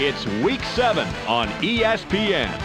It's Week 7 on ESPN.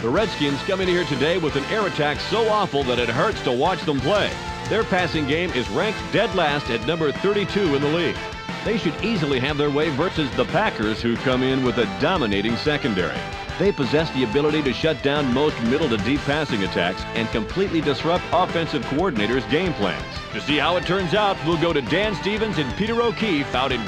The Redskins come in here today with an air attack so awful that it hurts to watch them play. Their passing game is ranked dead last at number 32 in the league. They should easily have their way versus the Packers, who come in with a dominating secondary. They possess the ability to shut down most middle to deep passing attacks and completely disrupt offensive coordinators' game plans. To see how it turns out, we'll go to Dan Stevens and Peter O'Keefe out in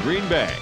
Green Bay.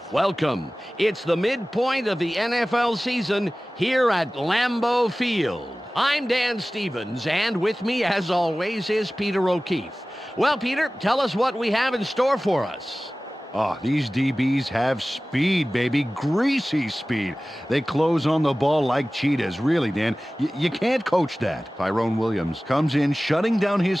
Welcome. It's the midpoint of the NFL season here at Lambeau Field. I'm Dan Stevens, and with me, as always, is Peter O'Keefe. Well, Peter, tell us what we have in store for us. Oh, these DBs have speed, baby. Greasy speed. They close on the ball like cheetahs. Really, Dan, you can't coach that. Tyrone Williams comes in, shutting down his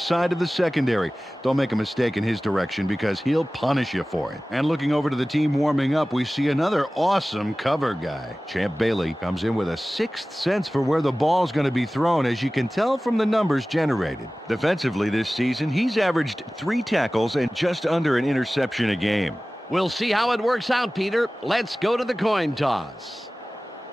side of the secondary. Don't make a mistake in his direction because he'll punish you for it. And looking over to the team warming up, we see another awesome cover guy. Champ Bailey comes in with a sixth sense for where the ball's going to be thrown, as you can tell from the numbers generated. Defensively this season, he's averaged 3 tackles and just under an interception a game. We'll see how it works out, Peter. Let's go to the coin toss.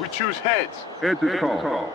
We choose heads. Heads is called.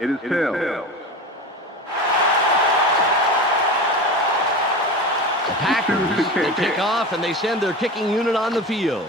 It is tails. The Packers, they kick off and they send their kicking unit on the field.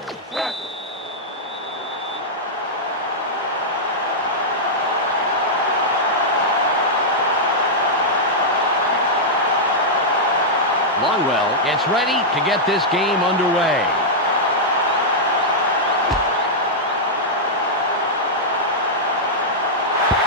Longwell gets ready to get this game underway.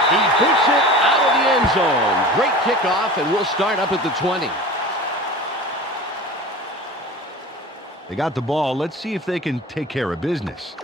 He puts it out of the end zone. Great kickoff, and we'll start up at the 20. They got the ball. Let's see if they can take care of business.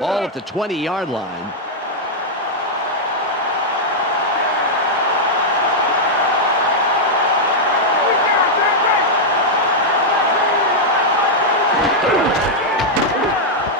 Ball at the 20-yard line.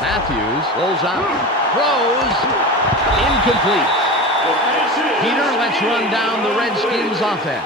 Matthews rolls out, throws, incomplete. Peter, let's run down the Redskins offense.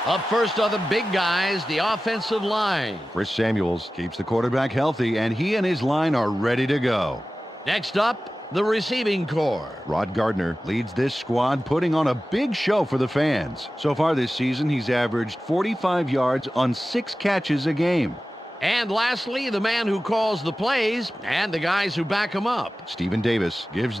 Up first are the big guys, the offensive line. Chris Samuels keeps the quarterback healthy, and he and his line are ready to go. Next up, the receiving corps. Rod Gardner leads this squad, putting on a big show for the fans. So far this season, he's averaged 45 yards on 6 catches a game. And lastly, the man who calls the plays and the guys who back him up. Stephen Davis gives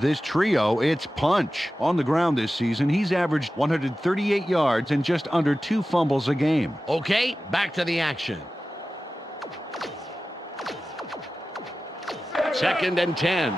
this trio its punch. On the ground this season, he's averaged 138 yards and just under 2 fumbles a game. Okay, back to the action. 2nd and 10.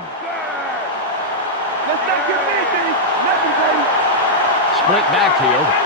Split backfield.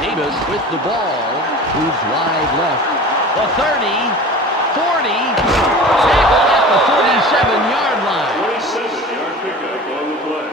Davis with the ball, moves wide left. The 30, 40, tackle at the 47-yard line. 47-yard pickup on the play.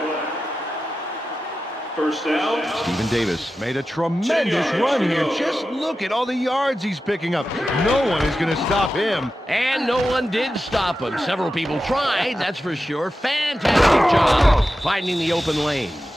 First down. Stephen Davis made a tremendous run here. Just look at all the yards he's picking up. No one is going to stop him. And no one did stop him. Several people tried, that's for sure. Fantastic job finding the open lanes.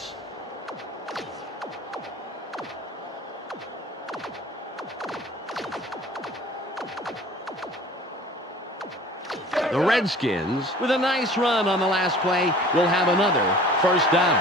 The Redskins, with a nice run on the last play, will have another first down.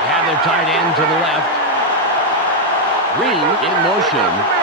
They have their tight end to the left. Green in motion.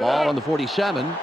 Ball on the 47. Nice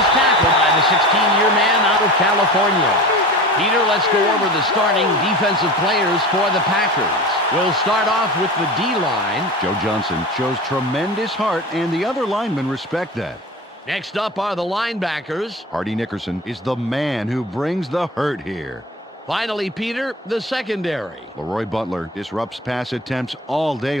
tackle by the 16-year man out of California. Peter, let's go over the starting defensive players for the Packers. We'll start off with the D-line. Joe Johnson shows tremendous heart, and the other linemen respect that. Next up are the linebackers. Hardy Nickerson is the man who brings the hurt here. Finally, Peter, the secondary. Leroy Butler disrupts pass attempts all day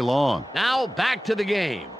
long. Now back to the game.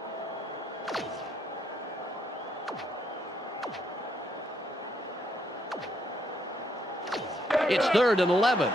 It's 3rd and 11.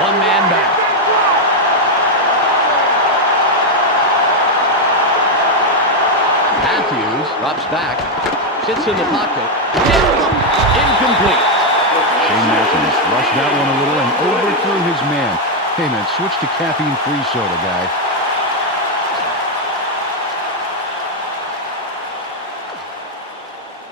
One man back. Matthews drops back, sits in the pocket, incomplete. Shane Matthews rushed that one a little and overthrew his man. Hey man, switch to caffeine-free soda, guy.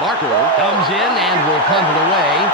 Barker comes in and will punt it away.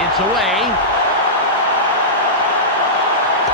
It's away.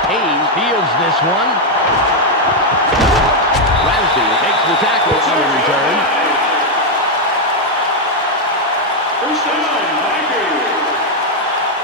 Hayes fields this one. Rasby takes the tackle on the return. First down, Packers.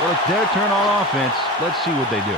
Well, it's their turn on offense. Let's see what they do.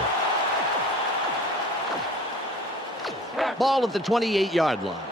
Ball at the 28-yard line.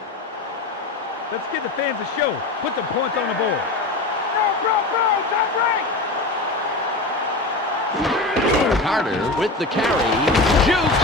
Let's give the fans a show. Put some points on the board. Carter with the carry. Jukes.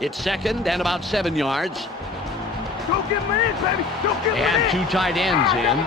It's 2nd and about 7 yards. Don't give him an inch, baby. Don't give They him an have inch. 2 tight ends in.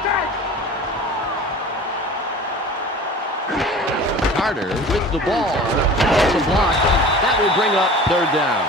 Carter with the ball. That's a block. That will bring up 3rd down.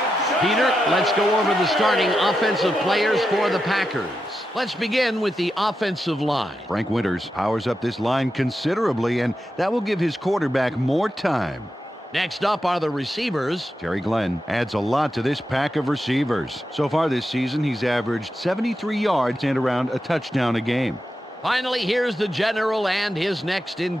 Peter, let's go over the starting offensive players for the Packers. Let's begin with the offensive line. Frank Winters powers up this line considerably, and that will give his quarterback more time. Next up are the receivers. Jerry Glenn adds a lot to this pack of receivers. So far this season, he's averaged 73 yards and around a touchdown a game. Finally, here's the general and his next in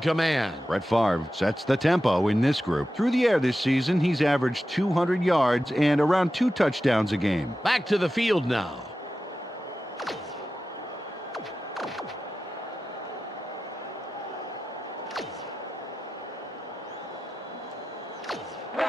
command. Brett Favre sets the tempo in this group. Through the air this season, he's averaged 200 yards and around 2 touchdowns a game. Back to the field now.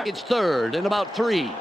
It's 3rd and about 3. Build a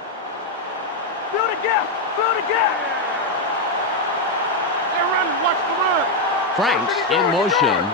gap. Build a gap. They're running. Watch the run. Franks in motion.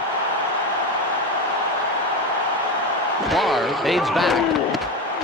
Favre fades back.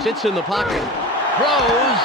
Sits in the pocket. Throws.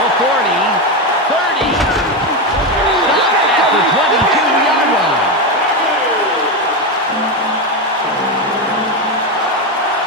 The 40. 30. Stop at the 22-yard line.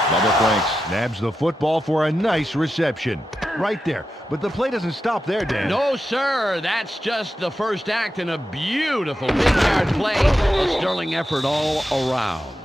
Bubba Franks nabs the football for a nice reception. Right there. But the play doesn't stop there, Dan. No, sir. That's just the first act in a beautiful big-yard play. A sterling effort all around.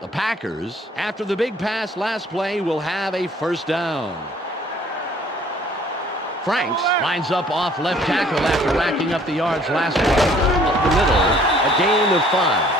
The Packers, after the big pass last play, will have a 1st down. Franks lines up off left tackle after racking up the yards last play. Up the middle, a gain of 5.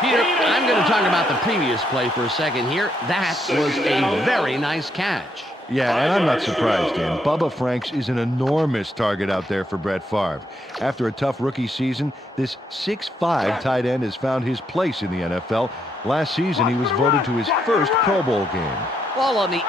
Peter, I'm going to talk about the previous play for a second here. That was a very nice catch. Yeah, and I'm not surprised, Dan. Bubba Franks is an enormous target out there for Brett Favre. After a tough rookie season, this 6'5" tight end has found his place in the NFL. Last season, he was voted to his first Pro Bowl game. Ball on the 18.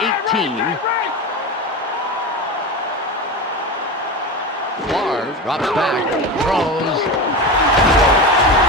Favre drops back, throws.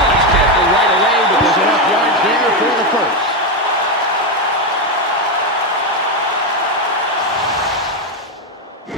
He's tackled right away, but there's enough yards there for the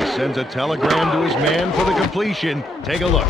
1st. Sends a telegram to his man for the completion. Take a look.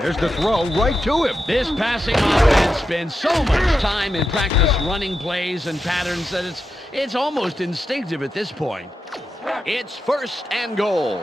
There's the throw right to him. This passing offense spends so much time in practice running plays and patterns that it's almost instinctive at this point. It's 1st and goal.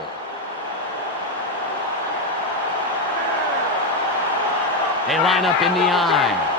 They line up in the eye.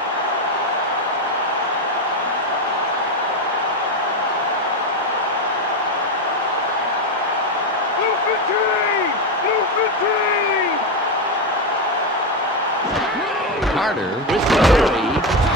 Carter with the carry.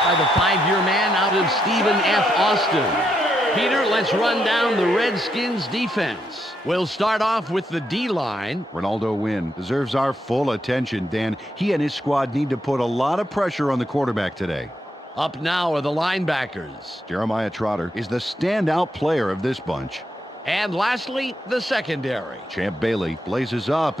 by the 5-year man out of Stephen F. Austin. Peter, let's run down the Redskins defense. We'll start off with the D-line. Ronaldo Wynn deserves our full attention, Dan. He and his squad need to put a lot of pressure on the quarterback today. Up now are the linebackers. Jeremiah Trotter is the standout player of this bunch. And lastly, the secondary. Champ Bailey blazes up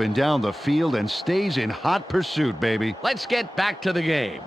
and down the field and stays in hot pursuit, baby. Let's get back to the game.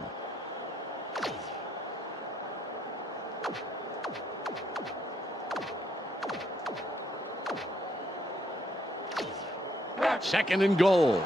Second and goal.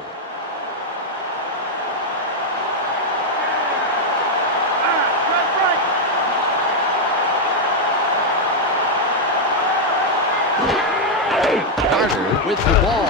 Carter with the ball.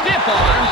Stiff arms.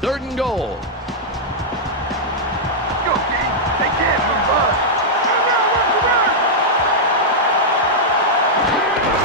Third and goal.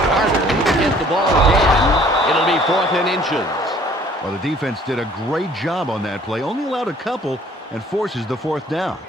Carter gets the ball again. It'll be 4th and inches. Well, the defense did a great job on that play. Only allowed a couple and forces the 4th down.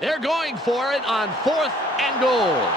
They're going for it on 4th and goal.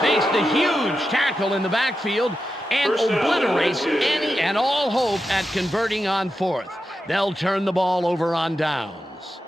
Faced a huge tackle in the backfield and obliterates any and all hope at converting on 4th. They'll turn the ball over on downs.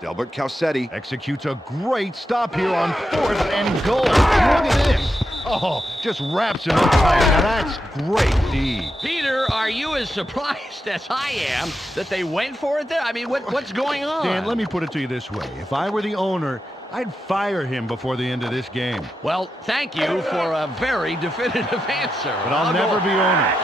Delbert Causetti executes a great stop here on 4th and goal. Look at this. Oh, just wraps him up tight. Now that's great D. Peter, are you as surprised as I am that they went for it there? I mean, what's going on? Dan, let me put it to you this way. If I were the owner, I'd fire him before the end of this game. Well, thank you for a very definitive answer. But I'll never be owner.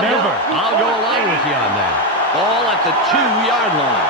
Never. I'll go along with you on that. Ball at the 2-yard line.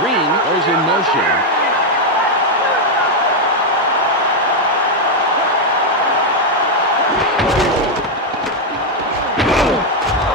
Green goes in motion.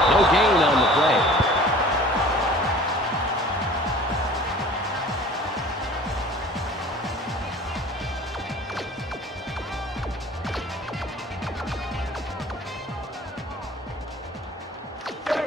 No gain on the play.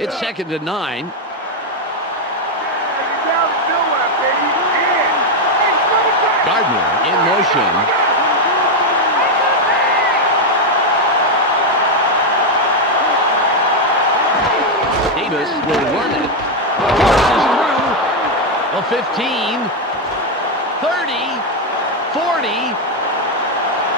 It's 2nd and 9. Gardner in motion. Davis will run it. Passes through. A 15, 30, 40,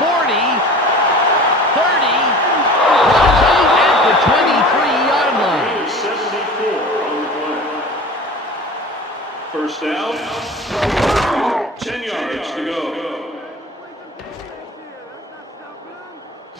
40, 30. At the 23-yard line. 74 on the play. First down. 10 yards to go.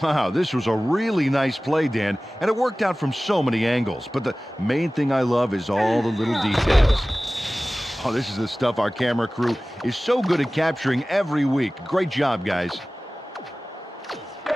Wow, this was a really nice play, Dan, and it worked out from so many angles. But the main thing I love is all the little details. Oh, this is the stuff our camera crew is so good at capturing every week. Great job, guys.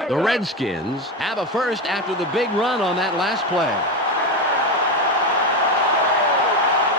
The Redskins have a first after the big run on that last play.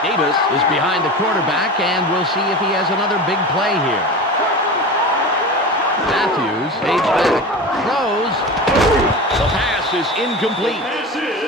Davis is behind the quarterback, and we'll see if he has another big play here. Matthews fades back. Throws. The pass is incomplete.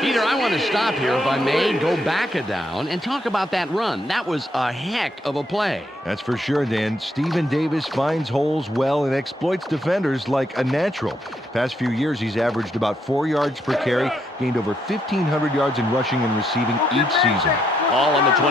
Peter, I want to stop here, if I may, go back a down, and talk about that run. That was a heck of a play. That's for sure, Dan. Stephen Davis finds holes well and exploits defenders like a natural. Past few years, he's averaged about 4 yards per carry, gained over 1,500 yards in rushing and receiving each season. All on the 23.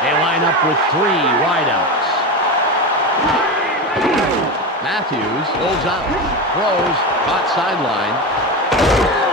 They line up with 3 wideouts. Matthews holds out, throws, caught sideline.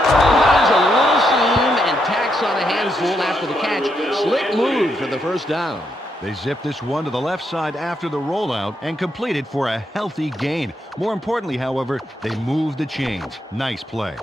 Finds a little seam and tacks on a handful after the catch. Slick move for the first down. They zip this one to the left side after the rollout and complete it for a healthy gain. More importantly, however, they move the chains. Nice play.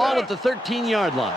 Ball at the 13-yard line.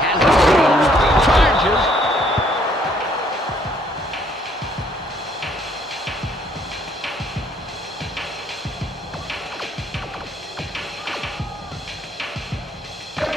Has the lead. Charges.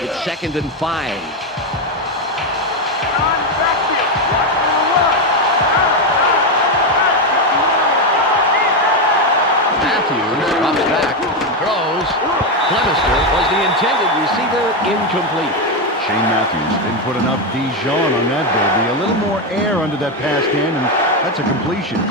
It's 2nd and 5. Matthews drops back, throws. Clemister was the intended receiver, incomplete. Shane Matthews didn't put enough Dijon on that baby. A little more air under that pass stand, and that's a completion.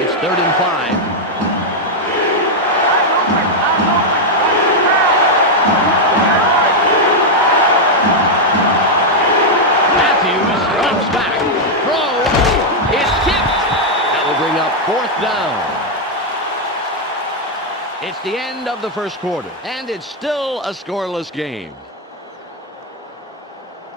It's 3rd and 5. Matthews drops back, throws. It's tipped. That will bring up 4th down. It's the end of the first quarter, and it's still a scoreless game.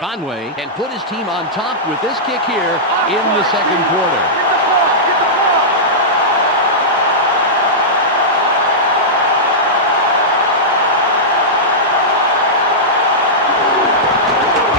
Conway can put his team on top with this kick here in the second quarter.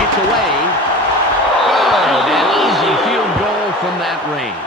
It's away. Good. An easy field goal from that range.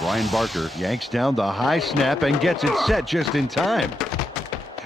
Brian Barker yanks down the high snap and gets it set just in time.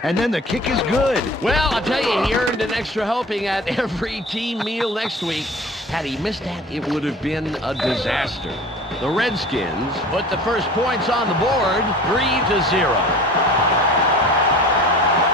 And then the kick is good. Well, I'll tell you, he earned an extra helping at every team meal next week. Had he missed that, it would have been a disaster. The Redskins put the first points on the board, 3-0.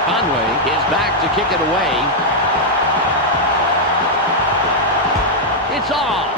Conway is back to kick it away. It's off.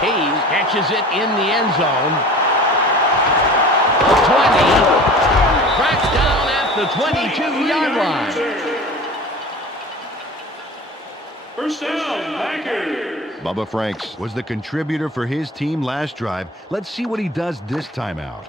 Hayes catches it in the end zone. 20. Cracked down at the 22-yard line. First down, Packers. Bubba Franks was the contributor for his team last drive. Let's see what he does this time out.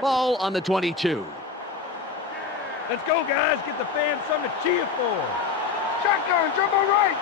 Ball on the 22. Let's go, guys. Get the fans something to cheer for. Shotgun, jumbo right.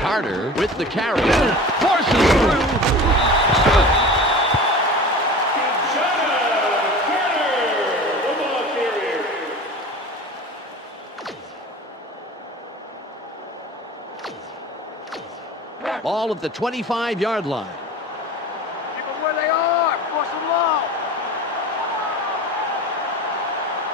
Carter with the carry. Forces through. Ball at the 25-yard line. Keep them where they are. Force them long.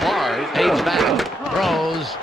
Barr fades back, throws.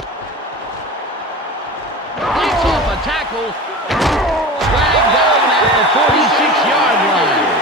Breaks off a tackle. Dragged down at the 46-yard line.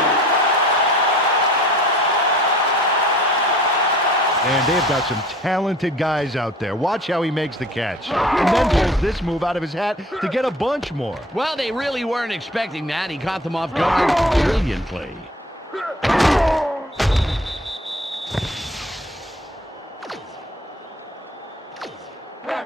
And they've got some talented guys out there. Watch how he makes the catch. And then pulls this move out of his hat to get a bunch more. Well, they really weren't expecting that. He caught them off guard brilliantly.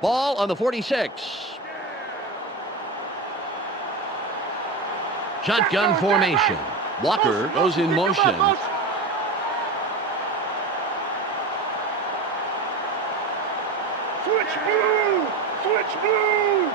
Ball on the 46. Shotgun formation. Walker goes in motion. Switch move. Switch move.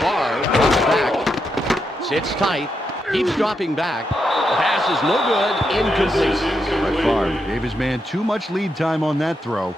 Barr drops back. Sits tight. Keeps dropping back. The pass is no good. Incomplete. Brett Favre gave his man too much lead time on that throw.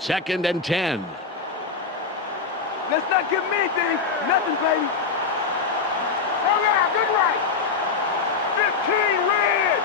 Second and 10. Let's not give him anything. Nothing, baby. All right, good right. 15 red.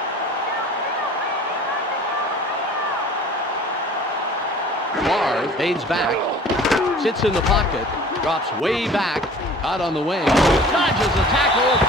Barr fades back. Sits in the pocket. Drops way back. Out on the wing. Dodges the tackle.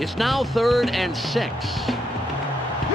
It's now 3rd and 6. You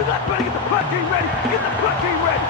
guys better get the punt team ready. Get the punt team ready.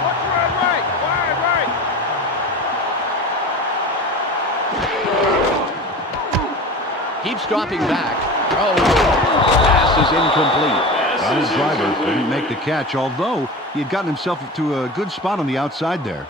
Watch right. Wide right. Keeps dropping back. Pass is incomplete. His driver didn't make the catch, although he had gotten himself to a good spot on the outside there.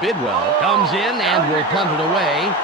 Bidwell comes in and will punt it away.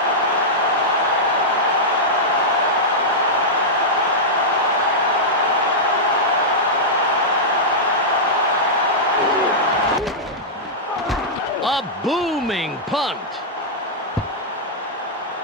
A booming punt.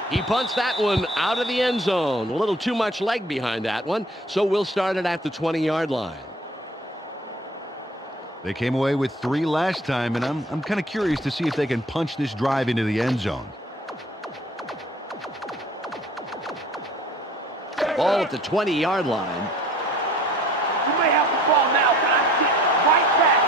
He punts that one out of the end zone. A little too much leg behind that one, so we'll start it at the 20-yard line. They came away with 3 last time, and I'm kind of curious to see if they can punch this drive into the end zone. Ball at the 20-yard line. You may have the ball now, but I'm getting right back.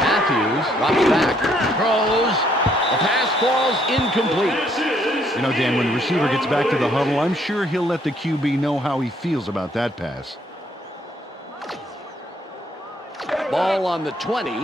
Matthews drops back, throws. The pass falls incomplete. You know, Dan, when the receiver gets back to the huddle, I'm sure he'll let the QB know how he feels about that pass. Ball on the 20. They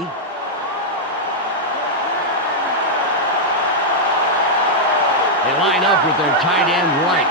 line up with their tight end right.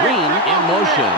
Green in motion.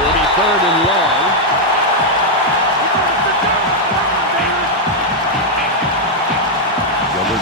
It'll be 3rd and long.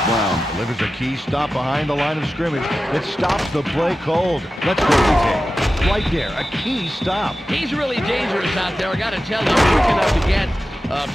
Brown delivers a key stop behind the line of scrimmage that stops the play cold. Let's go, DJ. Right there, a key stop. He's really dangerous out there. I got to tell you, quick enough to get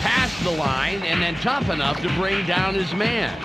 past the line and then tough enough to bring down his man.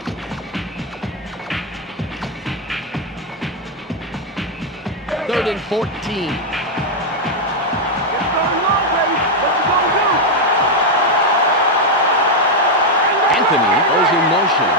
Third and 14. Anthony goes in motion.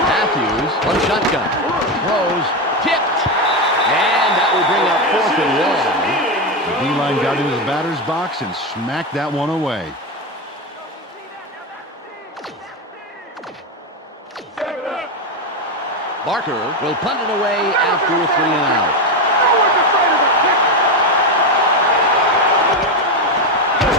Matthews on shotgun. Throws. Tipped. And that will bring up 4th and long. The D-line got into the batter's box and smacked that one away. Barker will punt it away after a 3 and out.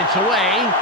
It's away.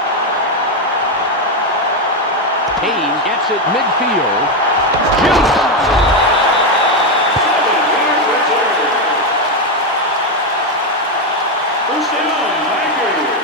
Hayes gets it midfield. Shoots!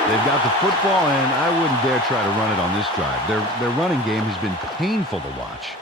They've got the football, and I wouldn't dare try to run it on this drive. Their running game has been painful to watch.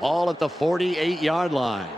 All at the 48-yard line.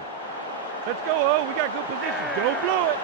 Let's go, O. We got good position. Don't blow it.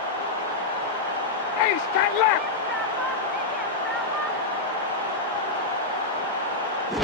Hey, stand left.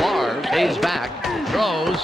Barr stays back, throws.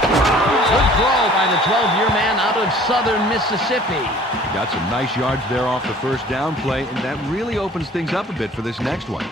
Good throw by the 12-year man out of Southern Mississippi. Got some nice yards there off the first down play, and that really opens things up a bit for this next one.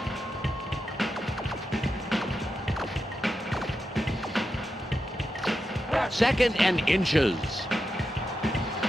Second and inches.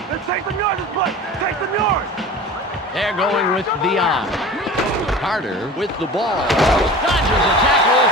Let's take some yards, play. Take some yards. They're going with Dion. Carter with the ball. Dodges a tackle.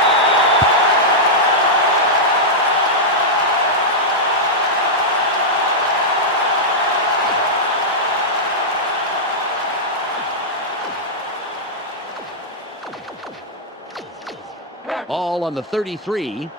Ball on the 33.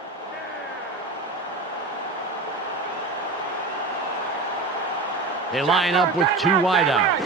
They line up with 2 wideouts.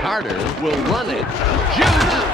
Carter will run it. Shoots!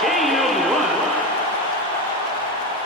Gain of 1.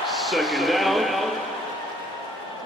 2nd down.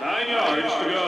9 yards to go.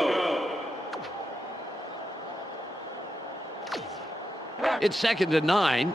It's 2nd and 9.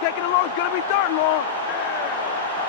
Taking it long is gonna be third and long.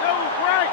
That was right.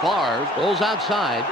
Favre rolls outside.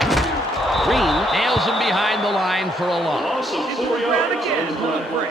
Green nails him behind the line for a loss. Loss of 4 yards on the play.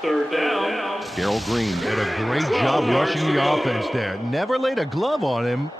Third down. Darrell Green did a great job rushing the offense there. Never laid a glove on him.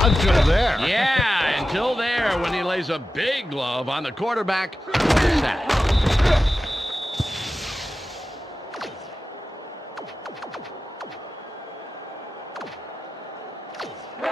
Until there. Yeah, until there when he lays a big glove on the quarterback for the sack.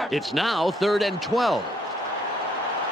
It's now 3rd and 12.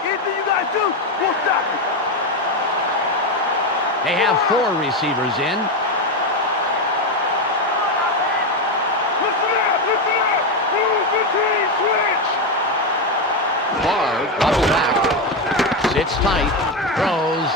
Anything you guys do, we'll stop it. They have 4 receivers in. Listen up, listen up. Who's the team switch? Favre, double back, sits tight, throws.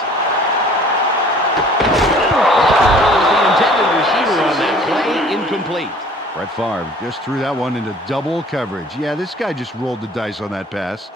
Was the intended receiver on that play incomplete. Brett Favre just threw that one into double coverage. Yeah, this guy just rolled the dice on that pass.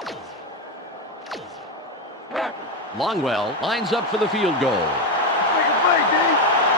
Longwell lines up for the field goal. Make a play, D.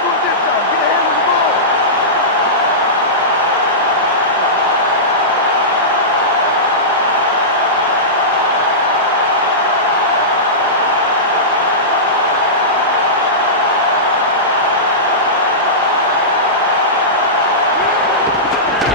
Do it this time. Get ahead with the ball.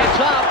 It's up.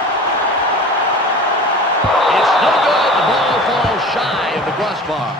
It's no good. The ball falls shy of the crossbar.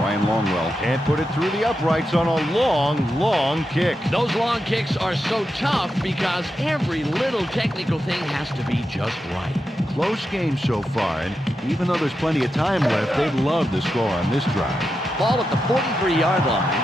Ryan Longwell can't put it through the uprights on a long, long kick. Those long kicks are so tough because every little technical thing has to be just right. Close game so far, and even though there's plenty of time left, they'd love to score on this drive. Ball at the 43-yard line.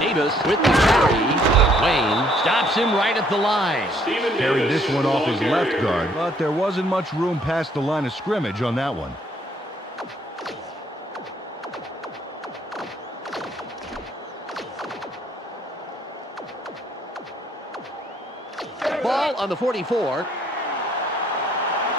Davis with the carry. Wayne stops him right at the line. Carried this one off his left guard, but there wasn't much room past the line of scrimmage on that one. Ball on the 44. Take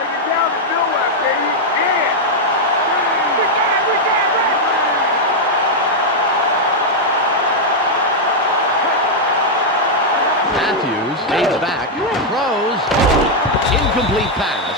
it down to Bill West, baby. Yeah. We got it, Matthews fades back, throws, incomplete pass.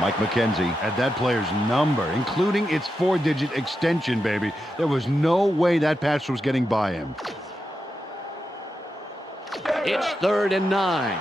Mike McKenzie had that player's number, including its 4-digit extension, baby. There was no way that pass was getting by him. It's 3rd and 9.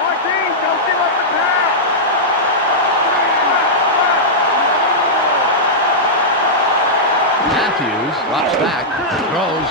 Martin, don't give up the pass. Matthews drops back, throws,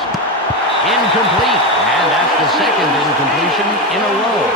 incomplete, and that's the 2nd incompletion in a row.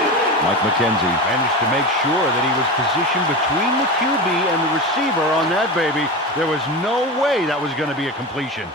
Mike McKenzie managed to make sure that he was positioned between the QB and the receiver on that baby. There was no way that was going to be a completion.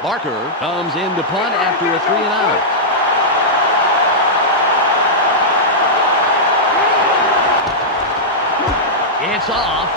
Barker comes in to punt after a 3-and-out. It's off.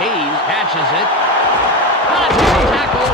Hayes catches it. Tackle.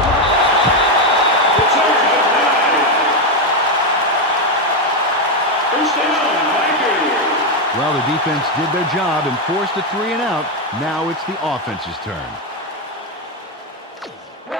First down, Packers. Well, the defense did their job and forced a 3-and-out. Now it's the offense's turn.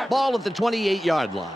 Ball at the 28-yard line.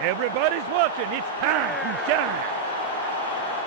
Everybody's watching. It's time to shine.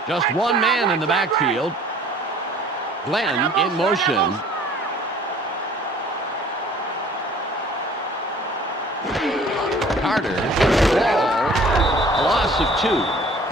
Just one man in the backfield. Glenn in motion. Carter, ball, a loss of 2.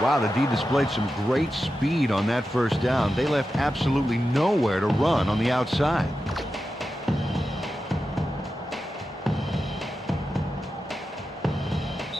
Wow, the D displayed some great speed on that first down. They left absolutely nowhere to run on the outside.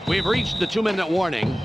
We've reached the 2-minute warning.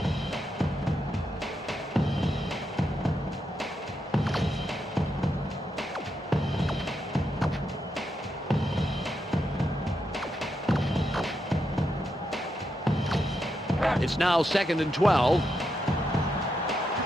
It's now 2nd and 12. You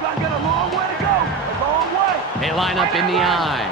guys got a long way to go. A long way. They line up in the eye.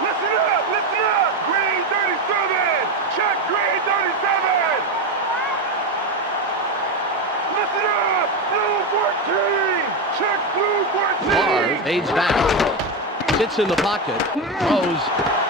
Listen Listen up! Listen up! Green 37! Check green 37! Listen up! Blue 14! Check blue 14! Favre fades back. Sits in the pocket. Throws.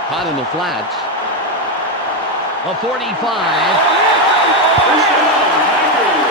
Caught in the flats. A 45. First down, Packers.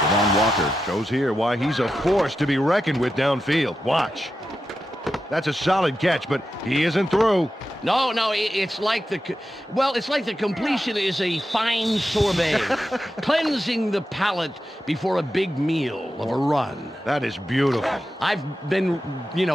Devon Walker shows here why he's a force to be reckoned with downfield. Watch. That's a solid catch, but he isn't through. No, it's like it's like the completion is a fine sorbet, cleansing the palate before a big meal of a run. That is beautiful. I've been,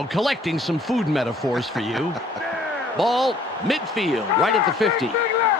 collecting some food metaphors for you. Ball, midfield, right at the 50.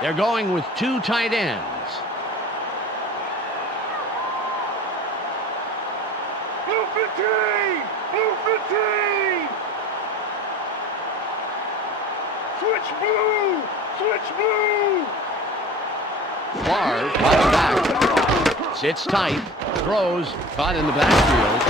They're going with two tight ends. Blue 15! Blue 15! Switch blue! Switch blue! Favre drops back. Sits tight. Throws. Caught in the backfield.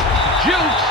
Jukes.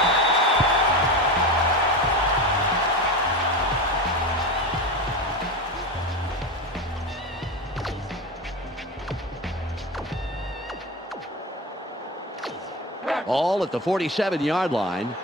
All at the 47-yard line.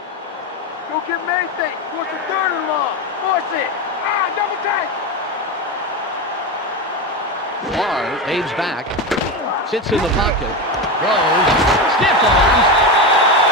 Go get Maything! Force the third and long! Force it! Double tight! Favre fades back. Sits in the pocket. Throws. Stiff arms.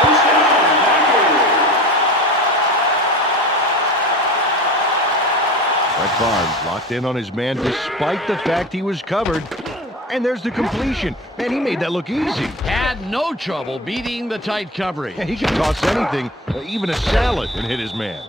First down, Packers. Brett Favre locked in on his man despite the fact he was covered. And there's the completion. Man, he made that look easy. Had no trouble beating the tight coverage. Yeah, he could toss anything, even a salad, and hit his man.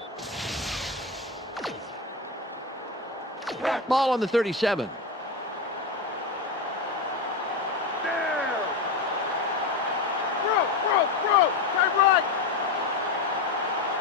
Ball on the 37. Down! Broke! Tight right!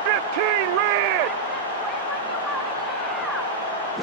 15 red!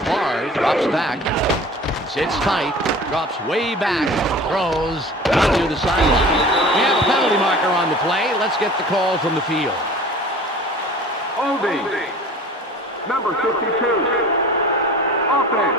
Favre drops back. Sits tight. Drops way back. Throws. Out near the sideline. We have a penalty marker on the play. Let's get the call from the field. Holding. Number 52. Offense.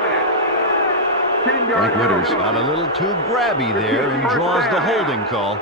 Frank Winters got a little too grabby there and draws the holding call.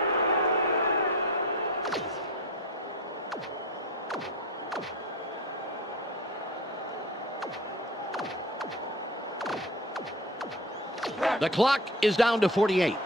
The clock is down to 48.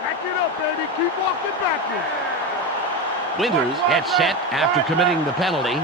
Back it up, baby. Keep walking backwards. Winters gets set after committing the penalty.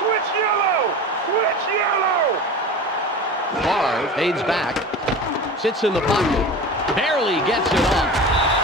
Switch yellow! Switch yellow! Favre fades back. Sits in the pocket. Barely gets it off.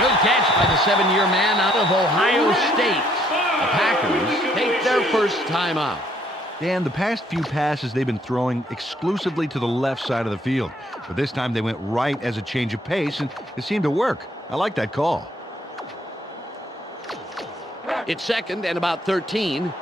Good catch by the 7-year man out of Ohio State. The Packers take their first timeout. Dan, the past few passes they've been throwing exclusively to the left side of the field. But this time they went right as a change of pace, and it seemed to work. I like that call. It's second and about 13. There's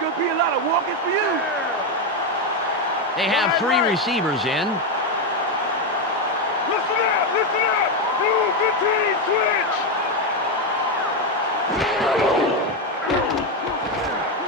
going to be a lot of walking for you. They have three receivers in. Listen up! Listen up! Blue 15, switch!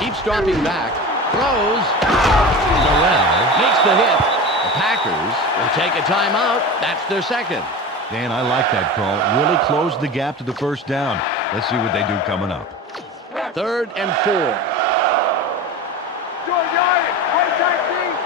Keeps dropping back. Throws. Noel makes the hit. The Packers will take a timeout. That's their second. Dan, I like that call. Really closed the gap to the first down. Let's see what they do coming up. Third and 4. Joy yardage! Right side deep!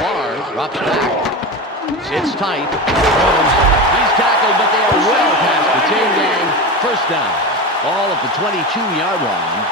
Favre drops back. Sits tight. Throws. He's tackled, but they are well past the chain gang. First down. Ball at the 22-yard line.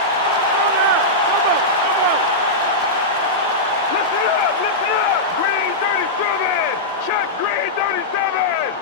Listen up! Listen up! Green 37! Check green 37!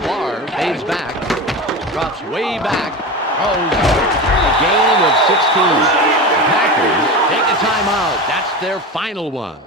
Favre fades back. Drops way back. Throws. A gain of 16. The Packers take a timeout. That's their final one.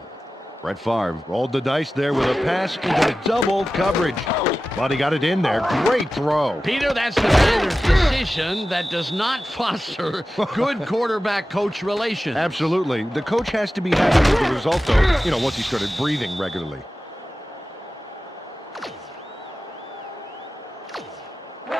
Brett Favre rolled the dice there with a pass into double coverage. But he got it in there. Great throw. Peter, that's the kind of decision that does not foster good quarterback-coach relations. Absolutely. The coach has to be happy with the result, though, once he started breathing regularly.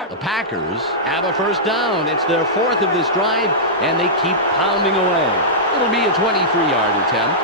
The Packers have a first down. It's their fourth of this drive, and they keep pounding away. It'll be a 23-yard attempt.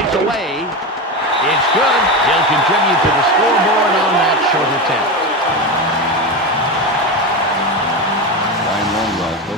It's away. It's good. He'll contribute to the scoreboard on that short attempt.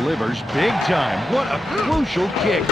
Delivers big time. What a crucial kick.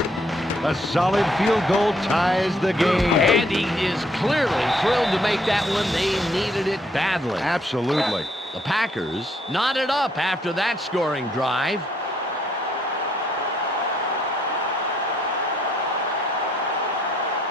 A solid field goal ties the game. And he is clearly thrilled to make that one. They needed it badly. Absolutely. The Packers knotted up after that scoring drive.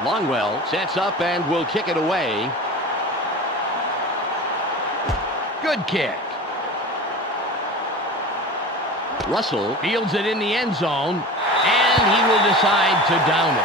Longwell sets up and will kick it away. Good kick. Russell fields it in the end zone, and he will decide to down it.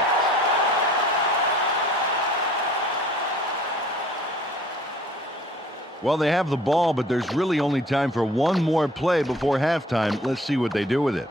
Well, they have the ball, but there's really only time for one more play before halftime. Let's see what they do with it.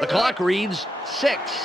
The clock reads 6.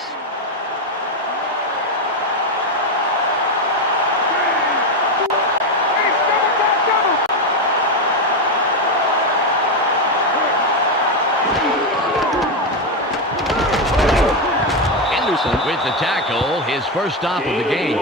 With the tackle, his first stop of the game.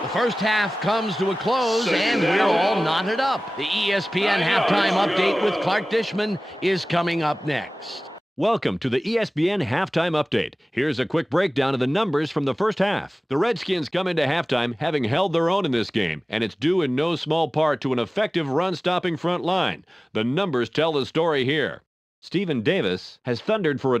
The first half comes to a close, and we're all knotted up. The ESPN halftime update with Clark Dishman is coming up next. Welcome to the ESPN Halftime Update. Here's a quick breakdown of the numbers from the first half. The Redskins come into halftime having held their own in this game, and it's due in no small part to an effective run-stopping front line. The numbers tell the story here. Stephen Davis has thundered for a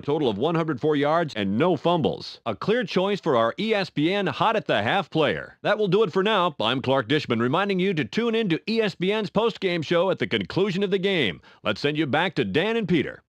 total of 104 yards and no fumbles. A clear choice for our ESPN Hot at the Half player. That will do it for now. I'm Clark Dishman reminding you to tune in to ESPN's post-game show at the conclusion of the game. Let's send you back to Dan and Peter.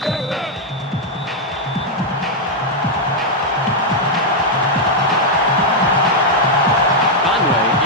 Conway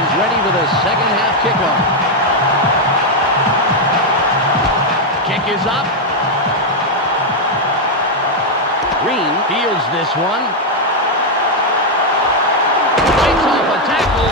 is ready for the second half kickoff. Kick is up. Green fields this one. Fights off a tackle.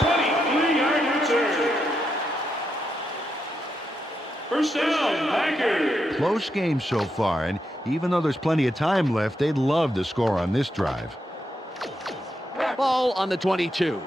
23-yard return. First down, Packers. Close game so far, and even though there's plenty of time left, they'd love to score on this drive. Ball on the 22.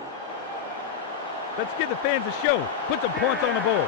Let's give the fans a show. Put some points on the board.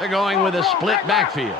They're going with a split backfield.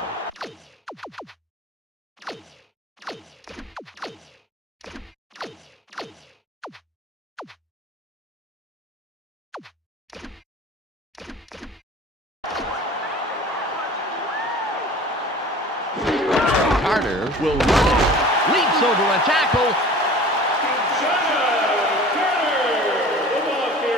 Carter will run it. Leaps over a tackle.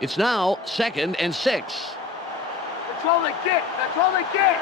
It's now 2nd and 6. That's all they get. That's all they get.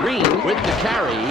Green with the carry. On the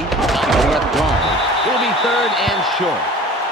left guard. It'll be 3rd and short.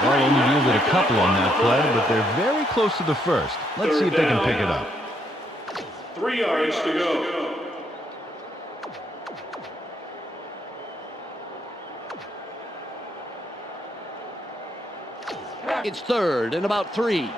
Well, only yielded a couple on that play, but they're very close to the first. Let's see if they can pick it up. 3 yards to go. It's 3rd and about 3. It's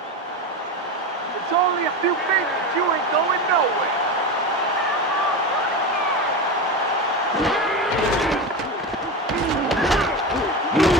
only a few feet, but you ain't going nowhere.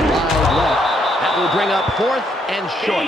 Wide left. That will bring up 4th and short.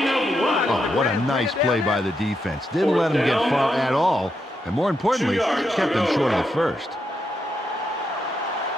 Oh, what a nice play by the defense. Didn't let him get far at all, and more importantly, kept him short of the first.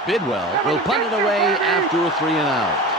Bidwell will punt it away after a 3 and out.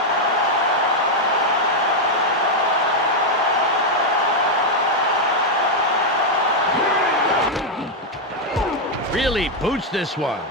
Really boots this one.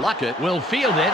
Lockett will field it.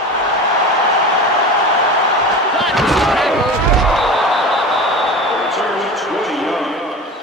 Return 20 yards.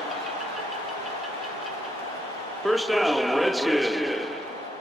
First down, Redskins.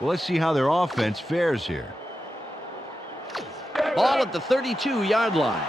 Well, let's see how their offense fares here. Ball at the 32-yard line.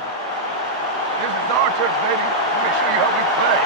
This is our turf, baby. Make sure you help me play.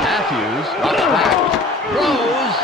Matthews drops back, throws.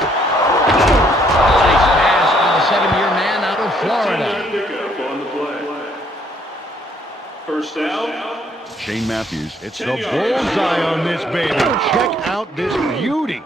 Nice pass for the 7-year man out of Florida. Pickup on the play. First down. Shane Matthews, it's the 10 yards. bullseye on this baby. Check out this beauty.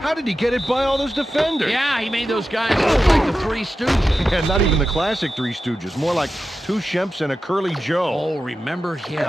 How did he get it by all those defenders? Yeah, he made those guys look like the Three Stooges. Yeah, not even the classic Three Stooges. More like two Shemps and a Curly Joe. Oh, remember him.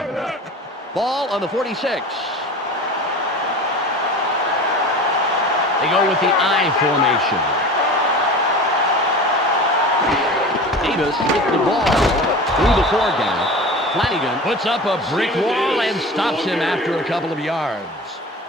Ball on the 46. They go with the I formation. Davis with the ball through the 4 gap. Flanagan puts up a brick wall and stops him after a couple of yards.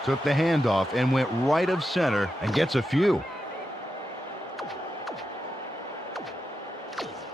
Took the handoff and went right of center and gets a few.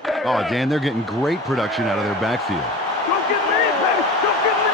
Oh, Dan, they're getting great production out of their backfield. Don't get me in, baby. Don't get me in.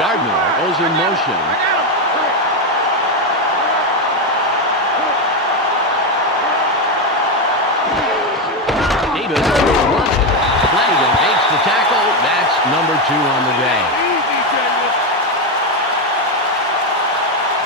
Gardner goes in motion. Davis runs. Flanagan makes the tackle. That's number 2 on the day.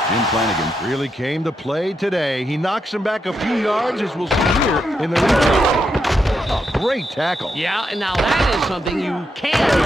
Jim Flanagan really came to play today. He knocks him back a few yards, as we'll see here in the replay. Oh, great tackle. Yeah, and now that is something you can do.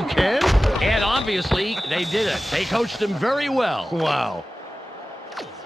You can? And obviously, they did it. They coached him very well. Wow.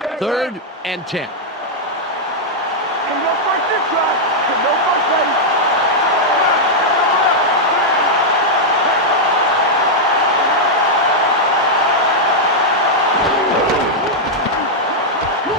3rd and 10. Can no first this drive. Can no first, baby.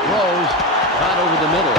Throws cut over the middle.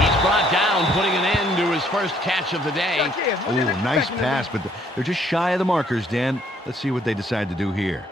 He's brought down, putting an end to his first catch of the day. Oh, nice pass, but they're just shy of the markers, Dan. Let's see what they decide to do here.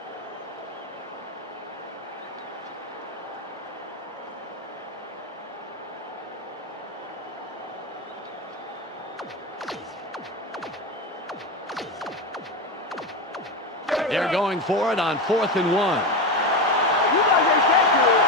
They're going for it on 4th and 1. You guys ain't that good.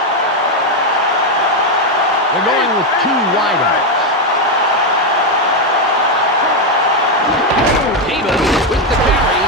They're going with 2 wideouts. Davis with the carry.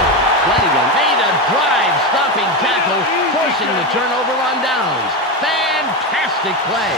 Flanagan made a drive-stopping tackle, forcing the turnover on downs. Fantastic play.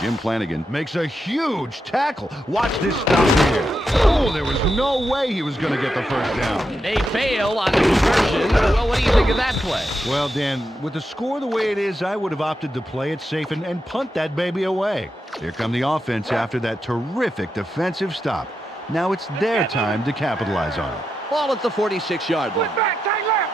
Jim Flanagan makes a huge tackle. Watch this stop here. Oh, there was no way he was going to get the first down. They fail on the conversion. Well, what do you think of that play? Well, Dan, with the score the way it is, I would have opted to play it safe and punt that baby away. Here come the offense after that terrific defensive stop. Now it's their time to capitalize on it. Ball at the 46-yard Flip line. back, tight left.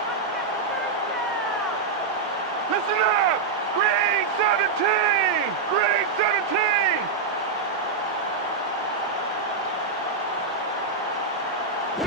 Listen up. Grade 17. Grade 17.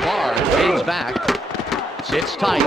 Barr fades back. Sits tight.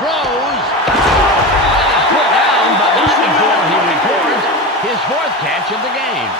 Throws. And he's put down, but not before he records his 4th catch of the game.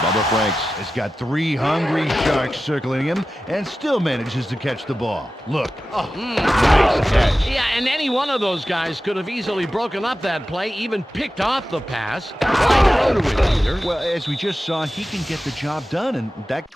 Bubba Franks has got 3 hungry sharks circling him and still manages to catch the ball. Look, nice catch. Yeah, and any one of those guys could have easily broken up that play, even picked off the pass. Why throw to it, Peter? Well, as we just saw, he can get the job done, and that...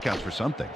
counts for something.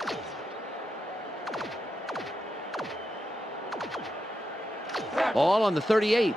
Ball on the 38.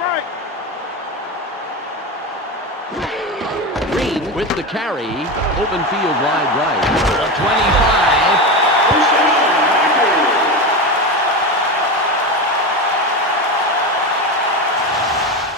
Right. Green with the carry. Open field wide right. The 25. First down, Packers.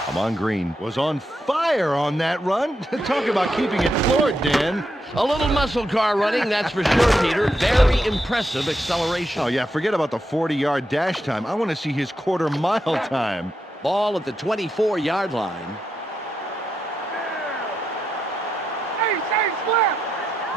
Amon Green was on fire on that run. Talk about keeping it floored, Dan. A little muscle car running, that's for sure, Peter. Very impressive acceleration. Oh, yeah, forget about the 40-yard dash time. I want to see his quarter-mile time. Ball at the 24-yard line.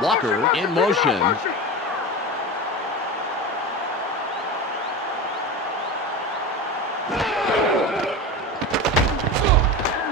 Walker in motion.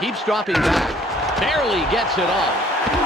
Keeps dropping back. Barely gets it off.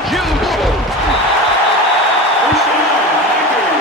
Shoots. First down, Packers.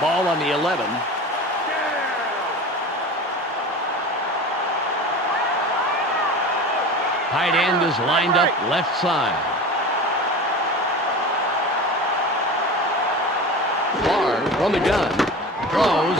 Ball on the 11. Tight end is lined up left side. Barr from the gun. Throws.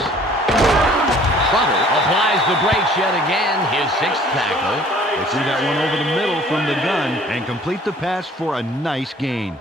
Butler applies the brakes yet again. His 6th tackle. They threw that one over the middle from the gun and complete the pass for a nice gain.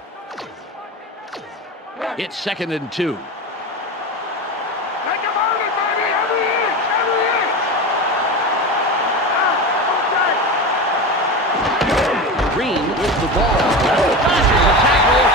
It's 2nd and 2. Take him on it, baby! Every inch! Every inch! Green with the ball. Dodges a tackle.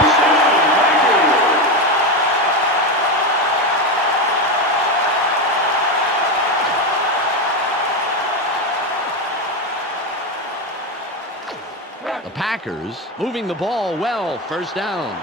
First down, Packers. The Packers moving the ball well. First down.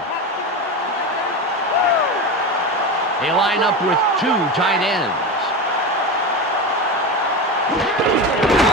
They line up with 2 tight ends.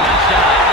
Touchdown.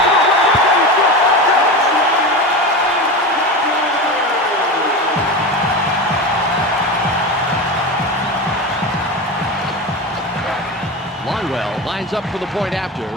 Longwell lines up for the point after.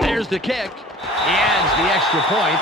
There's the kick. He adds the extra point.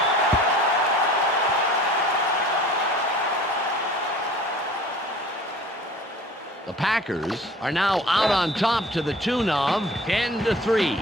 The Packers are now out on top to the tune of 10-3.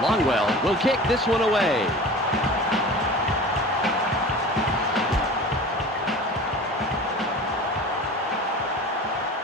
Longwell will kick this one away.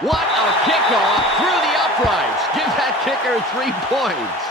What a kickoff through the uprights. Gives that kicker 3 points.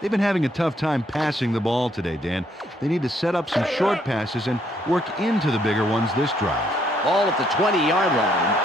They've been having a tough time passing the ball today, Dan. They need to set up some short passes and work into the bigger ones this drive. Ball at the 20-yard line.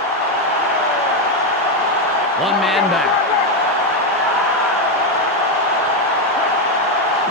One man back.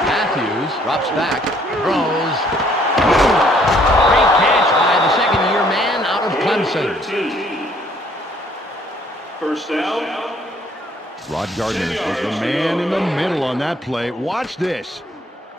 Matthews drops back, throws. Great catch by the second-year man out of Clemson. 13. First down. Rod Gardner was the man in the middle on that play. Watch this.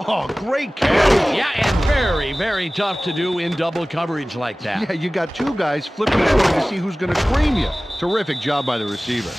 Oh, great catch. Yeah, and very, very tough to do in double coverage like that. Yeah, you got 2 guys flipping the coin to see who's going to cream you. Terrific job by the receiver.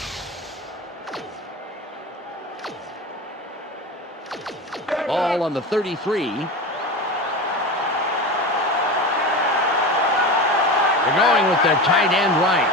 Ball on the 33. They're going with their tight end right.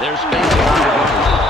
There's space.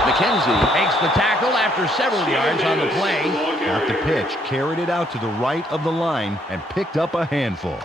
McKenzie makes the tackle after several yards on the play. Got the pitch, carried it out to the right of the line, and picked up a handful.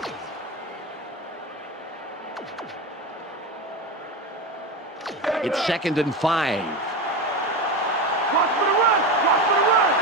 It's 2nd and 5. Watch for the run! Watch for the run!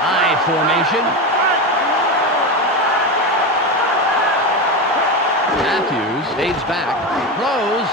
I formation. Matthews fades back, throws.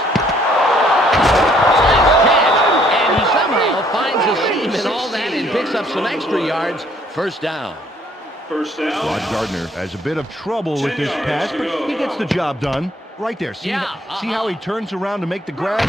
Nice catch, and he somehow finds a seam in all that and picks up some extra yards. First down. First down. Rod Gardner has a bit of trouble with this pass, but he gets the job done. Right there. See how he turns around to make the grab? He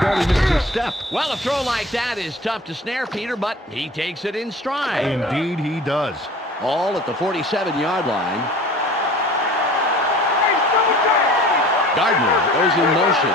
barely misses a step. Well, a throw like that is tough to snare, Peter, but he takes it in stride. Indeed he does. All at the 47-yard line. Hey, summertime! Gardner goes in motion.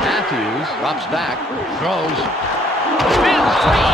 Matthews drops back, throws, spins free.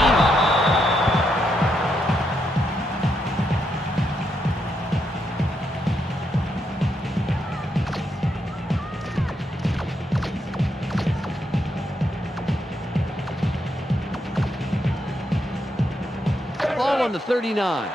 Ball on the 39.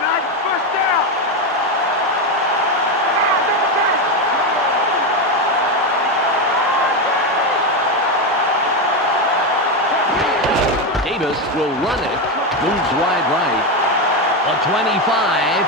Nice first down! Davis will run it. Moves wide right. A 25.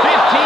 15.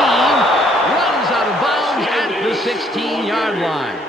Runs out of bounds at the 16-yard line.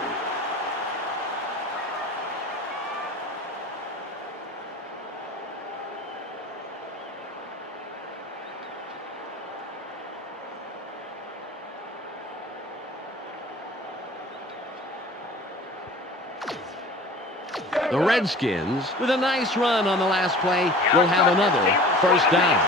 The Redskins, with a nice run on the last play, will have another first down.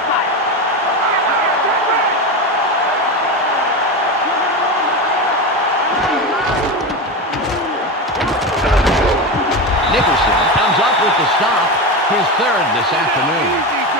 Nickerson comes up with the stop, his third this afternoon.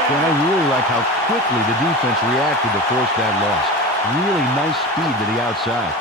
And I really like how quickly the defense reacted to force that loss. Really nice speed to the outside.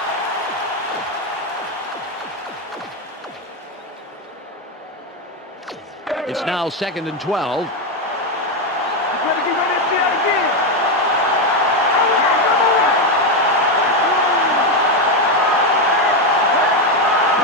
It's now 2nd and 12.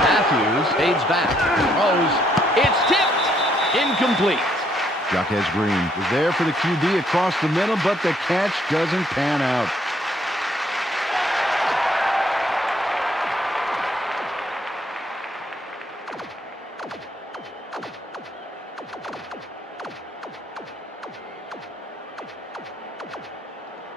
Matthews fades back. Throws. It's tipped. Incomplete. Jaquez Green was there for the QB across the middle, but the catch doesn't pan out.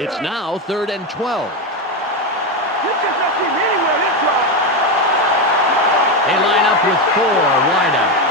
It's now 3rd and 12. They line up with 4 wideouts.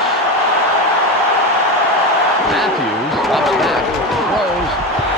Matthews ups back, throws,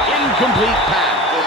incomplete pass.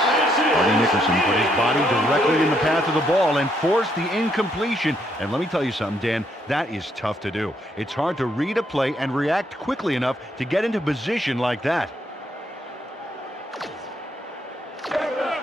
Artie Nickerson put his body directly in the path of the ball and forced the incompletion. And let me tell you something, Dan, that is tough to do. It's hard to read a play and react quickly enough to get into position like that.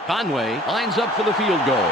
Conway lines up for the field goal.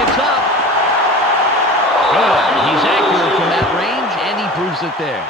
It's up. Good. He's accurate from that range, and he proves it there.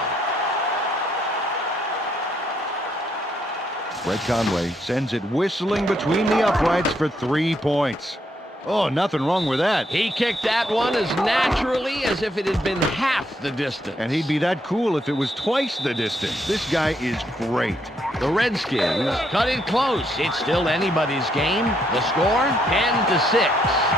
Brett Conway sends it whistling between the uprights for 3 points. Oh, nothing wrong with that. He kicked that one as naturally as if it had been half the distance. And he'd be that cool if it was twice the distance. This guy is great. The Redskins cut it close. It's still anybody's game. The score, 10-6.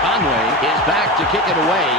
Conway is back to kick it away.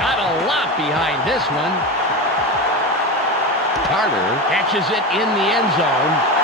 Got a lot behind this one. Carter catches it in the end zone.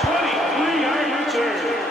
23-yard return.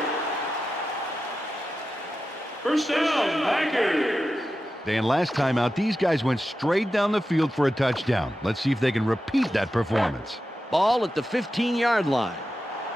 First down, Packers. Dan, last time out, these guys went straight down the field for a touchdown. Let's see if they can repeat that performance. Ball at the 15-yard line.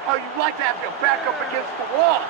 Oh, you'd like to have your back up against the wall.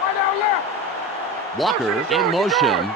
Right down left. Walker in motion.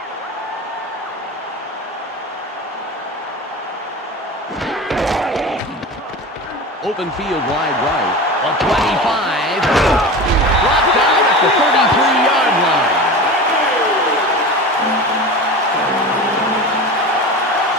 Open field wide right. A 25. Brought down at the 33-yard line.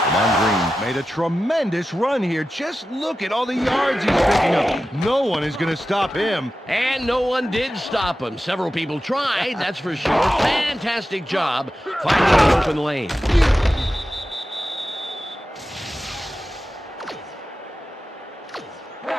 Amon Green made a tremendous run here. Just look at all the yards he's picking up. No one is going to stop him. And no one did stop him. Several people tried, that's for sure. Fantastic job finding an open lane.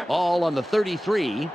All on the 33.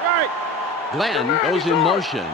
Right. Glenn goes in motion.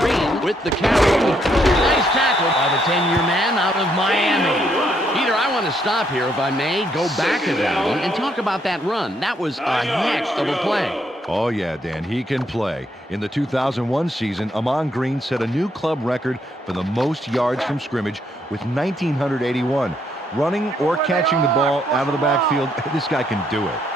Green with the carry. Nice tackle by the 10-year man out of Miami. Peter, I want to stop here, if I may, go back a down and talk about that run. That was a heck of a play. Oh, yeah, Dan, he can play. In the 2001 season, Amon Green set a new club record for the most yards from scrimmage with 1,981. Running or catching the ball out of the backfield, this guy can do it.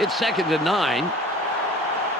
It's 2nd and 9.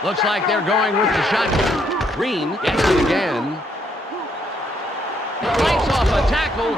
Looks like they're going with the shotgun. Green gets it again. Lights off a tackle.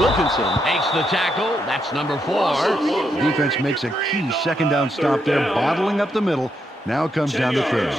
Wilkinson makes the tackle. That's number 4. Defense makes a key second down stop there, bottling up the middle. Now it comes down to third.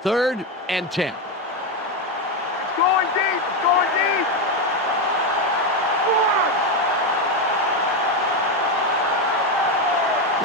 Third and 10. It's going deep. It's going deep.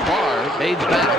Barr fades back.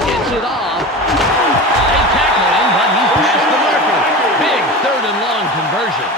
Gets it off. They tackle him, but he's past the marker. Big third and long conversion.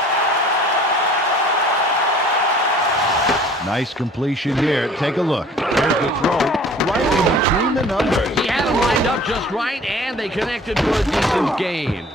Nice completion here. Take a look. There's the throw right in between the numbers. He had him lined up just right, and they connected for a decent gain.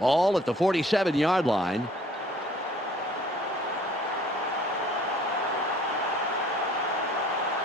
All at the 47-yard line.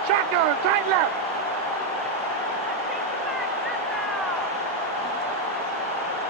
Shotgun, tight left.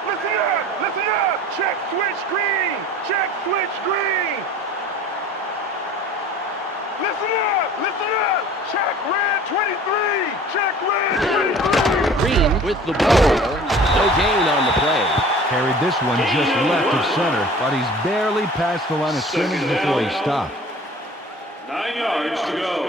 Listen up, listen up. Check, switch, green. Check, switch, green. Listen up, listen up. Check, red 23. Check, red 23. Green with the ball. No gain on the play. Carried this one just left of center, but he's barely past the line of scrimmage before he stopped. 9 yards to go.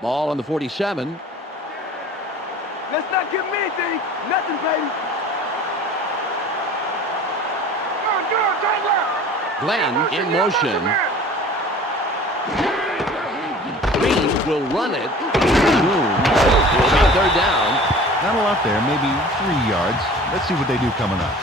Ball on the 47. Let's not give him anything. Nothing, baby. Go, tight left. Glenn in motion. Green will run it. Boom. Will be third down. Not a lot there, maybe 3 yards. Let's see what they do coming up.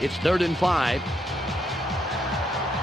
It's 3rd and 5.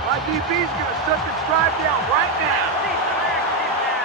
My DB's gonna shut this drive down right now.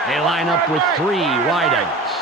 They line up with 3 wideouts.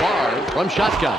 Barr from shotgun.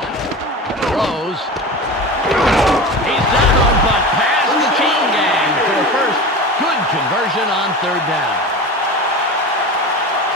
Throws. He's down, but past the chain gang for a first. Good conversion on 3rd down.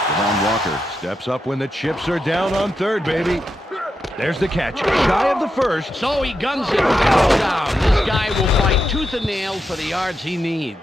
Devon Walker steps up when the chips are down on third, baby. There's the catch. Shy of the first. So he guns it. Down. This guy will fight tooth and nail for the yards he needs.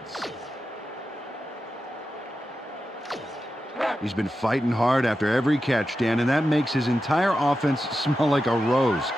He's been fighting hard after every catch, Dan, and that makes his entire offense smell like a rose.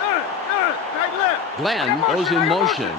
Tight left. Glenn goes in motion.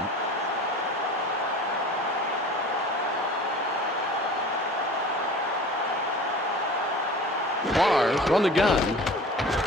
Barr from the gun.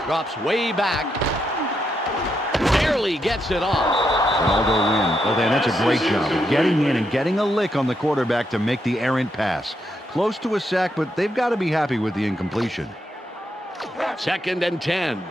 Drops way back. Barely gets it off. Ronaldo win. Well, Dan, that's a great job of getting in and getting a lick on the quarterback to make the errant pass. Close to a sack, but they've got to be happy with the incompletion. 2nd and 10.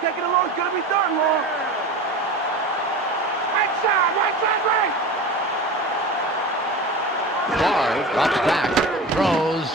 Taking it long, it's gonna be third long. Right side, right. Barr drops back. Throws.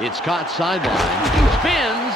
It's caught sideline. Spins.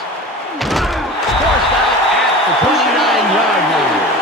Forced out at the 29-yard line.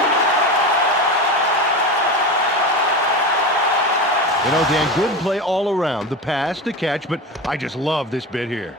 You know, Dan, good play all around. The pass, the catch, but I just love this bit here.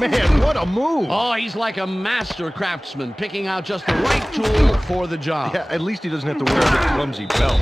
Man, what a move. Oh, he's like a master craftsman, picking out just the right tool for the job. Yeah, at least he doesn't have to wear the clumsy belt.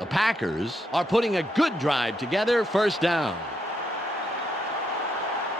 The Packers are putting a good drive together. 1st down.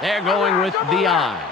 They're going with the eye.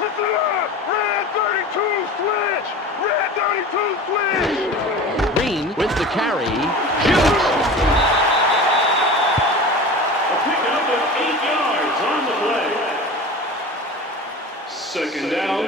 Listen up! Red 32 switch! Red 32 switch! Green with the carry. Shoots! A pickup of 8 yards on the play. 2nd down.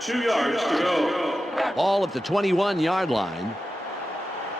2 yards to go. Ball at the 21-yard line.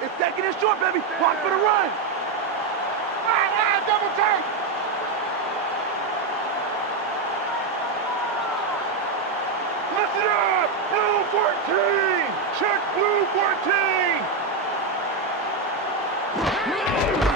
It's 2nd and short, baby. Watch for the run. Double take.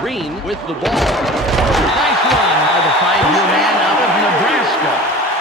Green with the ball. Nice run by the 5-year man out of Nebraska.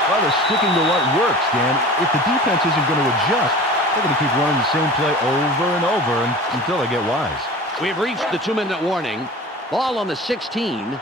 Well, they're sticking to what works, Dan. If the defense isn't going to adjust, they're going to keep running the same play over and over until they get wise. We've reached the 2-minute warning. Ball on the 16.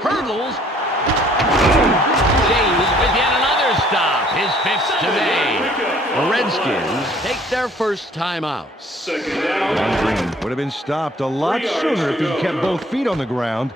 Hurdles. James with yet another stop. His 5th today. The Redskins take their first timeout. Second down. Green would have been stopped a lot sooner if he'd kept both feet on the ground.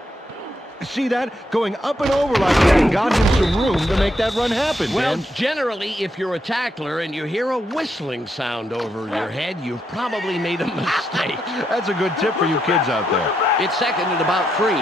See that? Going up and over like that got him some room to make that run happen, Well, Dan. generally, if you're a tackler and you hear a whistling sound over your head, you've probably made a mistake. That's a good tip for you kids out there. It's second and about 3.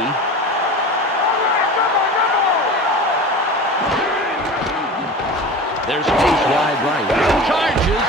There's space wide right. Charges.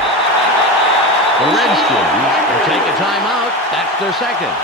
The Redskins will take a timeout. That's their second.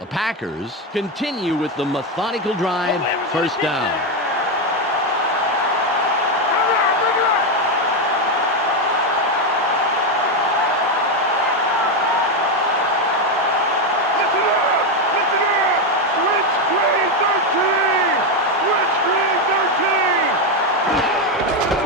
The Packers continue with the methodical drive. First down.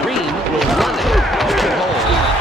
Green will run it.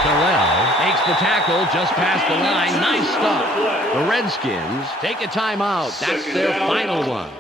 Terrell makes the tackle just past the line. Nice stop. The Redskins take a timeout. That's their final one.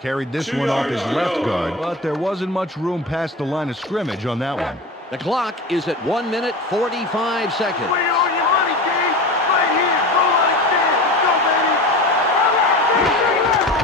Carried this one off his left guard, but there wasn't much room past the line of scrimmage on that one. The clock is at 1 minute 45 seconds. Where you on your money, Dave? Right here. Go like this. Go, baby.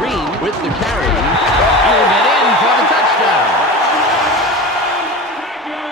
Green with the carry. He'll get in for the touchdown.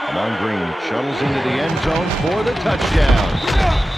Amon Green shuttles into the end zone for the touchdown.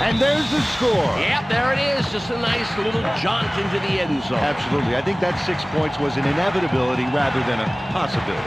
And there's the score. Yep, there it is. Just a nice little jaunt into the end zone. Absolutely. I think that 6 points was an inevitability rather than a possibility.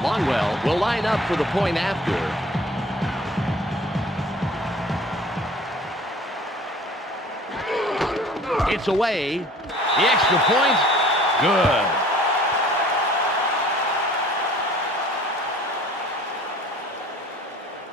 Longwell will line up for the point after. It's away. The extra point. Good.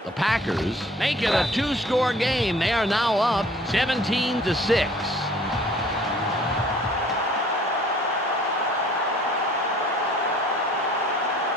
The Packers make it a 2-score game. They are now up 17-6.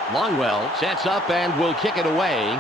Longwell sets up and will kick it away.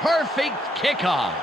Perfect kickoff.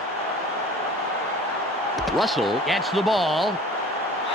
Russell gets the ball,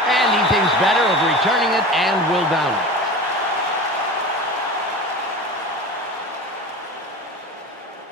and he thinks better of returning it and will down it.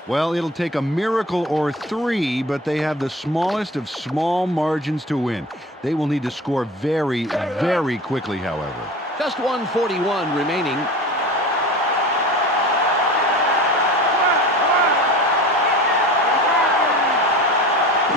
Well, it'll take a miracle or 3, but they have the smallest of small margins to win. They will need to score very, very quickly, however. Just 1:41 remaining.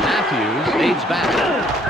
Matthews fades back.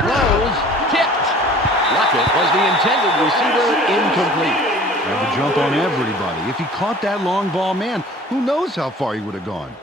Throws. Tipped. Luckett was the intended receiver. Incomplete. Had to jump on everybody. If he caught that long ball, man, who knows how far he would have gone.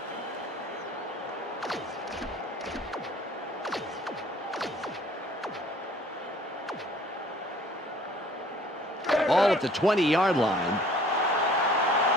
Ball at the 20-yard line.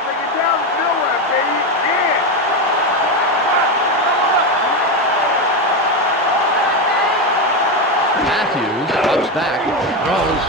Take it down to nowhere, baby. Yeah. Matthews drops back, throws.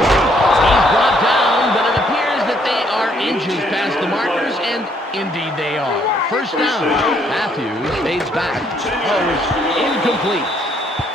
He's brought down, but it appears that they are inches past the markers, and indeed they are. First down. Matthews fades back, throws, incomplete.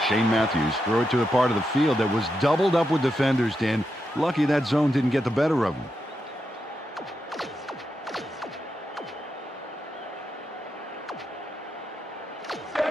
Shane Matthews threw it to the part of the field that was doubled up with defenders, Dan. Lucky that zone didn't get the better of him.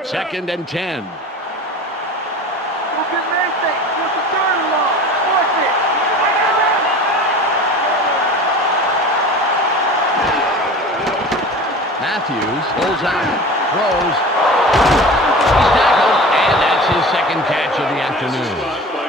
Second and 10. Look at Nathan. What's the third and long? Force it. Matthews pulls out, throws. He's tackled, and that's his second catch of the afternoon.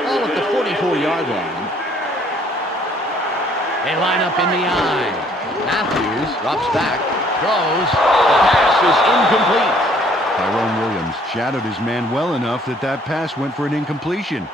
All at the 44-yard line. They line up in the eye. Matthews drops back, throws. The pass is incomplete. Tyrone Williams shadowed his man well enough that that pass went for an incompletion.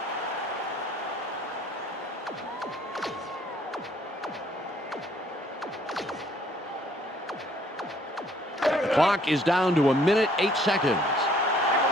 The clock is down to 1:08.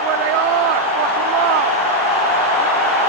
Where they are. Force them off.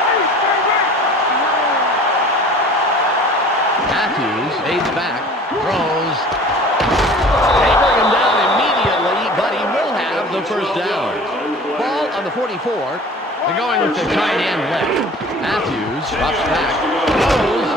Hey, stay back. Matthews fades back, throws. They bring him down immediately, but he will have the first down. Ball on the 44. They're going with the tight end left. Matthews drops back, throws.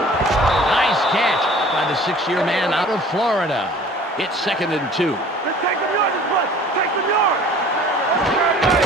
Nice catch by the 6-year man out of Florida. It's 2nd and 2. Let's take them yards, bud. Take them yards.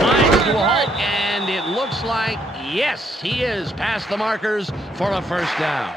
Lines to a halt, and it looks like, yes, he is past the markers for a first down.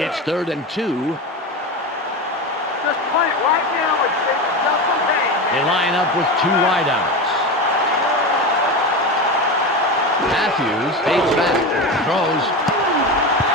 It's 3rd and 2. Just play it right now and take yourself some pain. They line up with 2 wideouts. Matthews fades back, throws.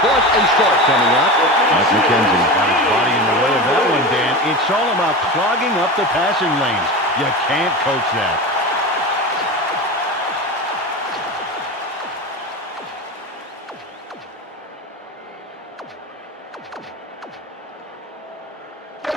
4th and short coming up. That's McKenzie. Got his body in the way of that one, Dan. It's all about clogging up the passing lanes. You can't coach that.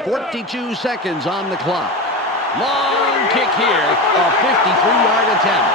.42 seconds on the clock. Long kick here, a 53-yard attempt.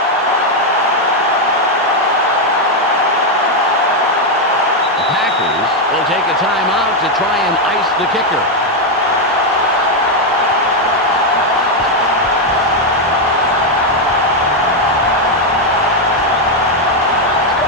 The Packers will take a timeout to try and ice the kicker.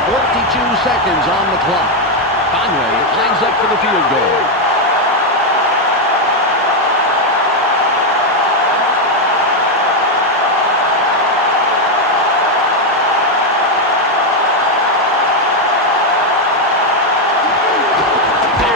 .42 seconds on the clock. Conway lines up for the field goal.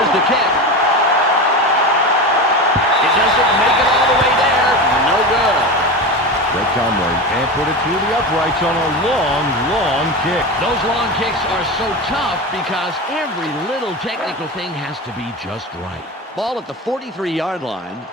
The kick. It doesn't make it all the way there. No good. Greg Conway can't put it through the uprights on a long, long kick. Those long kicks are so tough because every little technical thing has to be just right. Ball at the 43-yard line.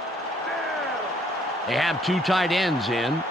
They have 2 tight ends in.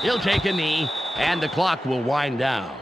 He'll take a knee, and the clock will wind down.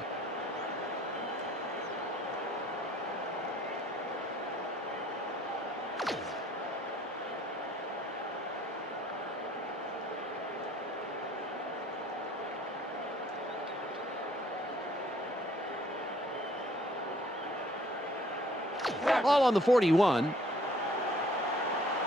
Ball on the 41.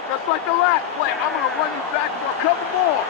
Just like the last play, I'm going to run you back for a couple more.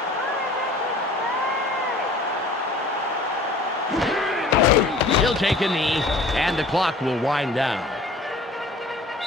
He'll take a knee, and the clock will wind down.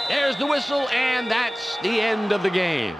There's the whistle, and that's the end of the game.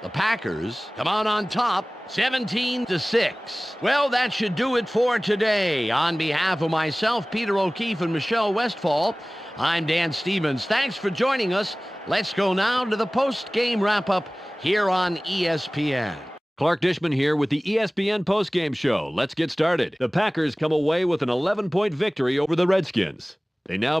The Packers come out on top, 17-6. Well, that should do it for today. On behalf of myself, Peter O'Keefe, and Michelle Westfall, I'm Dan Stevens. Thanks for joining us. Let's go now to the post-game wrap-up here on ESPN. Clark Dishman here with the ESPN postgame show. Let's get started. The Packers come away with an 11-point victory over the Redskins. They now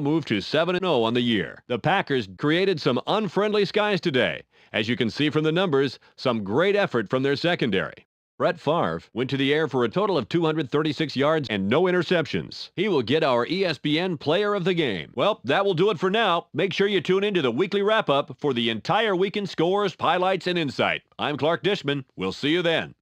move to 7-0 on the year. The Packers created some unfriendly skies today. As you can see from the numbers, some great effort from their secondary. Brett Favre went to the air for a total of 236 yards and no interceptions. He will get our ESPN Player of the Game. Well, that will do it for now. Make sure you tune into the weekly wrap-up for the entire weekend scores, highlights, and insight. I'm Clark Dishman. We'll see you then.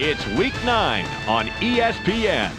It's Week 9 on ESPN.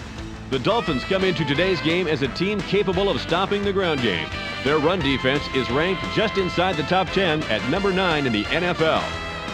The Dolphins come into today's game as a team capable of stopping the ground game. Their run defense is ranked just inside the top 10 at number 9 in the NFL.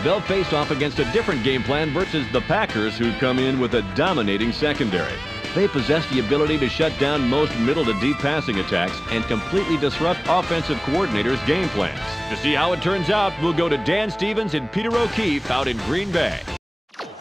They'll face off against a different game plan versus the Packers, who come in with a dominating secondary. They possess the ability to shut down most middle to deep passing attacks and completely disrupt offensive coordinators' game plans. To see how it turns out, we'll go to Dan Stevens and Peter O'Keefe out in Green Bay.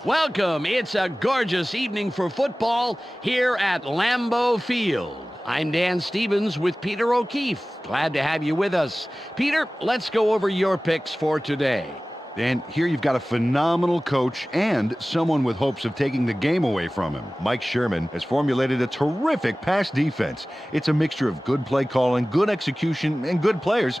Welcome. It's a gorgeous evening for football here at Lambeau Field. I'm Dan Stevens with Peter O'Keefe. Glad to have you with us. Peter, let's go over your picks for today. Dan, here you've got a phenomenal coach and someone with hopes of taking the game away from him. Mike Sherman has formulated a terrific pass defense. It's a mixture of good play calling, good execution, and good players.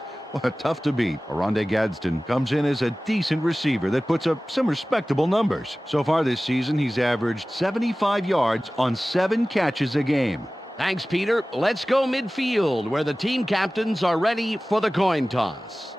Well, tough to beat. Oronde Gadsden comes in as a decent receiver that puts up some respectable numbers. So far this season, he's averaged 75 yards on 7 catches a game. Thanks, Peter. Let's go midfield, where the team captains are ready for the coin toss.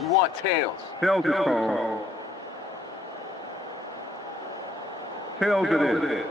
You want tails? Tails is called. Tails it is.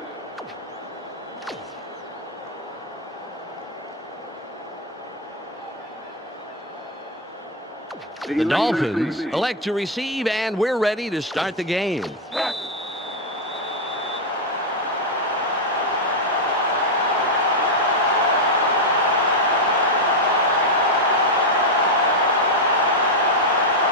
The Dolphins elect to receive, and we're ready to start the game.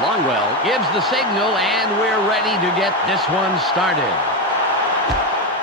Longwell gives the signal, and we're ready to get this one started.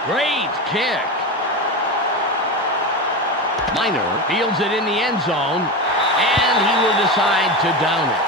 Great kick. Minor fields it in the end zone, and he will decide to down it.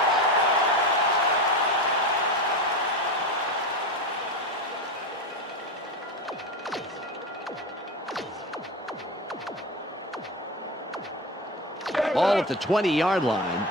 Ball at the 20-yard line.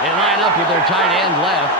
They line up with their tight end left.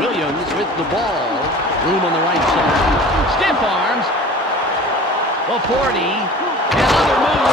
Williams with the ball. Room on the right side. Stiff arms. The 40. Another move.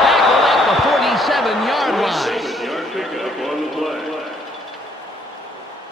Tackle at the 47-yard line. 47-yard pickup on the play.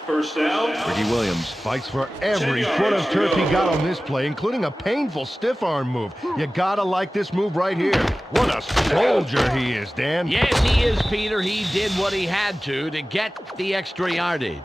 First down. Ricky Williams fights for every foot of turf he got on this play, including a painful stiff arm move. You gotta like this move right here. What a soldier he is, Dan. Yes, he is, Peter. He did what he had to get the extra yardage.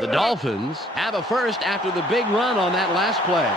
The Dolphins have a first after the big run on that last play.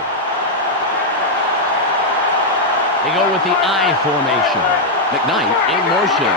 They go with the I formation. McKnight in motion.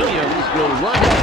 Williams will run it.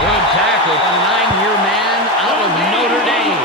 Good tackle. A 9-year man out of Notre Dame.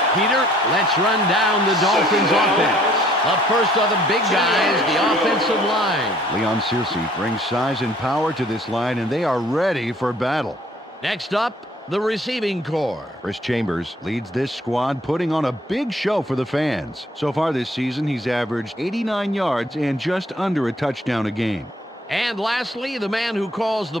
Peter, let's run down the Dolphins offense. Up first are the big guys, the offensive line. Leon Searcy brings size and power to this line, and they are ready for battle. Next up, the receiving corps. Chris Chambers leads this squad, putting on a big show for the fans. So far this season, he's averaged 89 yards and just under a touchdown a game. And lastly, the man who calls the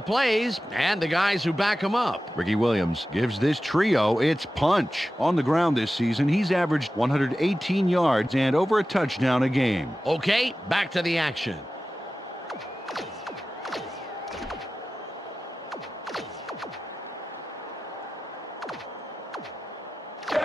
plays and the guys who back him up. Ricky Williams gives this trio its punch. On the ground this season, he's averaged 118 yards and over a touchdown a game. Okay, back to the action.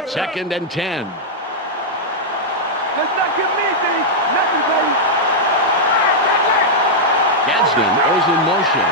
Second and 10. Let's not get me, D. Nothing, baby. Gadsden goes in motion.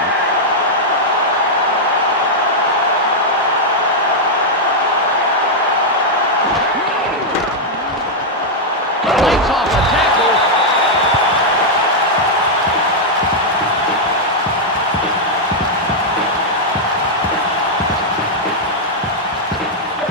Lights off a tackle.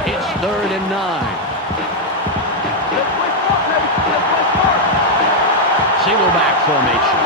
It's 3rd and 9. Single back formation.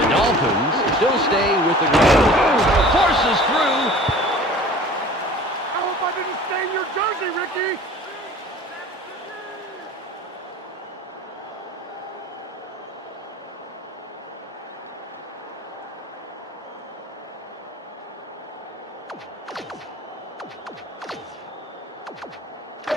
The Dolphins still stay with the ground. Forces through. I hope I didn't stain your jersey, Ricky.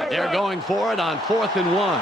They're going for it on 4th and 1. You're not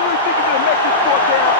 really thinking to make this fourth down.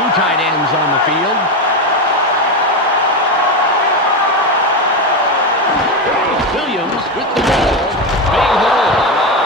2 tight ends on the field. Williams with the ball. Big hole.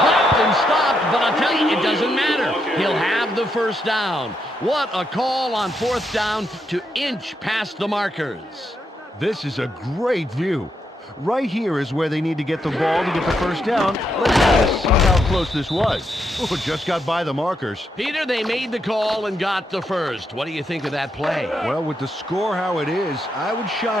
Clapped and stopped, but I'll tell you, it doesn't matter. He'll have the first down. What a call on 4th down to inch past the markers. This is a great view. Right here is where they need to get the ball to get the first down. Let's just see how close this was. Oh, just got by the markers. Peter, they made the call and got the first. What do you think of that play? Well, with the score how it is, I would shy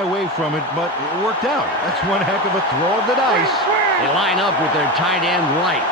away from it, but it worked out. That's one heck of a throw of the dice. They line up with their tight end right.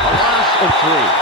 A loss of 3.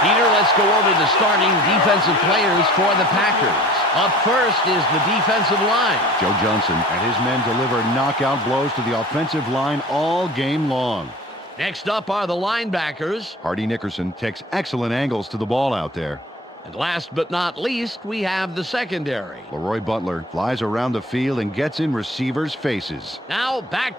Peter, let's go over the starting defensive players for the Packers. Up first is the defensive line. Joe Johnson and his men deliver knockout blows to the offensive line all game long. Next up are the linebackers. Hardy Nickerson takes excellent angles to the ball out there. And last but not least, we have the secondary. Leroy Butler flies around the field and gets in receivers' faces. Now back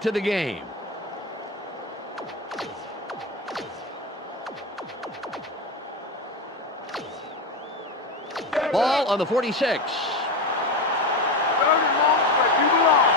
to the game. Ball on the 46. Third and long, but you belong.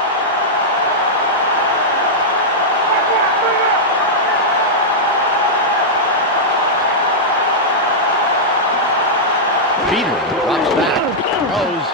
Peter drops back, throws,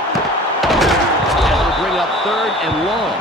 and will bring up 3rd and long.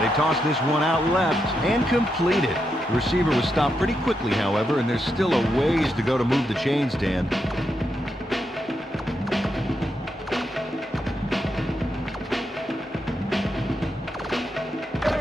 They toss this one out left and complete it. The receiver was stopped pretty quickly, however, and there's still a ways to go to move the chains, Dan.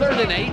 3rd and 8.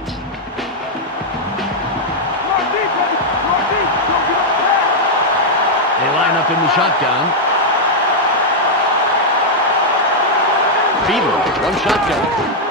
They line up in the shotgun. Peter from shotgun.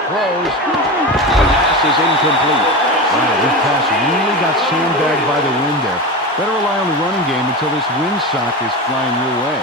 Throws. The pass is incomplete. Wow, this pass really got sandbagged by the wind there. Better rely on the running game until this windsock is flying your way.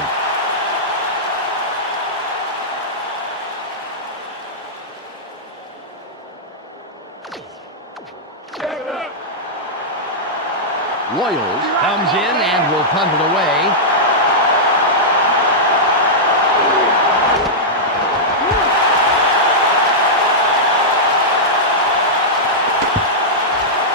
Royals comes in and will punt it away.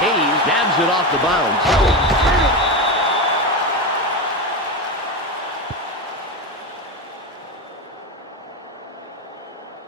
Hayes dabs it off the bounds.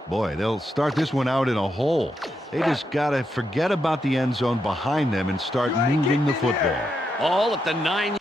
Boy, they'll start this one out in a hole. They just got to forget about the end zone behind them and start moving the football. All at the 9.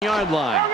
Yard line.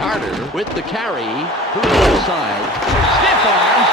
Carter with the carry to the left side. Stiff arm.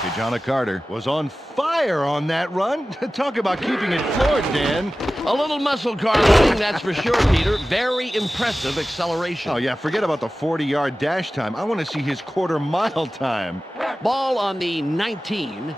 Kajana Carter Was on fire on that run. Talk about keeping it floored, Dan. A little muscle car loading, that's for sure, Peter. Very impressive acceleration. Oh, yeah, forget about the 40-yard dash time. I want to see his quarter-mile time. Ball on the 19.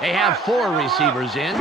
They have 4 receivers in.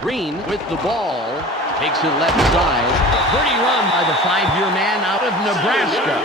Green with the ball. Takes it left side. Pretty run by the 5-year man out of Nebraska.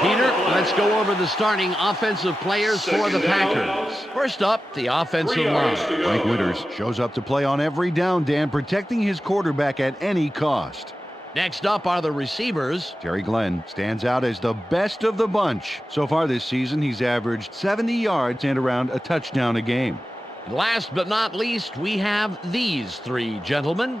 Peter, let's go over the starting offensive players for the Packers. First up, the offensive line. Frank Winters shows up to play on every down, Dan, protecting his quarterback at any cost. Next up are the receivers. Terry Glenn stands out as the best of the bunch. So far this season, he's averaged 70 yards and around a touchdown a game. And last but not least, we have these 3 gentlemen.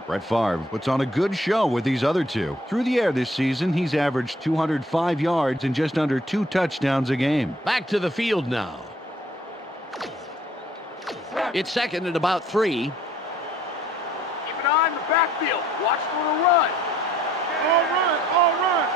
Brett Favre puts on a good show with these other 2. Through the air this season, he's averaged 205 yards and just under 2 touchdowns a game. Back to the field now. It's second and about 3. Keep an eye on the backfield. Watch for the run. All run, all run.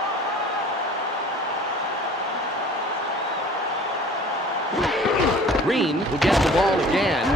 Green will get the ball again.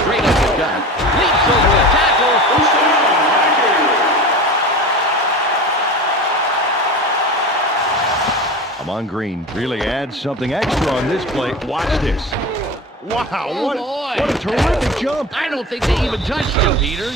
Straight up the gut. Leaps over the tackle. First down, Packers. Amon Green really adds something extra on this play. Watch this. Wow, Oh, what boy. a terrific jump. I don't think they even touched him, Peter.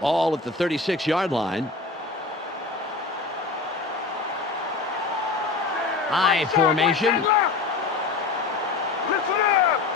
Ball at the 36-yard line. High formation. Listen up!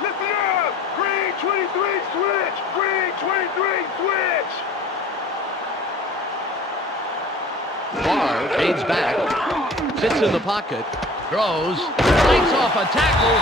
Listen up! Green 23 switch! Green 23 switch! Barr fades back. Sits in the pocket. Throws. Lights off a tackle.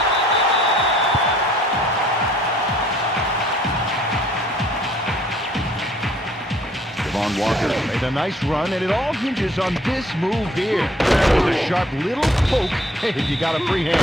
Devon Walker Made a nice run, and it all hinges on this move here. That was a sharp little poke. Hey, you got a free hand.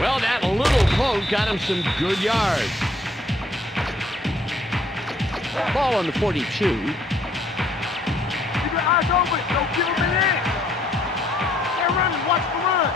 Well, that little poke got him some good yards. Ball on the 42. Keep your eyes open! Don't give them an inch! They're running! Watch the run!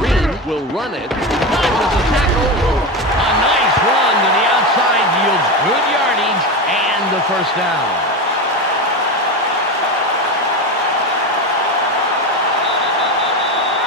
Green will run it. Dodges the tackle. A nice run to the outside yields good yardage and the first down.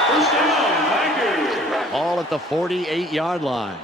First down, Packers. All at the 48-yard line.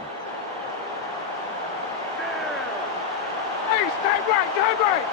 Hey, stay right! Stay right!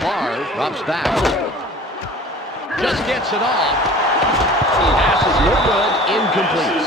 Barr drops back. Just gets it off. Pass is no good. Incomplete.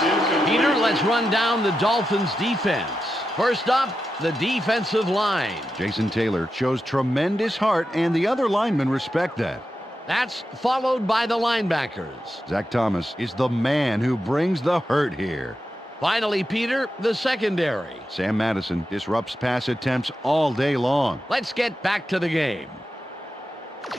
Peter, let's run down the Dolphins' defense. First up, the defensive line. Jason Taylor shows tremendous heart, and the other linemen respect that. That's followed by the linebackers. Zach Thomas is the man who brings the hurt here. Finally, Peter, the secondary. Sam Madison disrupts pass attempts all day long. Let's get back to the game.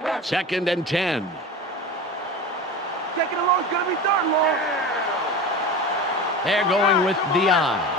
2nd and 10. Second and long is gonna be third and long! They're going with the eye.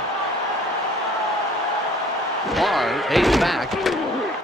Barr fades back.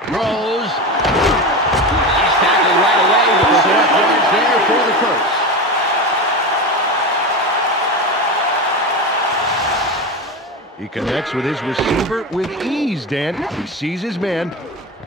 Throws. He's tackled right away with the left yards there for the first. He connects with his receiver with ease, Dan. He sees his man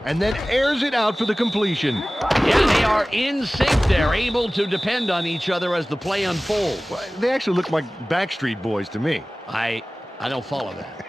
and then airs it out for the completion. Yeah, they are in sync. They're able to depend on each other as the play unfolds. Well, they actually look like Backstreet Boys to me. I don't follow that.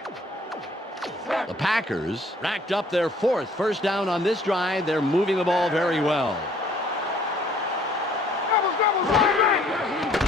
The Packers racked up their 4th first down on this drive. They're moving the ball very well.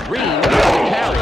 Green with the carry.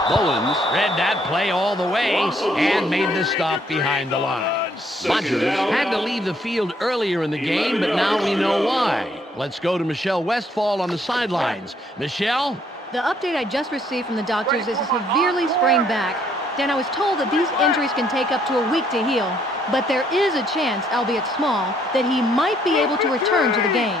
Bowens read that play all the way and made the stop behind the line. Rodgers had to leave the field earlier in the game, but now we know why. Let's go to Michelle Westfall on the sidelines. Michelle? The update I just received from the doctors is a severely sprained back. Dan, I was told that these injuries can take up to a week to heal, but there is a chance, albeit small, that he might be able to return to the game.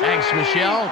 Thanks, Michelle.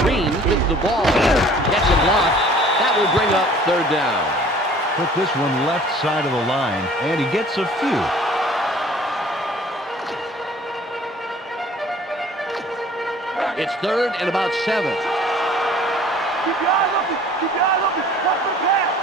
Green with the ball. Gets a block. That will bring up 3rd down. Put this one left side of the line, and he gets a few. It's 3rd and about 7. Keep your eyes open! Keep your eyes open! Watch for the pass!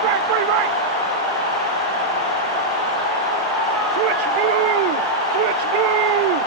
Right, free, right! Switch move! Switch move!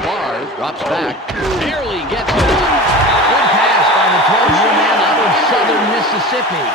Barr drops back. Barely gets it up. Good pass by the 12-year man out of Southern Mississippi.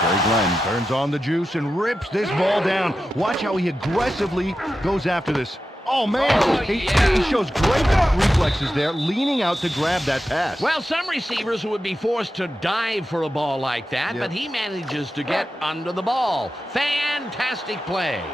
Terry Glenn turns on the juice and rips this ball down. Watch how he aggressively goes after this. Oh, man. He shows great reflexes there, leaning out to grab that pass. Well, some receivers would be forced to dive for a ball like that, but he manages to get under the ball. Fantastic play.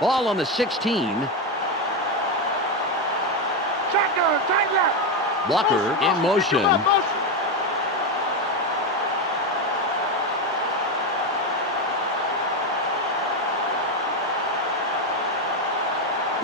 Ball on the 16. Shotgun, tight left! Walker in motion.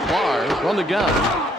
Barr from the gun.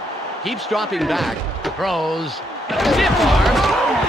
Keeps dropping back. Throws. Stiff arm.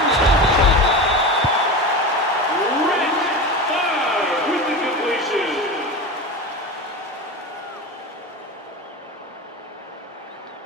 With the completion.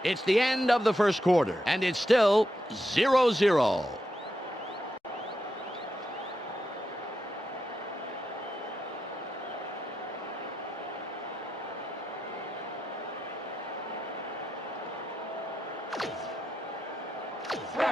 It's the end of the first quarter, and it's still 0-0.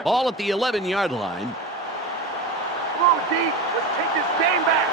Ball at the 11-yard line. Come on, D. Let's take this game back.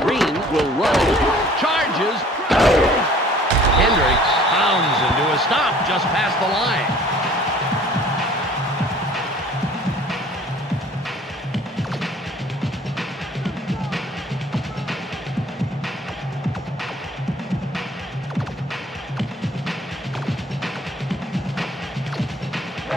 Green will roll. Charges. Hendricks pounds into a stop just past the line.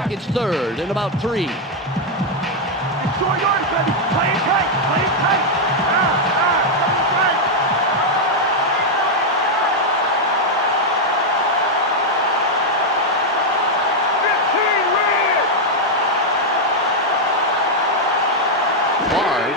It's third and about 3. It's 4 yards, baby. Play it tight. Play it tight.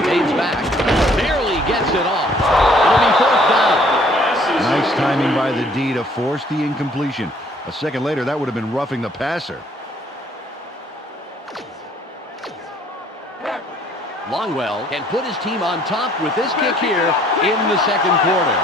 Fades back. Barely gets it off. It'll be 4th down. Nice timing by the D to force the incompletion. A second later, that would have been roughing the passer. Longwell can put his team on top with this kick here in the second quarter.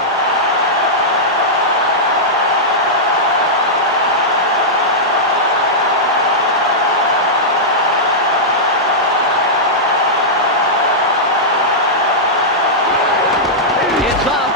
It's up.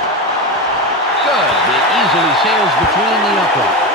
Good. It easily sails between the uprights.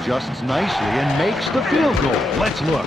Adjusts nicely and makes the field goal. Let's look.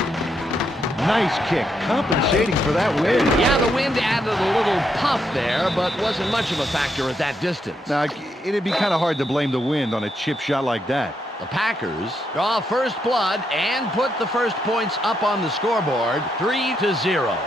Nice kick, compensating for that wind. Yeah, the wind added a little puff there, but wasn't much of a factor at that distance. Now, it'd be kind of hard to blame the wind on a chip shot like that. The Packers draw first blood and put the first points up on the scoreboard, 3-0.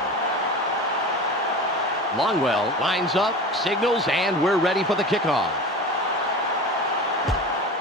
Longwell lines up, signals, and we're ready for the kickoff.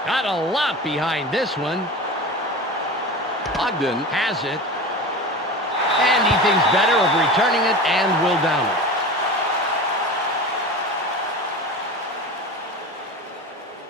Got a lot behind this one. Ogden has it. And he thinks better of returning it and will down it.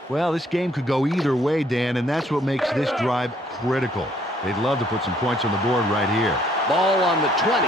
Well, this game could go either way, Dan, and that's what makes this drive critical. They'd love to put some points on the board right here. Ball on the 20.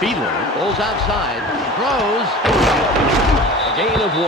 Fiedler pulls outside, throws, a gain of 1.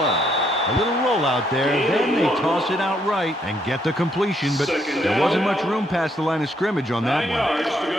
A little rollout there, then they toss it out right and get the completion, but there wasn't much room past the line of scrimmage on that 9 one. yards to go.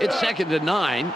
It's 2nd and 9.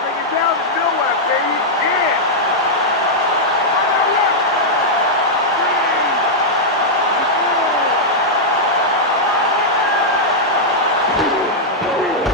Bring it down to nowhere, baby. Yeah.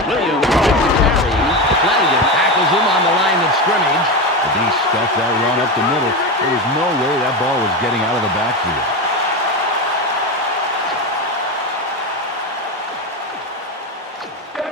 Williams with the carry. Flanagan tackles him on the line of scrimmage. The D stuffed that run up the middle. There was no way that ball was getting out of the backfield.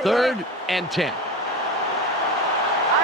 3rd and 10. Eyes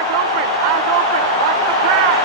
open. Eyes open. Watch the pass.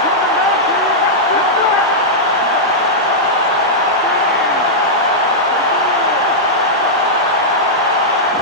To the left, team. To the left.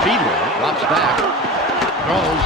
Fiedler drops back. Throws.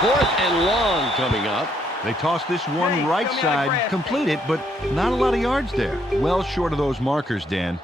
4th and long coming up. They tossed this one right side, complete it, but not a lot of yards there. Well short of those markers, Dan.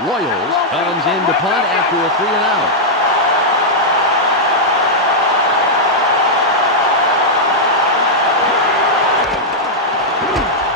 Royals comes in to punt after a 3-and-out.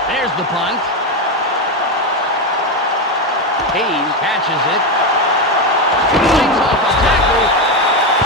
There's the punt. Hayes catches it. Fights off a tackle.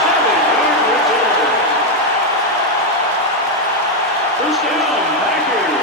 7-yard return. First down, Packers.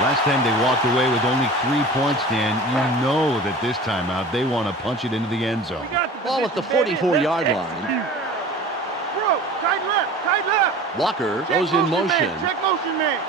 Last time they walked away with only 3 points, Dan. You know that this time out they want to punch it into the end zone. Ball at the 44-yard line. Bro, tight left, tight left. Walker Check goes in motion. Man, check motion, man.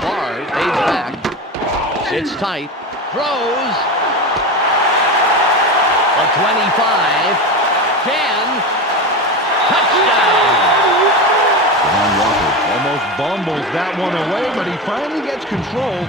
Barr fades back. Sits tight. Throws. A 25. 10. Touchdown. John Walker almost bumbles that one away, but he finally gets control.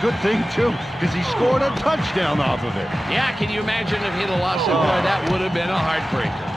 Good thing, too, because he scored a touchdown off of it. Yeah, can you imagine if he'd have lost it? Boy, that would have been a heartbreaker.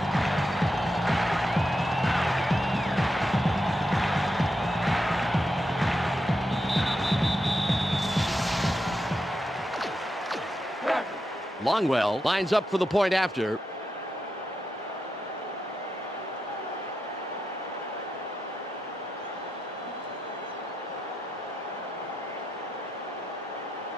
Longwell lines up for the point after.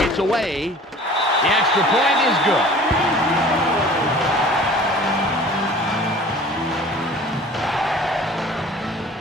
It's away. The extra point is good.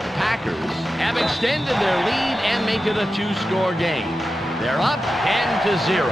The Packers have extended their lead and make it a 2-score game. They're up 10-0.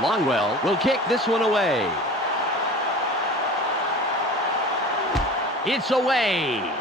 Longwell will kick this one away. It's away.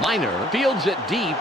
Minor fields it deep.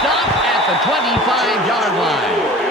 Stop at the 25-yard line.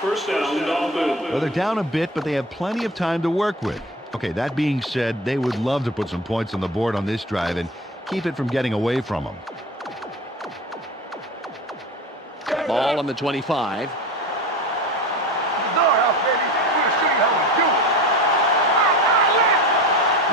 First down, Dolphins. Well, they're down a bit, but they have plenty of time to work with. Okay, that being said, they would love to put some points on the board on this drive and keep it from getting away from them. Ball on the 25.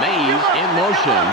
Mays in motion.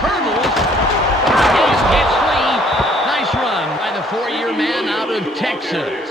Hurdles. Gets free. Nice run by the 4-year man out of Texas.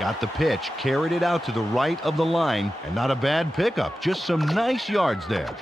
Got the pitch, carried it out to the right of the line, and not a bad pickup. Just some nice yards there.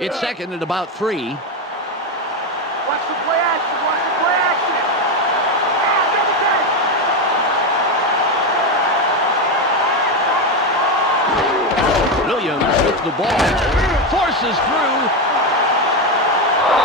It's second and about 3. Watch the play action. Watch the play action. Williams with the ball. Forces through.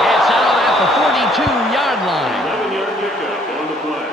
It's out at the 42-yard line. 11-yard pickup on the play.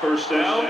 First down.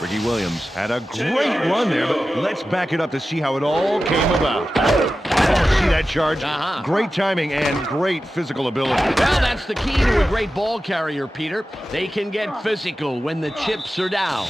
Ricky Williams had a great run there, but let's back it up to see how it all came about. Oh, see that charge? Great timing and great physical ability. Well, that's the key to a great ball carrier, Peter. They can get physical when the chips are down.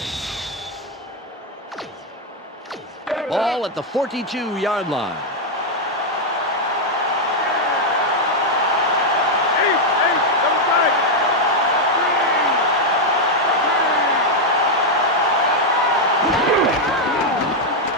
Ball at the 42-yard line.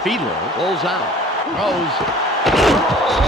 Fiedler rolls out. Throws.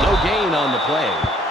No gain on the play.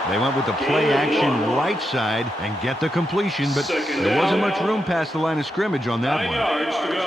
They went with the play action right side and get the completion, but there wasn't much room past the line of scrimmage on that 9 one. yards to go.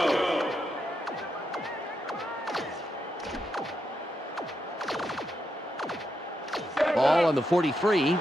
Ball on the 43.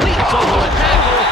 Leaps over the tackle.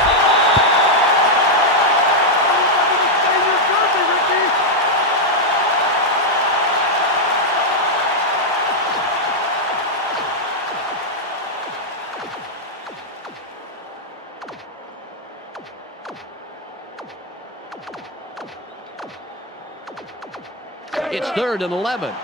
It's third and 11.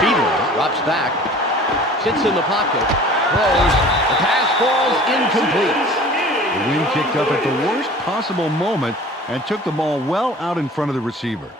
Fiedler drops back, sits in the pocket, throws. The pass falls incomplete. The wind kicked up at the worst possible moment and took the ball well out in front of the receiver.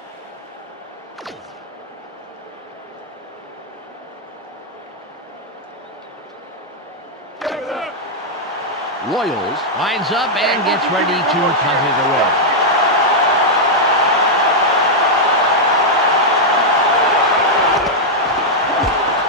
Royals lines up and gets ready to punt it away.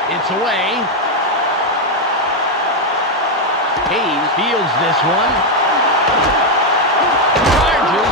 It's away. Hayes fields this one. Charges.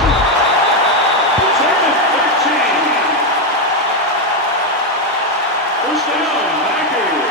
First down, Packers.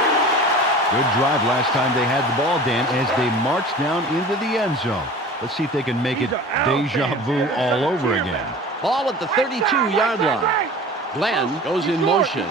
Good drive last time they had the ball, Dan, as they march down into the end zone. Let's see if they can make it deja vu all over again. Ball at the 32-yard line. Glenn goes in motion.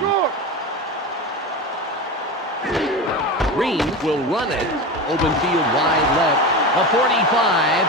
Green will run it. Open field wide left. A 45.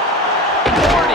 40.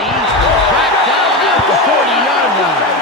Tracked down at the 40-yard line.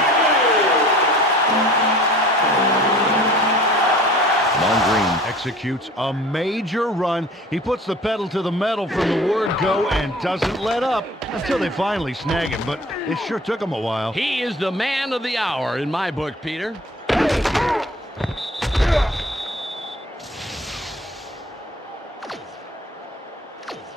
Green executes a major run. He puts the pedal to the metal from the word go and doesn't let up until they finally snag him, but it sure took him a while. He is the man of the hour in my book, Peter.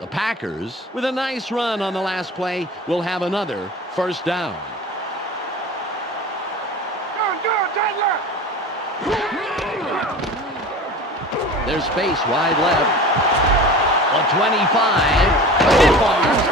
The Packers, with a nice run on the last play, will have another first down. There's space wide left. A 25. Stiff arms.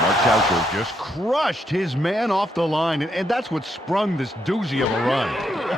Mark Tauscher just crushed his man off the line, and that's what sprung this doozy of a run.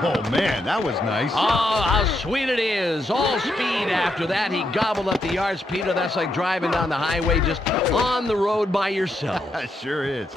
Oh, man, that was nice. Oh, how sweet it is. All speed after that. He gobbled up the yards, Peter. That's like driving down the highway just on the road by yourself. Sure is.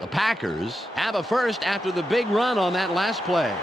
The Packers have a first after the big run on that last play.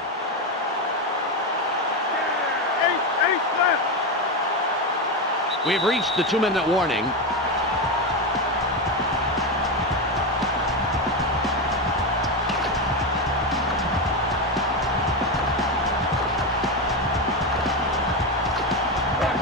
We've reached the 2-minute warning.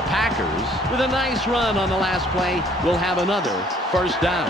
The Packers, with a nice run on the last play, will have another first down.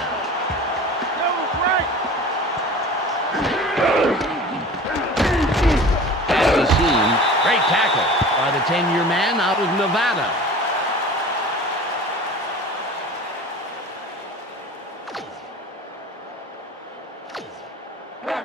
At the scene, great tackle by the 10-year man out of Nevada.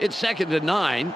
It's 2nd and 9.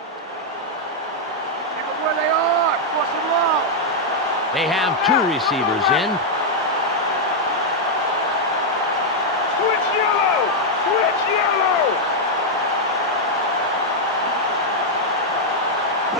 They have 2 receivers in. Switch yellow! Switch yellow!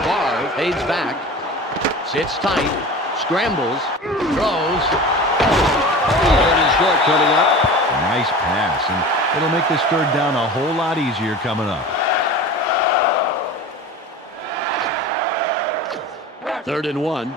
Barr fades back, sits tight, scrambles, throws. 3rd and short coming up. Nice pass, and it'll make this 3rd down a whole lot easier coming up. 3rd and 1.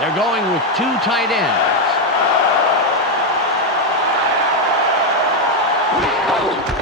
They're going with 2 tight ends.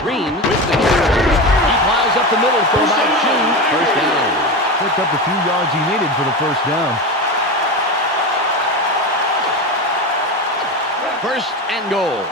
Green with the carry. He plows up the middle for about 2. First down. Picked up the few yards he needed for the first down. 1st and goal.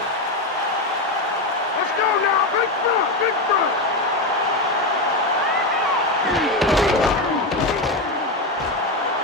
Let's go now! Big front! Big front!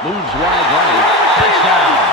Moves wide right. Touchdown.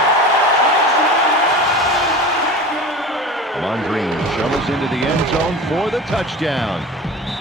Green shovels into the end zone for the touchdown.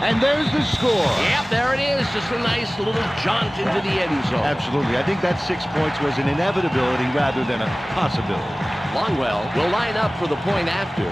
And there's the score. Yep, there it is. Just a nice little jaunt into the end zone. Absolutely. I think that 6 points was an inevitability rather than a possibility. Longwell will line up for the point after.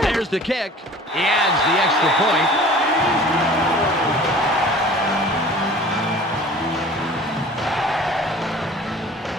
There's the kick. He adds the extra point.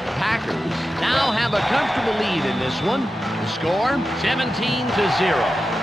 The Packers now have a comfortable lead in this one. The score, 17-0.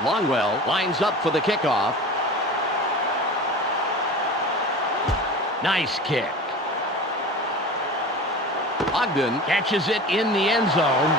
Longwell lines up for the kickoff. Nice kick. Ogden catches it in the end zone.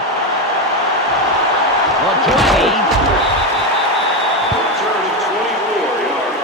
The 20. Return to 24 yards.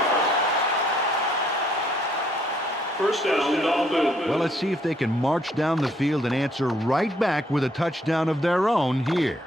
First down, Dolphins. Well, let's see if they can march down the field and answer right back with a touchdown of their own here.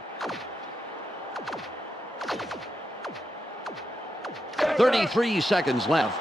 33 seconds left.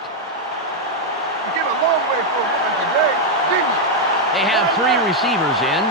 You get a long way from one today. They have 3 receivers in.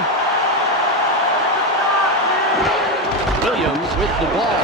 Williams with the ball.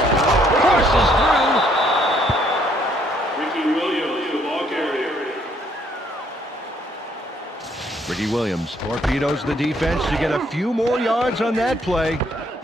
Forces through. Ricky Williams, the ball carrier. Ricky Williams torpedoes the defense to get a few more yards on that play.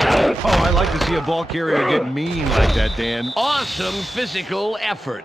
Oh, I like to see a ball carrier get mean like that, Dan. Awesome physical effort.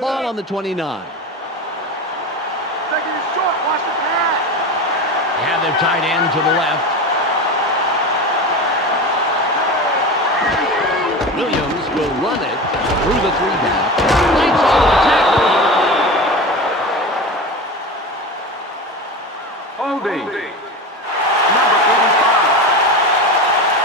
Ball on the 29. Taking it short. Watch the pass. They have their tight end to the left. Williams will run it through the 3-back. Lights on the tackle. Holding. Number 85.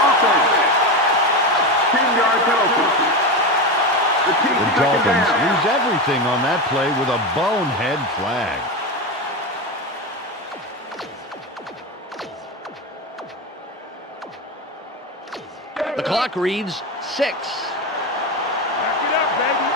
Offense. 10-yard penalty. The Dolphins lose everything on that play with a bonehead flag. The clock reads 6. Back it up, baby.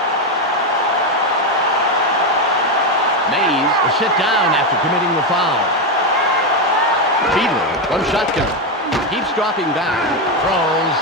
Mays will sit down after committing the foul. Fiedler from shotgun. Keeps dropping back. Throws.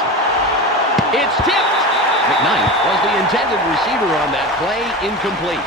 It's tipped. McKnight was the intended receiver on that play. Incomplete.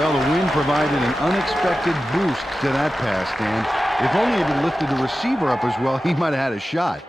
Well, the wind provided an unexpected boost to that pass, Dan. If only it had lifted the receiver up as well, he might have had a shot.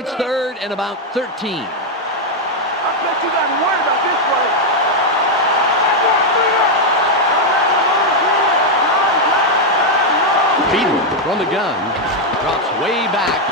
It's 3rd and about 13. I bet you got to worry about this play. Fiedler from the gun. Drops way back.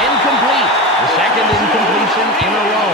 Incomplete. The second incompletion in a row.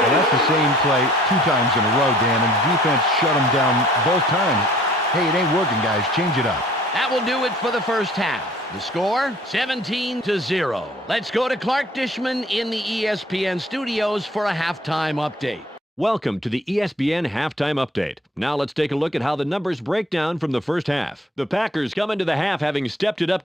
Well, that's the same play 2 times in a row, Dan, and the defense shut him down both times. Hey, it ain't working, guys. Change it up. That will do it for the first half. The score, 17-0. Let's go to Clark Dishman in the ESPN studios for a halftime update. Welcome to the ESPN Halftime Update. Now let's take a look at how the numbers break down from the first half. The Packers come into the half having stepped it up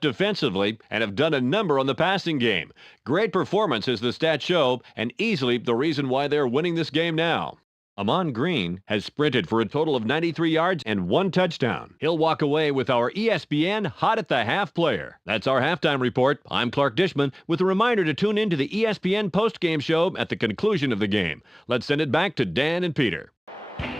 defensively and have done a number on the passing game. Great performance as the stats show, and easily the reason why they're winning this game now. Amon Green has sprinted for a total of 93 yards and 1 touchdown. He'll walk away with our ESPN Hot at the Half player. That's our halftime report. I'm Clark Dishman with a reminder to tune in to the ESPN postgame show at the conclusion of the game. Let's send it back to Dan and Peter. Murray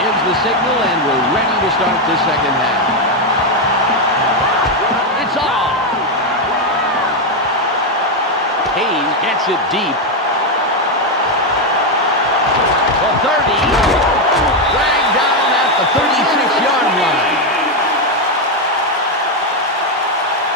gives the signal and we're ready to start the second half. It's off. Hayes gets it deep. The 30. Dragged down at the 36-yard line.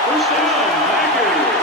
First down, Packers.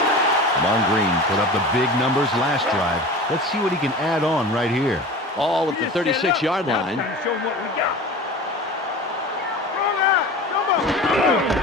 Amon Green put up the big numbers last drive. Let's see what he can add on right here. All at the 36-yard line. Show what we got.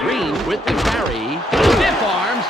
Green with the carry. Stiff arms.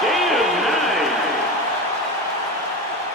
Gain of 9.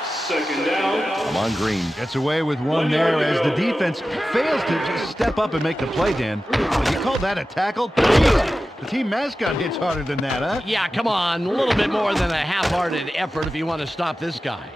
Second down. Amon Green gets away with one there as the defense fails to just step up and make the play, Dan. You call that a tackle? The team mascot hits harder than that, huh? Yeah, come on. A little bit more than a half-hearted effort if you want to stop this guy.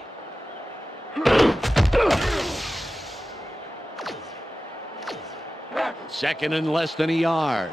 Second and less than a yard.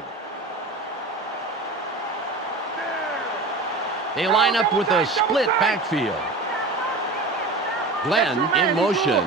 They line up with a split backfield. Glenn in motion.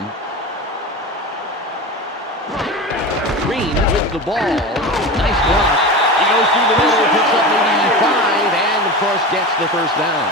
Green with the ball. Nice block. He goes through the middle, picks up maybe 5, and of course gets the first down.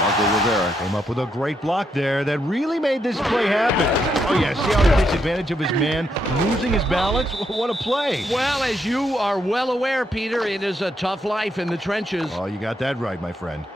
Marco Rivera Came up with a great block there that really made this play happen. Oh, yeah, see how he takes advantage of his man losing his balance? What a play. Well, as you are well aware, Peter, it is a tough life in the trenches. Oh, you got that right, my friend.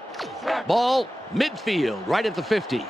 Ball midfield, right at the 50.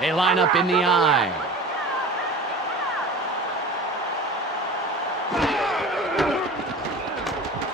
They line up in the eye.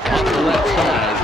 Up the left side.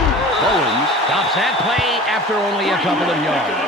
Owens stops that play after only a couple of yards.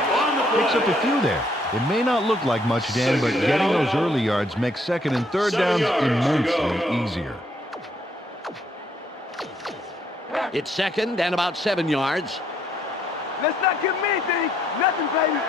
Picks up a few there. It may not look like much, Dan, but getting those early yards makes second and third downs immensely easier. It's second and about 7 yards. Let's not give me anything. Nothing, baby.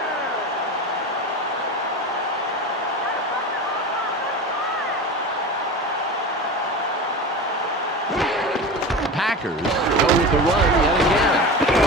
Packers go with the run yet again.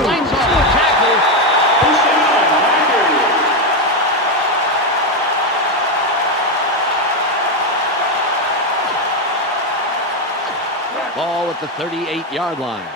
Lines off the tackle. First down, Packers. Ball at the 38-yard line.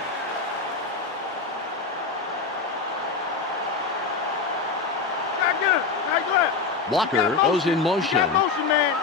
Back up. Back up. Walker goes in motion. You got motion, man.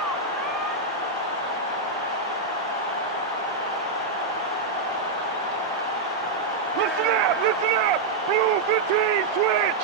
Listen up. Listen up. Blue 15, switch.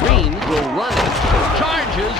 Green will run it. Charges.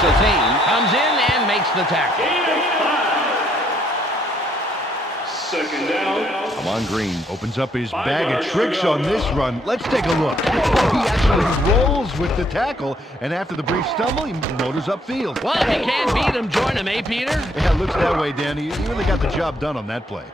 Sertain comes in and makes the tackle. Gain of 5. Second down. Come on, Green. Opens up his bag of tricks on this run. Let's take a look. He actually rolls with the tackle, and after the brief stumble, he motors upfield. Well, if you can't beat him, join him, eh, Peter? Yeah, it looks that way, Danny. He really got the job done on that play.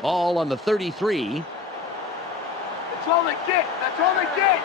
Ball on the 33. That's all they get. That's all they get.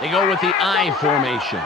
They go with the I formation.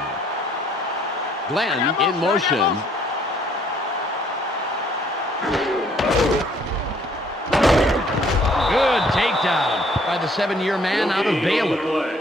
Glenn in motion. Good takedown by the 7-year man out of Baylor.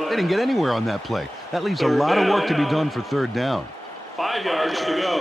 They didn't get anywhere on that play. That leaves a lot of work to be done for third down. 5 yards to go.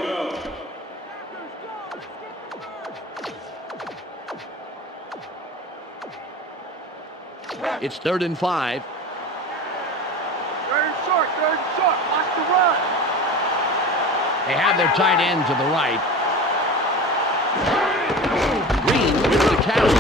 It's 3rd and 5. Third and short. Third and short. Watch the run. They have their tight end to the right. Green with the carry.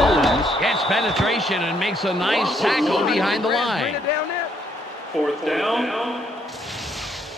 Owens gets penetration and makes a nice tackle behind the line. 4th down.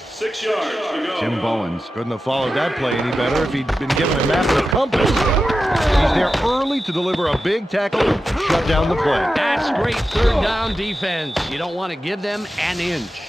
6 yards to go. Jim Bowens couldn't have followed that play any better if he'd been given a map and a compass. He's there early to deliver a big tackle and shut down the play. That's great third down defense. You don't want to give them an inch.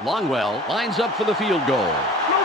Longwell lines up for the field goal. Go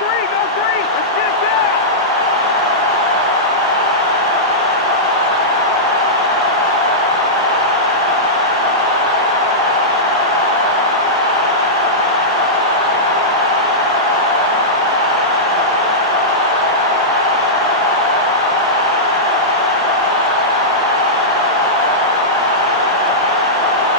three. Go three. Let's get it back.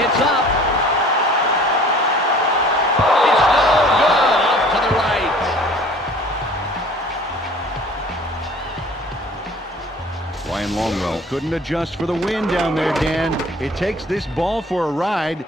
It's up. It's no good. Off to the right. Ryan Longwell couldn't adjust for the wind down there, Dan. It takes this ball for a ride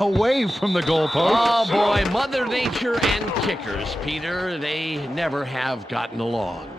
away from the goalpost. Oh, boy, Mother Nature and kickers, Peter, they never have gotten along.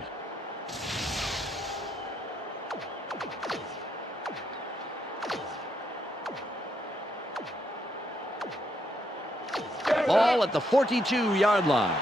Ball at the 42-yard line.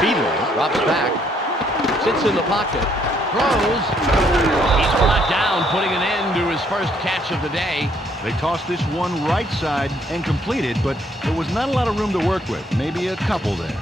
Peter drops back, sits in the pocket, throws. He's brought down, putting an end to his first catch of the day. They tossed this one right side and completed, but there was not a lot of room to work with. Maybe a couple there.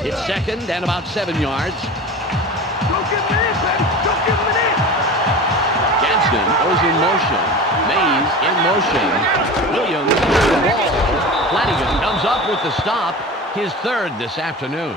It's second and about 7 yards. Don't give him an inch, baby. Don't give him an inch. Gadsden goes in motion. Mays in motion. Williams with the ball. Flanagan comes up with the stop. His third this afternoon.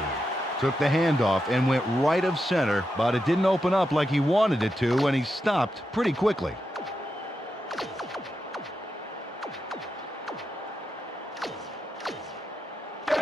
Took the handoff and went right of center, but it didn't open up like he wanted it to, and he stopped pretty quickly.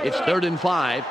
It's 3rd and 5.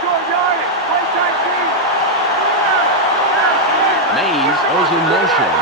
Short yardage. Play tight, team. Mays goes in motion.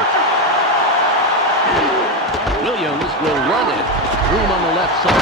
Williams will run it. Room on the left side.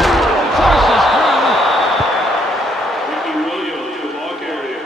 Forces through. Ricky Williams to the ball carrier.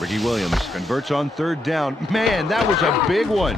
Ricky Williams converts on 3rd down. Man, that was a big one.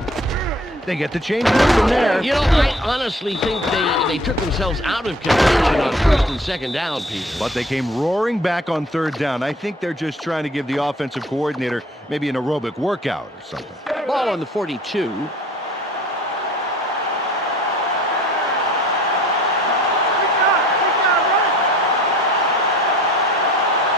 They get the change from there. You know, I honestly think they took themselves out of contention on 1st and 2nd down, Peter. But they came roaring back on 3rd down. I think they're just trying to give the offensive coordinator maybe an aerobic workout or something. Ball on the 42.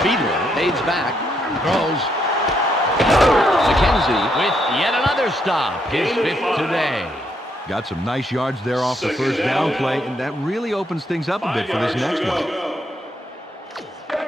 Fiedler fades back, throws. McKenzie with yet another stop. His 5th today. Got some nice yards there off the 1st down play, and that really opens things up a bit for this next one.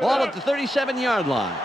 Ball at the 37-yard line.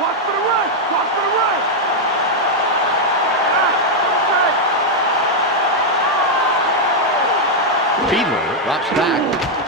Watch for the run. Watch for the run. Fiedler drops back,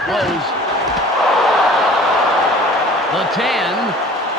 throws. The 10.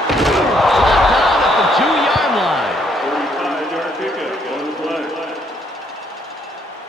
Brought down at the 2-yard line. 45-yard pickup on the play.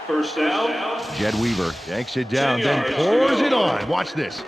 First down. Jed Weaver takes it down, then pours it on. Watch this.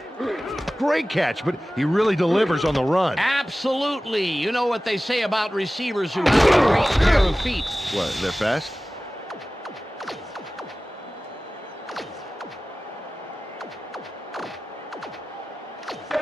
Great catch, but he really delivers on the run. Absolutely. You know what they say about receivers who have a great pair of feet. What, they're fast?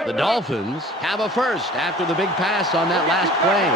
The Dolphins have a first after the big pass on that last play.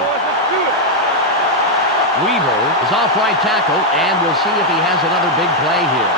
Weaver is off right tackle, and we'll see if he has another big play here.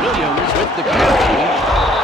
Williams with the carry.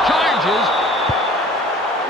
Charges.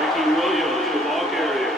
Ricky Williams to the ball carrier.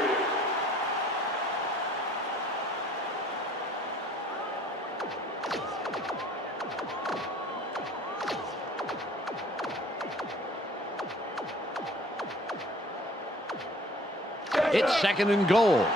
It's 2nd and goal.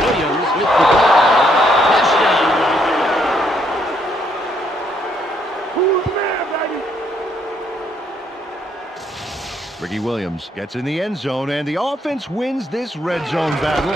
Williams with the ball. Touchdown. Who's there, baby? Ricky Williams gets in the end zone, and the offense wins this red zone battle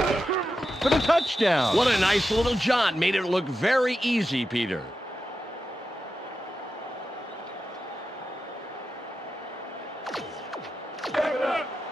for the touchdown. What a nice little jaunt. Made it look very easy, Peter.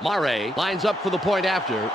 Mare lines up for the point after.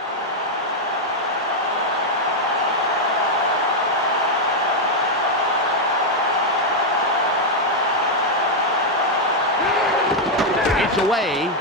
It's away.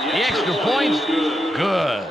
The extra point's good.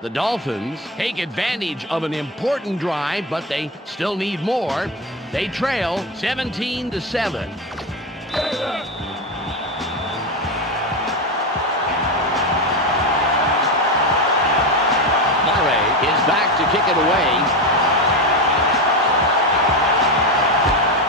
The Dolphins take advantage of an important drive, but they still need more. They trail 17-7. Mare is back to kick it away.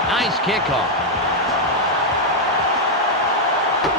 Nice kickoff.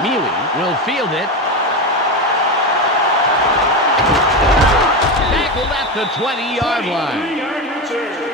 Mealy will field it. Tackled at the 20-yard line. 3-yard return.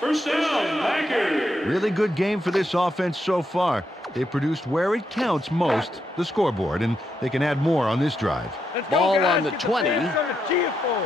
First down, Packers. Really good game for this offense so far. They produced where it counts most, the scoreboard, and they can add more on this drive. Let's Ball go, guys. on the Get 20. fans something to cheer for.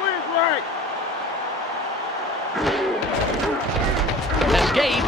Where's right? Escapes.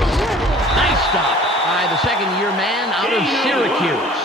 Nice stop by the second-year man out of Syracuse.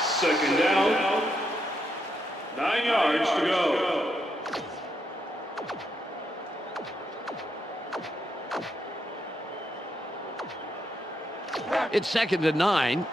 Second down. 9 yards to go. It's 2nd and 9.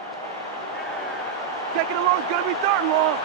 Taking it long is going to be 3rd and long.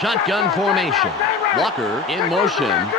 Shotgun formation. Walker in motion.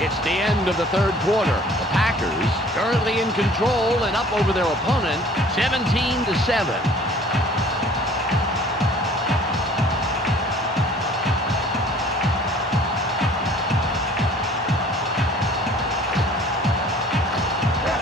It's the end of the 3rd quarter. The Packers currently in control and up over their opponent, 17-7.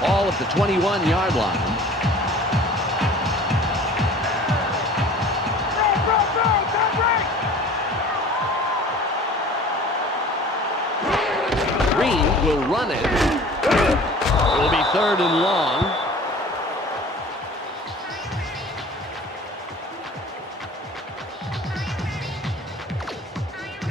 Ball at the 21-yard line. Green will run it. It'll be 3rd and long.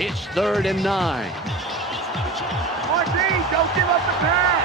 It's 3rd and 9. Don't give up the pass.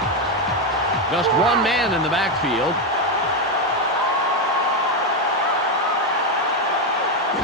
Just one man in the backfield.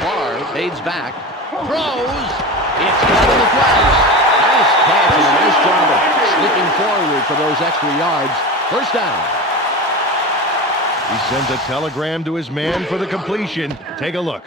Barr fades back. Throws. It's got in the flash. Nice catch and a nice job of slipping forward for those extra yards. 1st down. He sends a telegram to his man for the completion. Take a look.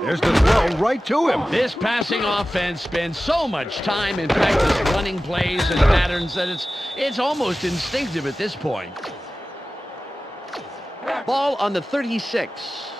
There's the throw right to him. This passing offense spends so much time in practice running plays and patterns that it's almost instinctive at this point. Ball on the 36.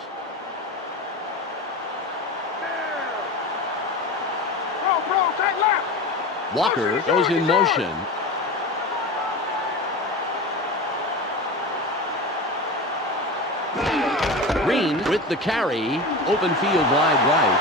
Walker goes in motion. Green with the carry. Open field wide right.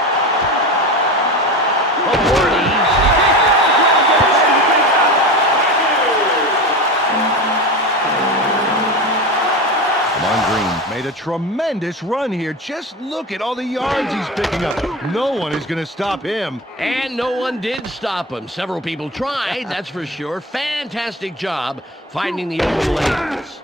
Green made a tremendous run here. Just look at all the yards he's picking up. No one is going to stop him. And no one did stop him. Several people tried, that's for sure. Fantastic job finding the open lanes.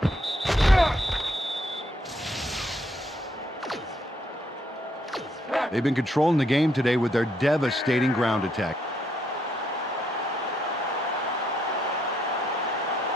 They've been controlling the game today with their devastating ground attack.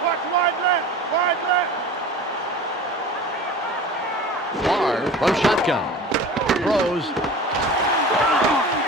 Watch wide left. Wide left. Barr from shotgun. Throws.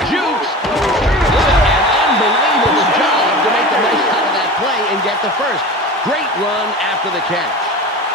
Jukes. An unbelievable job to make the most out of that play and get the first. Great run after the catch.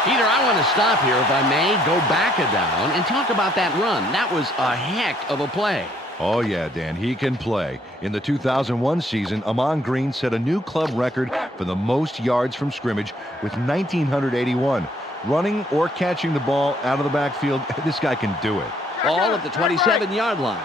Peter, I want to stop here, if I may, go back a down and talk about that run. That was a heck of a play. Oh, yeah, Dan, he can play. In the 2001 season, Amon Green set a new club record for the most yards from scrimmage with 1,981. Running or catching the ball out of the backfield, this guy can do it. Ball at the 27-yard line.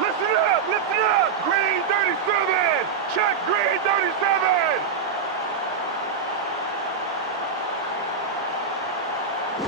Listen up, listen up. Green 37. Check Green 37.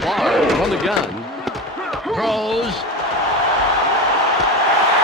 Barr from the gun. Throws.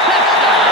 Touchdown!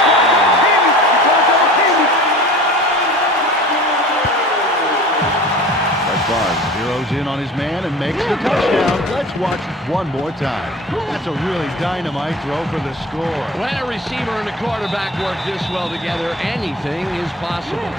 Brett Favre zeroes in on his man and makes the touchdown. Let's watch one more time. That's a really dynamite throw for the score. When a receiver and a quarterback work this well together, anything is possible.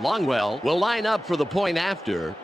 Longwell will line up for the point after.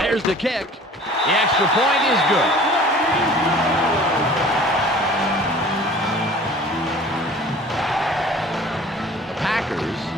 There's the kick. The extra point is good.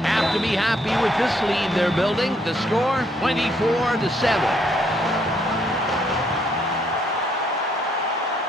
Have to be happy with this lead they're building. The score, 24-7.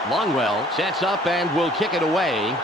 Longwell sets up and will kick it away.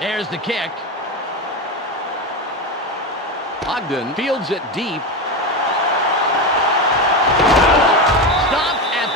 There's the kick. Ogden fields it deep.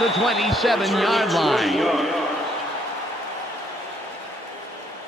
the 27-yard line.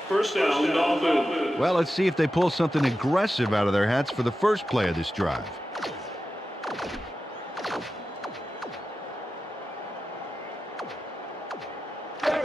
First down, Dolphins. Well, let's see if they pull something aggressive out of their hats for the first play of this drive.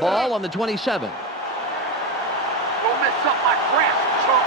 Ball on the 27. Don't mess up my grass, chump.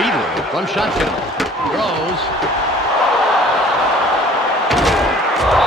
Fiedler from shotgun. Throws.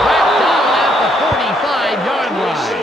Wrapped down at the 45-yard line.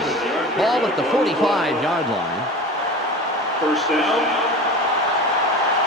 Ball at the 45-yard line. First down.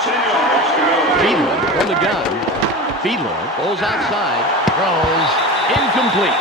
10 yards to go. Fiedler from the gun. Fiedler pulls outside. Throws. Incomplete.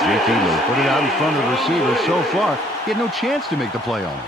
Jay Fiedler put it out in front of the receiver. So far, he had no chance to make the play on it.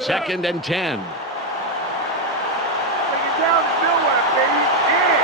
Second and 10. Take it down to nowhere, baby. Yeah.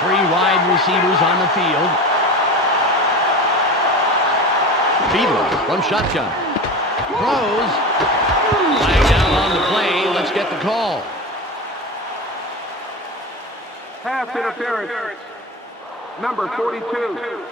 3 wide receivers on the field. Fiedler from shotgun. Throws. Flag down on the play. Let's get the call. Pass interference. Number 42.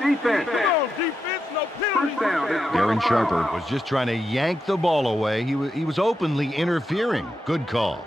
Defense. No defense, no penalty. First down. Darren Sharper was just trying to yank the ball away. He was openly interfering. Good call.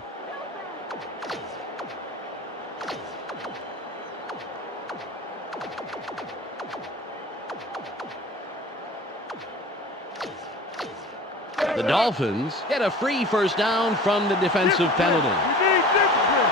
The Dolphins get a free first down from the defensive penalty. We need discipline.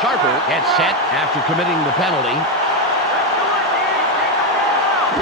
Sharper gets set after committing the penalty.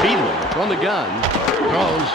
Fiedler from the gun. Throws.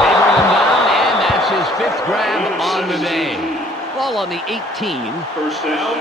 They bring him down, and that's his 5th grab on the day. Ball on the 18. First down.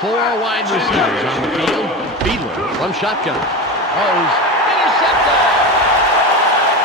4 wide receivers on the field. Fiedler from shotgun. Throws. Intercepted.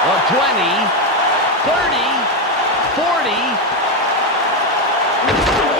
The 20, 30, 40,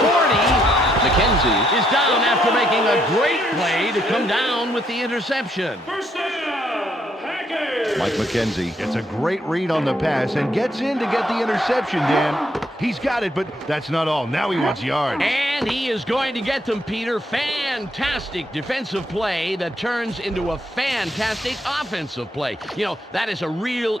40. McKenzie is down after making a great play to come down with the interception. First down. Packers. Mike McKenzie gets a great read on the pass and gets in to get the interception, Dan. He's got it, but that's not all. Now he wants yards. And he is going to get them, Peter. Fantastic defensive play that turns into a fantastic offensive play. You know, that is a real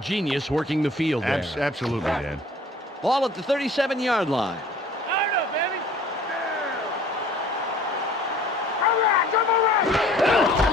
genius working the field there. Absolutely, Dan. Ball at the 37-yard line.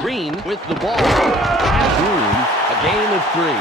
Green with the ball. And Boone, a gain of 3.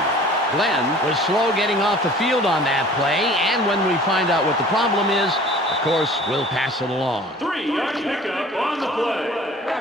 Glenn was slow getting off the field on that play, and when we find out what the problem is, of course, we'll pass it along. 3-yard pickup on the play.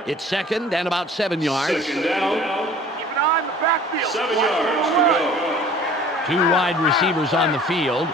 It's second and about 7 yards. Second down. Keep an eye on the backfield. 7 yards to go. 2 wide receivers on the field.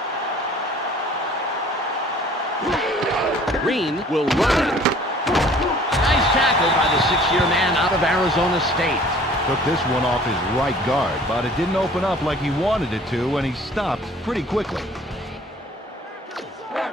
Green will run it. Nice tackle by the 6-year man out of Arizona State. Took this one off his right guard, but it didn't open up like he wanted it to, and he stopped pretty quickly.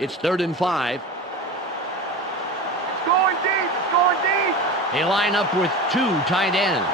It's 3rd and 5. It's going deep. It's going deep. They line up with 2 tight ends.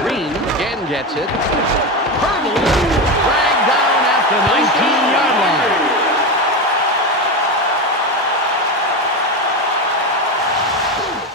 Green again gets it. Hurdle. Dragged down at the 19-yard line.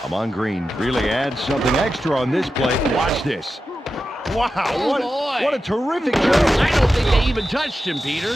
Amon Green really adds something extra on this play. Watch this. Wow, Oh, boy. what a terrific job. I don't think they even touched him, Peter.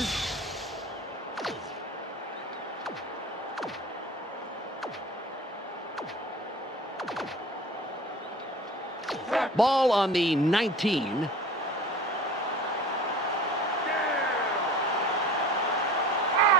Ball on the 19.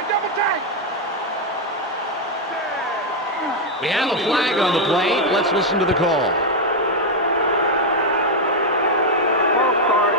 Double take. We have a flag on the play. Let's listen to the call. False start.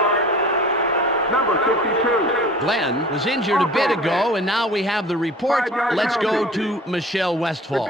Number 52. Glenn was injured a bit ago, and now we have the report. Let's go to Michelle Westfall.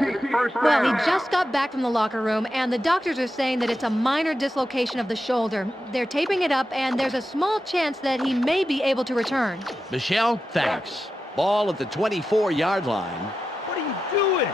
Well, he just got back from the locker room, and the doctors are saying that it's a minor dislocation of the shoulder. They're taping it up, and there's a small chance that he may be able to return. Michelle, thanks. Ball at the 24-yard line. What are you doing?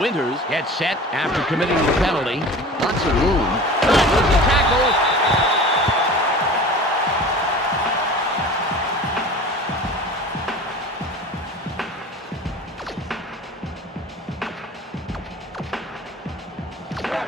Winters gets set after committing the penalty. Lots of room. That was the tackle.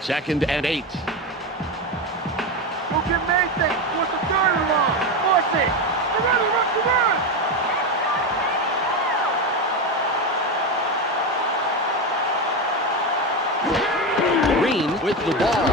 Second and 8. Go get Mason. What's the third and long? Force it. Come on, come on. Green with the ball.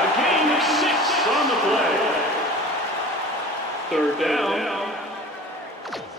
A gain of 6 on the play. Third down.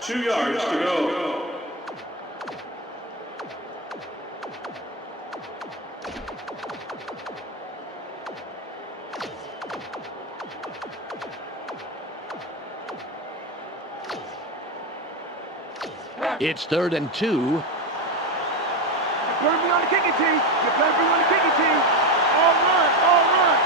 2 yards to go. It's 3rd and 2. You're putting me on the kicking team. You're putting me on the kicking team. All run, all run.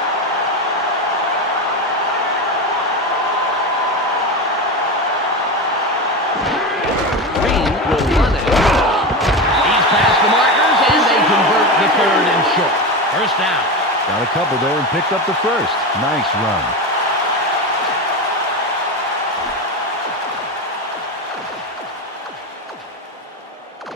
Green will run it. He's past the markers, and they convert the 3rd and short. First down. Got a couple there and picked up the first. Nice run.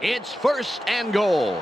It's 1st and goal.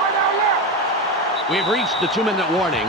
Right out left. We've reached the 2-minute warning.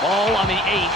Ball on the 8.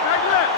Back left.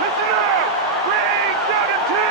Listen up. Ring 17.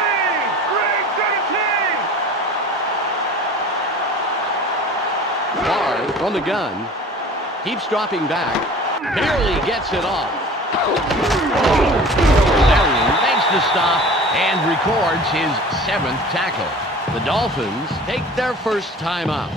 Ring 17. Barr from the gun. Keeps dropping back. Barely gets it off. Marion makes the stop and records his 7th tackle. The Dolphins take their first timeout.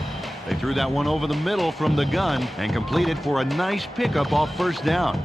They threw that one over the middle from the gun and completed for a nice pickup off first down.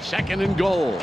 Second and goal.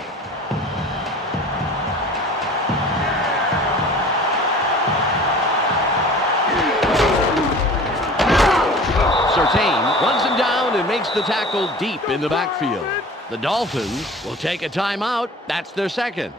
Surtain runs him down and makes the tackle deep in the backfield. The Dolphins will take a timeout. That's their second.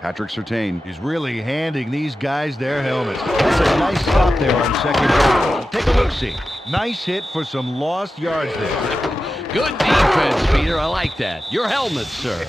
Patrick Surtain is really handing these guys their helmets. That's a nice stop there on second down. Take a look-see. Nice hit for some lost yards there. Good defense, Peter. I like that. Your helmet, sir.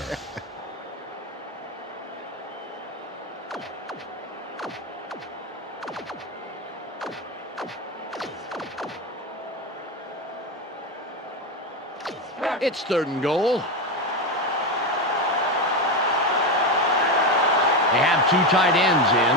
It's 3rd and goal. They have 2 tight ends in.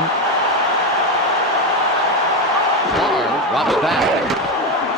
Barr drops back.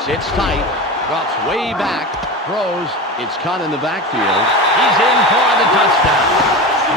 Sits tight. Drops way back. Throws. It's caught in the backfield. He's in for the touchdown.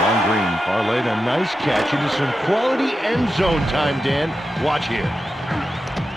Long Green parlayed a nice catch into some quality end zone time, Dan. Watch here.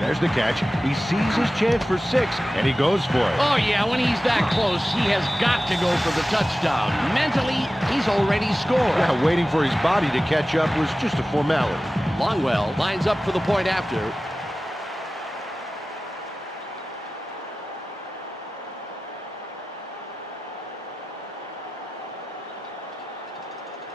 There's the catch. He sees his chance for 6, and he goes for it. Oh, yeah, when he's that close, he has got to go for the touchdown. Mentally, he's already scored. Yeah, waiting for his body to catch up was just a formality. Longwell lines up for the point after.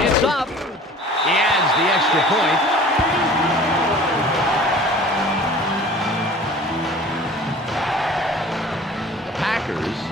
It's up. He adds the extra point.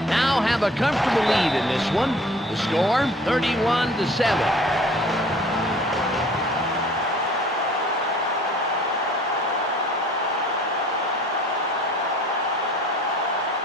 Now have a comfortable lead in this one. The score, 31-7.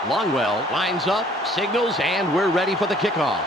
Longwell lines up, signals, and we're ready for the kickoff.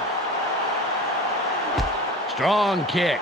Strong kick.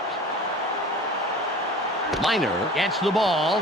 Minor gets the ball.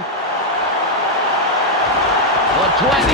The 20, 25,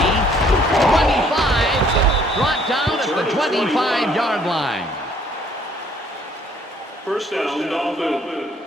brought down at the 25-yard line. First down, Dolphins.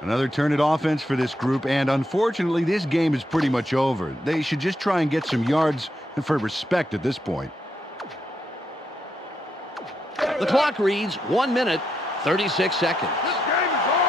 Another turn at offense for this group, and unfortunately, this game is pretty much over. They should just try and get some yards for respect at this point. The clock reads 1 minute, 36 seconds. This game is on.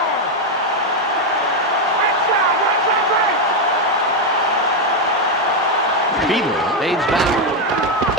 Fiedler fades back.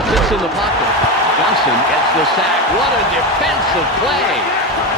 Sits in the pocket. Johnson gets the sack. What a defensive play.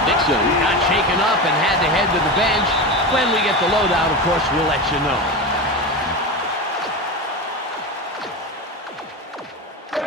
Dixon got shaken up and had to head to the bench. When we get the loadout, of course, we'll let you know.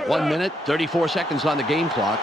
1 minute, 34 seconds on the game clock.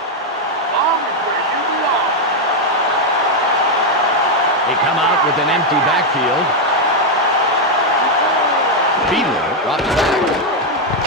They come out with an empty backfield. Fiedler drops back.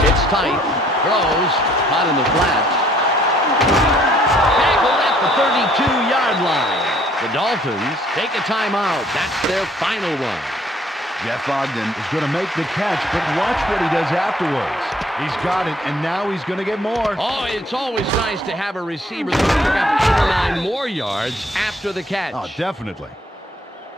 Sits tight. Throws. Caught in the flats. Tackled at the 32-yard line. The Dolphins take a timeout. That's their final one. Jeff Ogden is going to make the catch, but watch what he does afterwards. He's got it, and now he's going to get more. Oh, it's always nice to have a receiver that can pick up 8 or 9 more yards after the catch. Oh, definitely.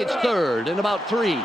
It's 3rd and about 3. Doing the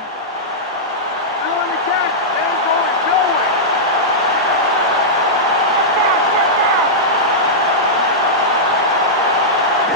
catch. They're going nowhere.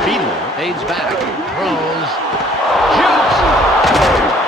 Fiedler fades back, throws, shoots.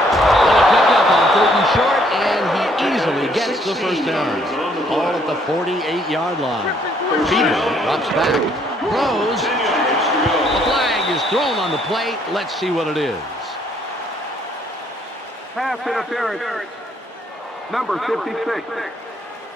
And a pickup on 3rd and short, and he easily gets the first down. All at the 48-yard line. Fiedler drops back, throws. A flag is thrown on the play. Let's see what it is. Pass interference. Number 56.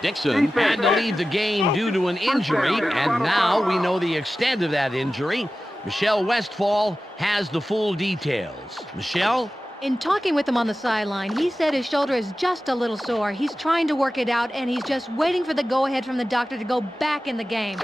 Dixon had to leave the game due to an injury, and now we know the extent of that injury. Michelle Westfall has the full details. Michelle? In talking with him on the sideline, he said his shoulder is just a little sore. He's trying to work it out, and he's just waiting for the go-ahead from the doctor to go back in the game.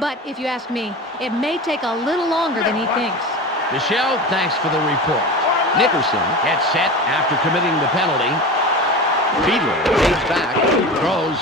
But if you ask me, it may take a little longer than he thinks. Michelle, thanks for the report. Nickerson gets set after committing the penalty. Fiedler fades back, throws,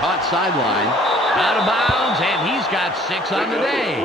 caught sideline, out of bounds, and he's got 6 on the day.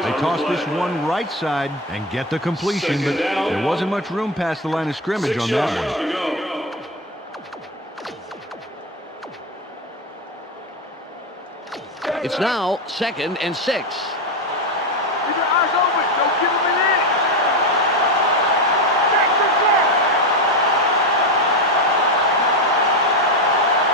They toss this one right side and get the completion, but there wasn't much room past the line of scrimmage on that one. It's now 2nd and 6. Keep your eyes open. Don't give him an inch.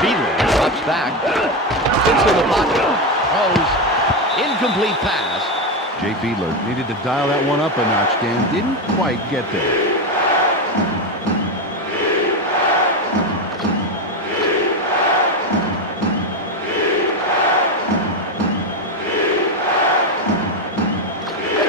Fiedler drops back, sits in the pocket, throws, incomplete pass. Jay Fiedler needed to dial that one up a notch, Dan. Didn't quite get there.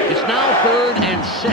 It's now 3rd and 6.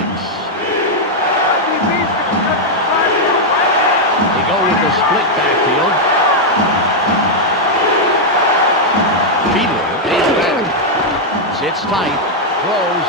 They go with the split backfield. Fiedler pays back, sits tight, throws,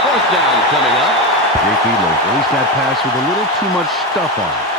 4th down coming up. Jay Fiedler released that pass with a little too much stuff on it.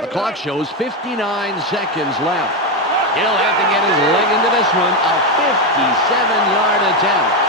The clock shows 59 seconds left. He'll have to get his leg into this one. A 57-yard attempt.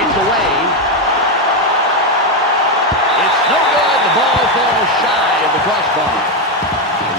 It's away. It's no good. The ball falls shy of the crossbar.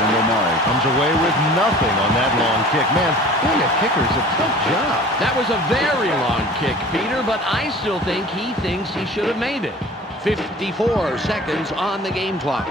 Lingo Murray comes away with nothing on that long kick. Man, being a kicker is a tough job. That was a very long kick, Peter, but I still think he thinks he should have made it. 54 seconds on the game clock.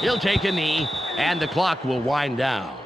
He'll take a knee, and the clock will wind down.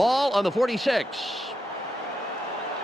Ball on the 46.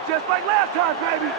Just like last time, baby.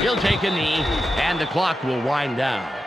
He'll take a knee, and the clock will wind down.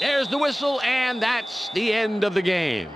There's the whistle, and that's the end of the game.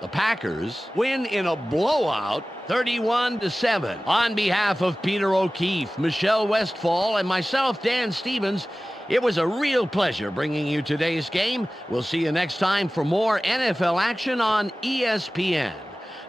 The Packers win in a blowout, 31-7. On behalf of Peter O'Keefe, Michelle Westfall, and myself, Dan Stevens, it was a real pleasure bringing you today's game. We'll see you next time for more NFL action on ESPN.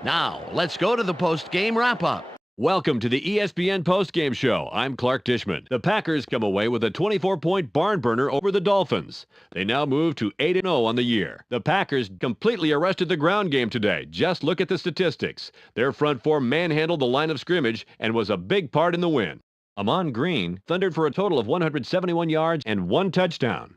Now, let's go to the post-game wrap-up. Welcome to the ESPN postgame show. I'm Clark Dishman. The Packers come away with a 24-point barn burner over the Dolphins. They now move to 8-0 on the year. The Packers completely arrested the ground game today. Just look at the statistics. Their front four manhandled the line of scrimmage and was a big part in the win. Amon Green thundered for a total of 171 yards and 1 touchdown.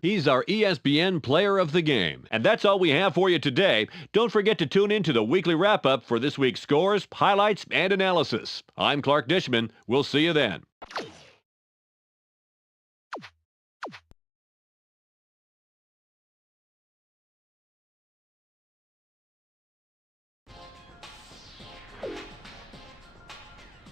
He's our ESPN player of the game. And that's all we have for you today. Don't forget to tune in to the weekly wrap-up for this week's scores, highlights, and analysis. I'm Clark Dishman. We'll see you then.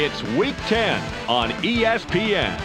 It's Week 10 on ESPN.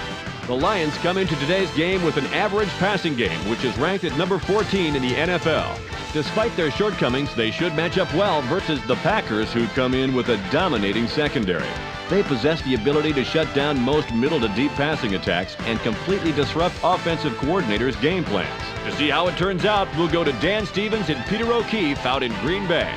The Lions come into today's game with an average passing game, which is ranked at number 14 in the NFL. Despite their shortcomings, they should match up well versus the Packers, who come in with a dominating secondary. They possess the ability to shut down most middle to deep passing attacks and completely disrupt offensive coordinators' game plans. To see how it turns out, we'll go to Dan Stevens and Peter O'Keefe out in Green Bay.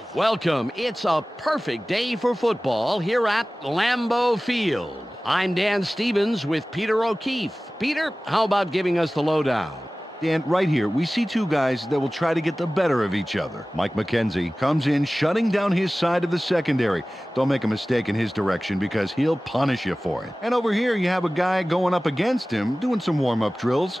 Welcome. It's a perfect day for football here at Lambeau Field. I'm Dan Stevens with Peter O'Keefe. Peter, how about giving us the lowdown? Dan, right here, we see two guys that will try to get the better of each other. Mike McKenzie comes in, shutting down his side of the secondary. Don't make a mistake in his direction because he'll punish you for it. And over here, you have a guy going up against him, doing some warm-up drills.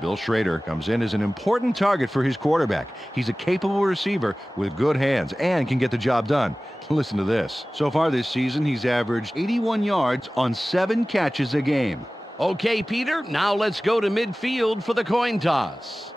Bill Schrader comes in as an important target for his quarterback. He's a capable receiver with good hands and can get the job done. Listen to this. So far this season, he's averaged 81 yards on 7 catches a game. Okay, Peter, now let's go to midfield for the coin toss.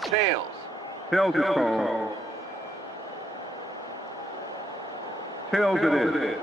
Tails. Tails is called. Tails it is.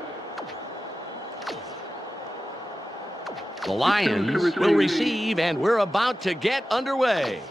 The Lions will receive, and we're about to get underway.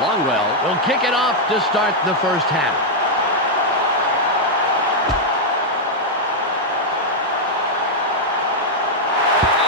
Longwell will kick it off to start the first half.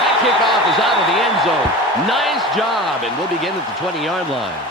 That kickoff is out of the end zone. Nice job, and we'll begin at the 20-yard line.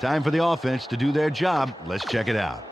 Time for the offense to do their job. Let's check it out.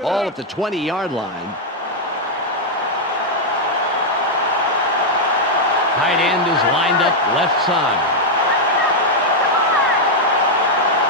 Ball at the 20-yard line. Tight end is lined up left side.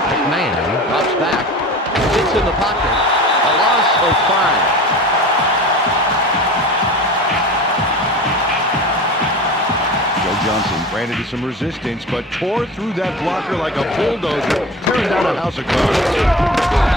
McMahon drops back. Sits in the pocket. A loss of 5. Joe Johnson ran into some resistance, but tore through that blocker like a bulldozer, tearing down a house of cards.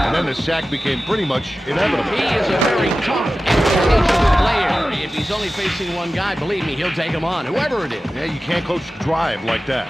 And then the sack became pretty much inevitable. He is a very tough and tenacious player. If he's only facing one guy, believe me, he'll take him on, whoever it is. Yeah, you can't coach drive like that.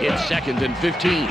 It's 2nd and 15. They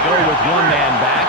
go with one man back.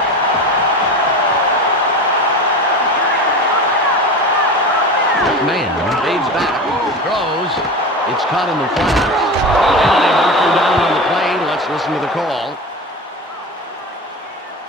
Man fades back, throws. It's caught in the flats. And they mark him down on the play. Let's listen to the call.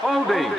Holding.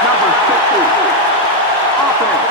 Number 60. Offense.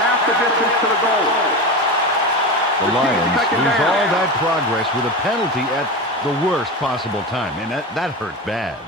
Half the distance to the goal. The Lions lose all that progress with a penalty at the worst possible time, and that hurt bad.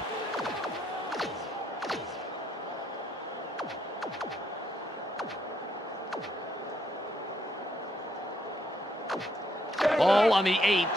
Ball on the 8.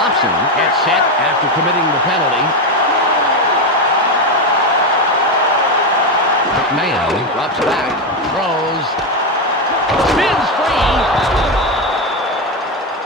Hobson gets set after committing the penalty. McMahon drops back, throws, spins free.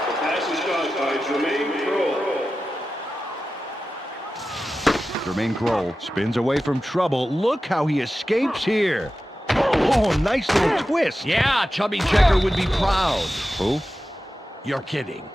The pass is caught by Jermaine Kroll. Jermaine Kroll spins away from trouble. Look how he escapes here. Oh, nice little twist. Yeah, Chubby Checker would be proud. Who? You're kidding.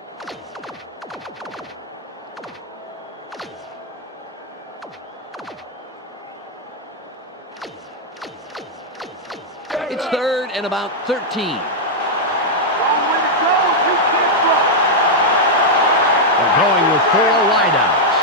It's 3rd and about 13. They're going with 4 wideouts.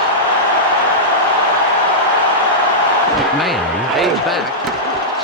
McMahon fades back,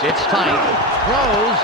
sits tight, throws.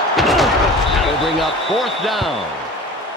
That'll bring up 4th down.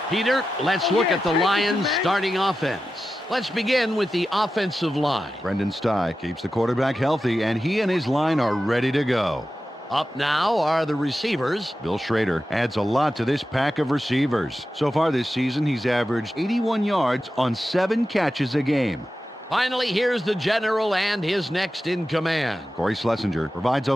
Peter, let's look at the Lions' starting offense. Let's begin with the offensive line. Brendan Stye keeps the quarterback healthy, and he and his line are ready to go. Up now are the receivers. Bill Schrader adds a lot to this pack of receivers. So far this season, he's averaged 81 yards on 7 catches a game. Finally, here's the general and his next in command. Corey Schlesinger provides a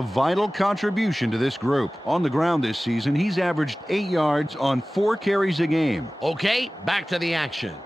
vital contribution to this group. On the ground this season, he's averaged 8 yards on 4 carries a game. Okay, back to the action.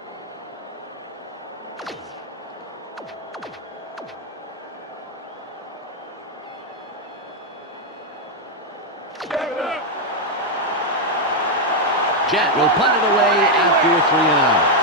Jet will punt it away after a 3-and-out.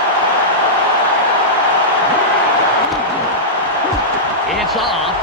It's off.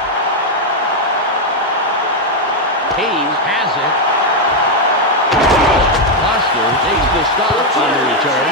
Hayes has it. Foster takes the stop on the return.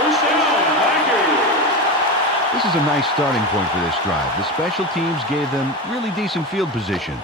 First down, Packers. This is a nice starting point for this drive. The special teams gave them really decent field position.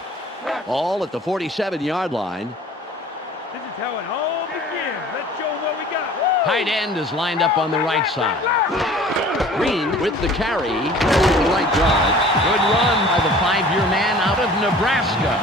All at the 47-yard line. This is how it all begins. Let's show 'em what we got. Tight end is lined up on the right side. Green with the carry over the right guard. Good run by the 5-year man out of Nebraska.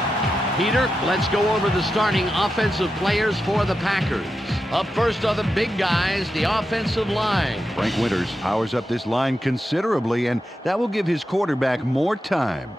Peter, let's go over the starting offensive players for the Packers. Up first are the big guys, the offensive line. Frank Winters powers up this line considerably, and that will give his quarterback more time.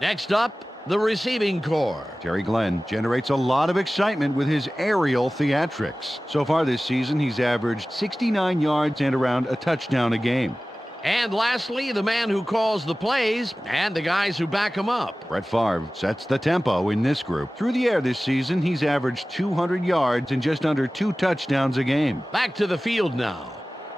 Next up, the receiving corps. Terry Glenn generates a lot of excitement with his aerial theatrics. So far this season, he's averaged 69 yards and around a touchdown a game. And lastly, the man who calls the plays and the guys who back him up. Brett Favre sets the tempo in this group. Through the air this season, he's averaged 200 yards and just under 2 touchdowns a game. Back to the field now.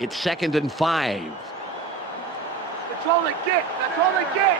It's 2nd and 5. That's all they get. That's all they get.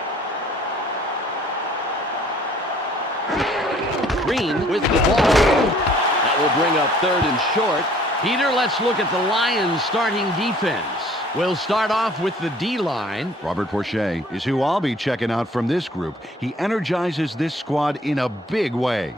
Green with the ball. That will bring up 3rd and short. Peter, let's look at the Lions' starting defense. We'll start off with the D-line. Robert Porcher is who I'll be checking out from this group. He energizes this squad in a big way.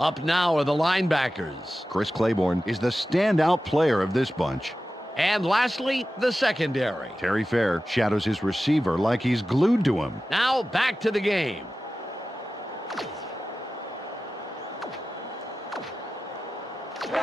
Up now are the linebackers. Chris Claiborne is the standout player of this bunch. And lastly, the secondary. Terry Fair shadows his receiver like he's glued to him. Now back to the game.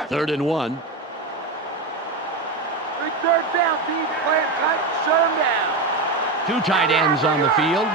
Third and 1. Big third down, team. Play it tight. Shut them down. 2 tight ends on the field.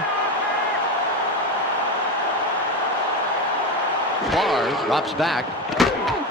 Barr drops back.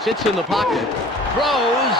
Sits in the pocket. Throws.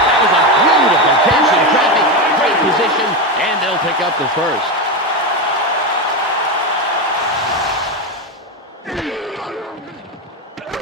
That was a beautiful catch in traffic. Great position. And they'll pick up the first.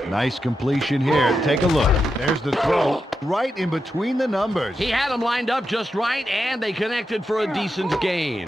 Nice completion here. Take a look. There's the throw right in between the numbers. He had them lined up just right, and they connected for a decent gain.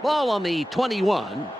Ball on the 21.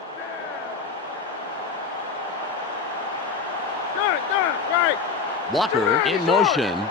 Right. Walker in motion.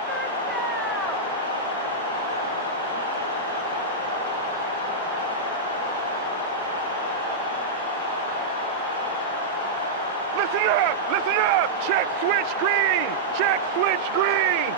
Listen up! Check, switch, green! Check, switch, green!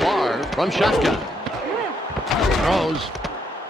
Barr from shotgun. Throws.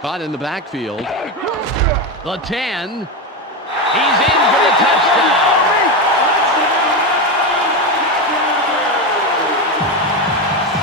Caught in the backfield. The 10. He's in for the touchdown.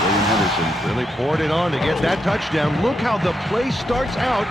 William Henderson Really poured it on to get that touchdown. Look how the play starts out.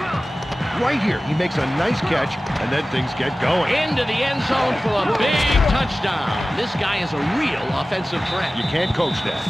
Right here, he makes a nice catch, and then things get going. Into the end zone for a big touchdown. This guy is a real offensive threat. You can't coach that.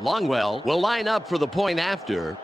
Longwell will line up for the point after.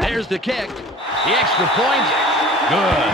There's the kick. The extra point. Good.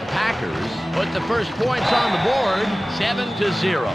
The Packers put the first points on the board, 7-0.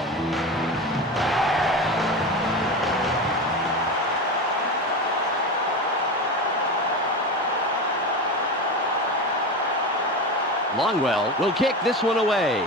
Longwell will kick this one away.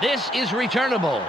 This is returnable.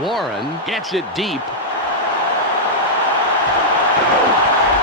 Warren gets it deep.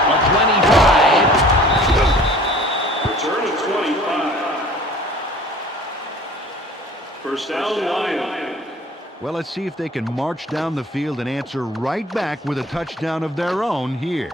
A 25. Return of 25. First down, Lions. Well, let's see if they can march down the field and answer right back with a touchdown of their own here.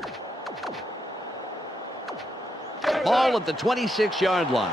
Ball at the 26-yard line.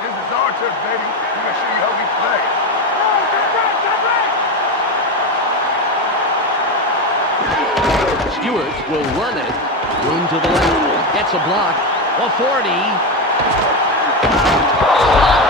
This is our turn, baby. We're going to show you how we play. Stewart will run it. Room to the left. Gets a block. A 40.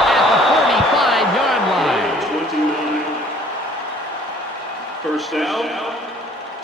At the 45-yard line. 29. First down.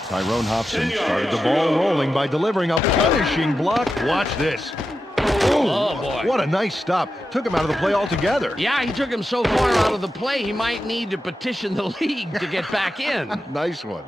Tyrone Hobson started the ball rolling by delivering a punishing block. Watch this. Oh, boy. What a nice stop. Took him out of the play altogether. Yeah, he took him so far out of the play, he might need to petition the league to get back in. Nice one.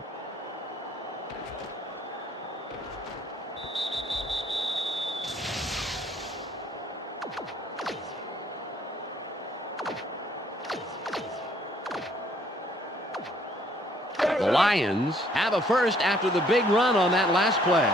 The Lions have a first after the big run on that last play.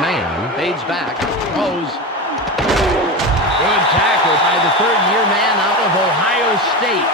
Man fades back, throws. Good tackle by the third-year man out of Ohio State.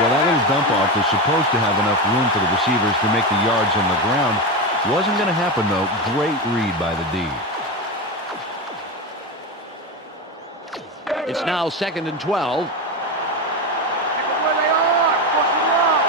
Well, that little dump off was supposed to have enough room for the receivers to make the yards on the ground. Wasn't going to happen, though. Great read by the D. It's now 2nd and 12. Where they are. Force them up.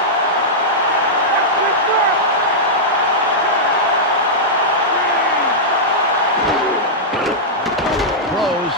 Throws.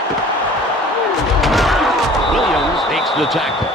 Williams takes the tackle.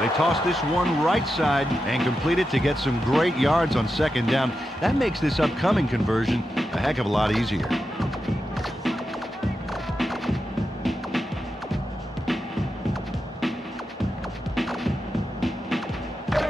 They toss this one right side and complete it to get some great yards on 2nd down. That makes this upcoming conversion a heck of a lot easier.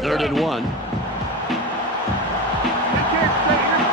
Third and 1. They can't stay here.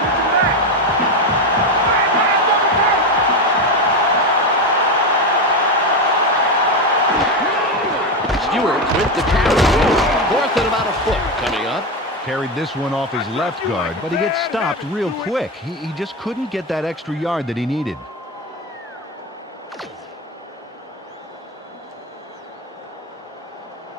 Stewart with the carry. 4th and about a foot coming up. Carried this one off his left guard, but he gets stopped real quick. He just couldn't get that extra yard that he needed.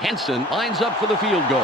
Henson lines up for the field goal.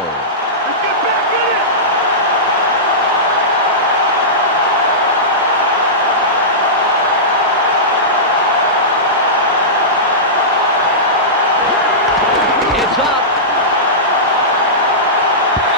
It's up.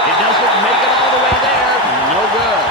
It doesn't make it all the way there. No good.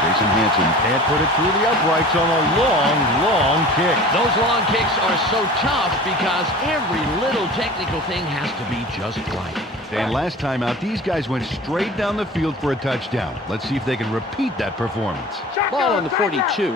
Jason Hanson can't put it through the uprights on a long kick. Those long kicks are so tough because every little technical thing has to be just right. And last time out, these guys went straight down the field for a touchdown. Let's see if they can repeat that performance. Ball on the 42.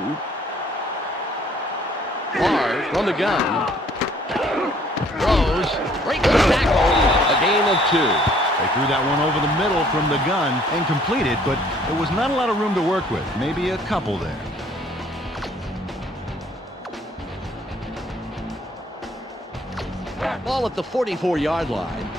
Favre from the gun. Throws. Breaks the tackle. A gain of 2. They threw that one over the middle from the gun and completed, but there was not a lot of room to work with. Maybe a couple there. Ball at the 44-yard line.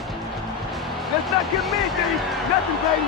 Let's not get me, Dave. Nothing, baby.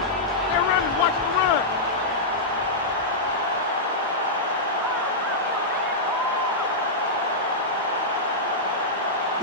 They're running. Watch them run.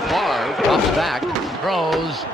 Favre drops back. Throws.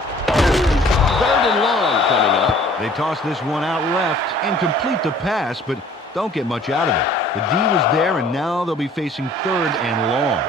3rd and long coming up. They toss this one out left and complete the pass, but don't get much out of it. The D was there, and now they'll be facing 3rd and long.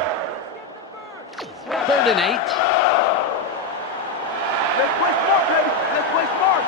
3rd and 8. Let's play smart, baby. Let's play smart.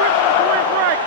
Christian, going right.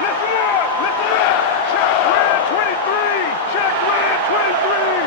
Listen up. Listen up. Check red 23. Check red 23.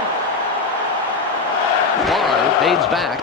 Favre fades back.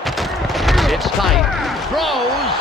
It's tight. Throws.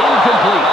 Incomplete.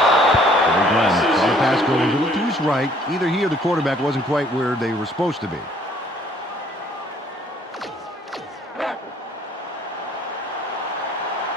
Very Glenn saw the pass go a little to his right. Either he or the quarterback wasn't quite where they were supposed to be.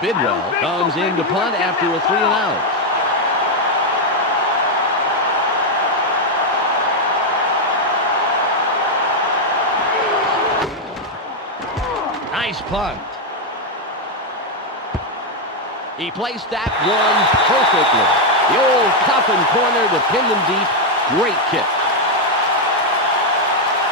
Bidwell comes in to punt after a 3 and out. punt. He placed that one perfectly. The old coffin corner to pin them deep. Great kick.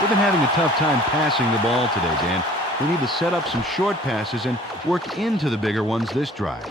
They've been having a tough time passing the ball today, Dan. They need to set up some short passes and work into the bigger ones this drive.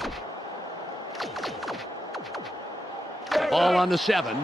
Ball on the 7.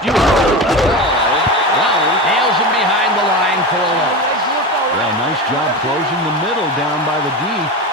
Stewart with the ball. Brown nails him behind the line for a loss. Well, nice job closing the middle down by the D.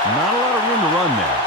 Not a lot of room to run there.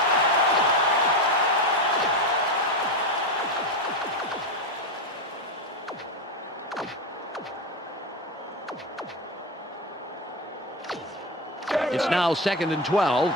It's now 2nd and 12.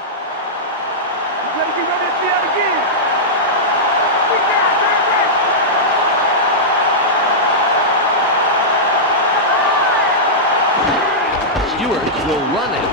Stewart will run it.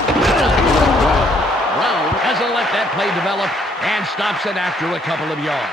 Brown doesn't let that play develop and stops it after a couple of yards.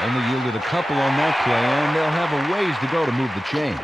Only yielded a couple on that play, and they'll have a ways to go to move the chains.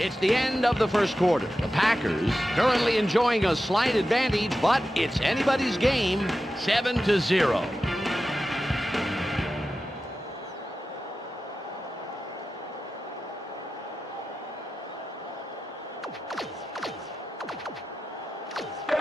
It's the end of the first quarter. The Packers currently enjoying a slight advantage, but it's anybody's game, 7-0.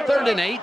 Third and 8.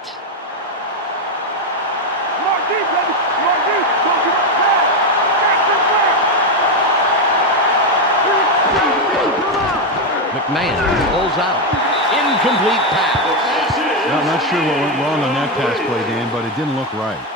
McMahon pulls out. Incomplete pass. I'm not sure what went wrong on that pass play, Dan, but it didn't look right.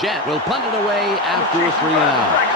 Jet will punt it away after a 3-and-out.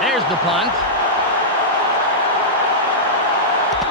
There's the punt.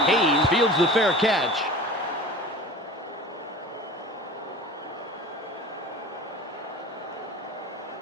Hayes fields the fair catch.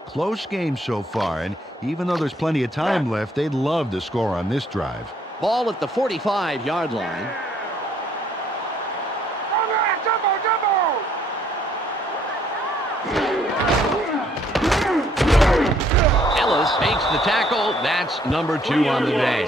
Close game so far, and even though there's plenty of time left, they'd love to score on this drive. Ball at the 45-yard line. Ellis makes the tackle. That's number 2 on the day.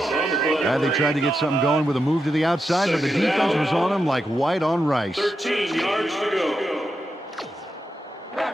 They tried to get something going with a move to the outside, but the defense was on him like white on rice. 13 yards to go.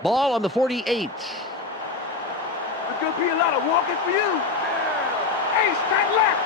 Ball on the 48. There's going to be a lot of walking for you. Hey, stand left.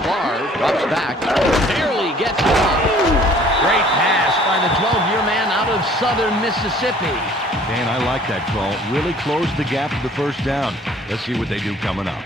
Favre drops back. Barely gets it off. Great pass by the 12-year man out of southern Mississippi. Dan, I like that call. Really closed the gap to the first down. Let's see what they do coming up.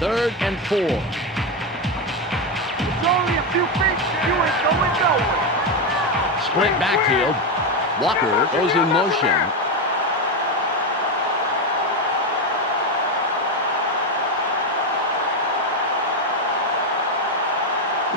Third and 4. It's only a few feet. You ain't going nowhere. Split backfield. Walker goes in motion.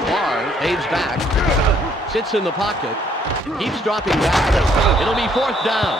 Favre fades back. Sits in the pocket. Keeps dropping back. It'll be 4th down.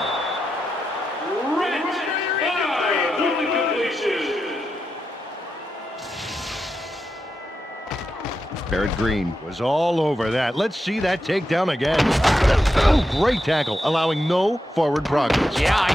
Barrett Green was all over that. Let's see that takedown again. Oh, great tackle, allowing no forward progress. Yeah, I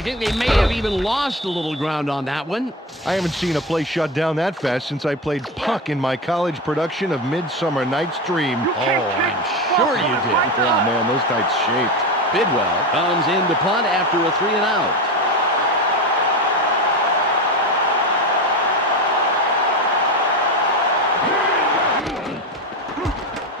think they may have even lost a little ground on that one. I haven't seen a play shut down that fast since I played puck in my college production of Midsummer Night's Dream. I'm sure you did. Oh, man, those tights shaped. Bidwell comes in to punt after a 3-and-out.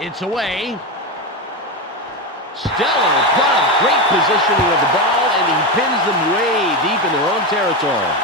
It's away. Stellar punt. Great positioning of the ball, and he pins them way deep in their own territory.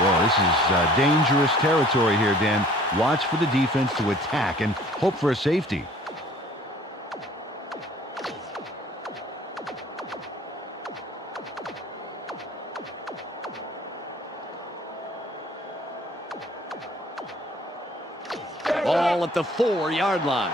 Well, this is dangerous territory here, Dan. Watch for the defense to attack and hope for a safety. Ball at the 4-yard line.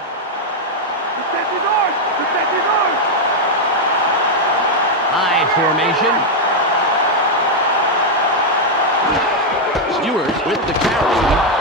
High formation. Stewart with the carry.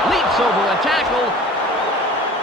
Leaps over a tackle.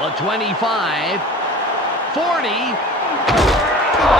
The 25. 40.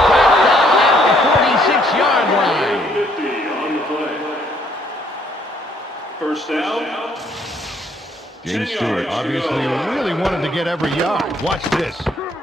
Back down at the 46-yard line. 50 on the play. First down. James 10 Stewart yards to obviously go. really wanted to get every yard. Watch this.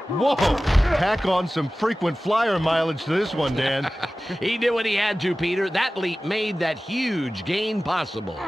Whoa! Pack on some frequent flyer mileage to this one, Dan. He did what he had to, Peter. That leap made that huge gain possible.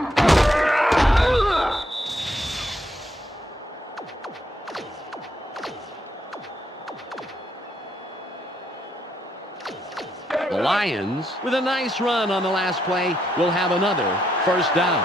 The Lions, with a nice run on the last play, will have another first down.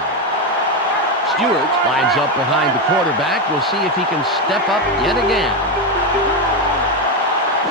Stewart lines up behind the quarterback. We'll see if he can step up yet again.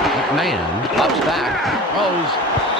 McMahon pops back, throws.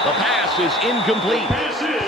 The pass is incomplete.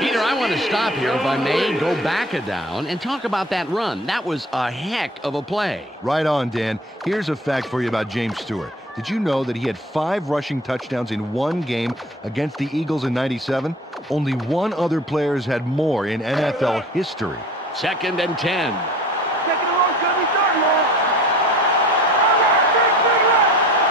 Peter, I want to stop here, if I may, go back a down and talk about that run. That was a heck of a play. Right on, Dan. Here's a fact for you about James Stewart. Did you know that he had 5 rushing touchdowns in one game against the Eagles in '97? Only one other player has had more in NFL history. 2nd and 10.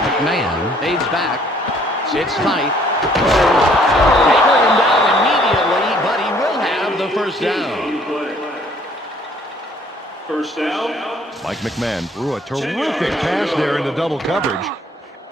McMahon fades back, sits tight. They bring him down immediately, but he will have the first down. First down. Mike McMahon threw a terrific pass there into double coverage,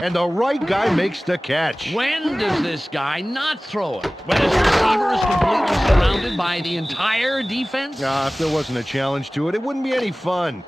and the right guy makes the catch. When does this guy not throw it? When his receiver is completely surrounded by the entire defense? If there wasn't a challenge to it, it wouldn't be any fun.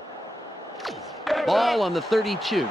Ball on the 32.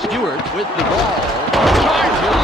Stewart with the ball. Charges.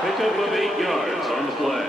Pickup of 8 yards on the play.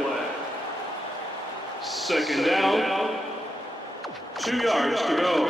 Second down. 2 yards to go.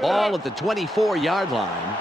Ball at the 24-yard line.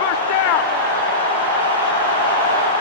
First down.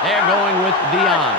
They're going with Dion.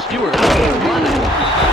Stewart running.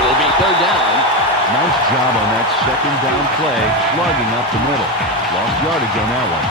Will be third down. Nice job on that second down play, slugging up the middle. Lost yardage on that one.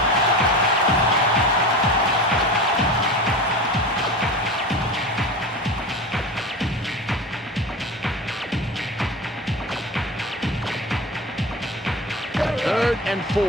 Third and 4.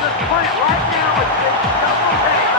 Just punt it right now and take double take.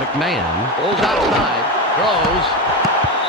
McMahon pulls outside, throws.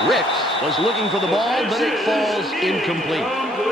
Ricks was looking for the ball, but it falls incomplete.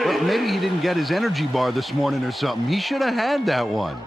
Well, maybe he didn't get his energy bar this morning or something. He should have had that one.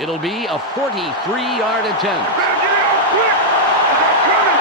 It'll be a 43-yard attempt. Better get it out quick. They're coming.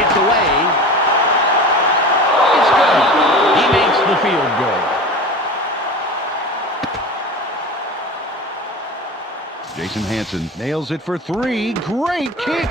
It's away. It's good. He makes the field goal. Jason Hansen nails it for 3. Great kick.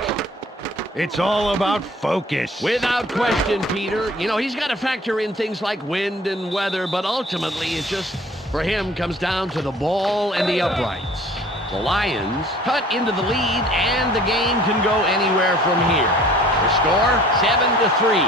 It's all about focus. Without question, Peter. You know, he's got to factor in things like wind and weather, but ultimately it just, for him, comes down to the ball and the uprights. The Lions cut into the lead, and the game can go anywhere from here. The score, 7-3.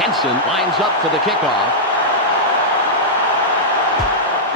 Henson lines up for the kickoff.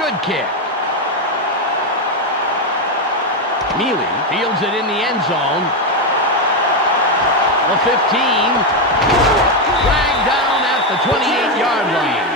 Good kick. Mealy fields it in the end zone. The 15. Dragged down at the 28-yard line.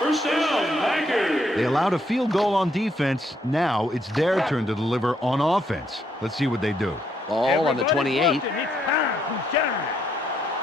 First down, Packers. They allowed a field goal on defense. Now it's their turn to deliver on offense. Let's see what they do. Ball on the 28. It's time to shine.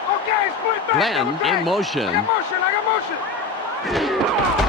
Okay, split back. Glenn in motion. I got motion.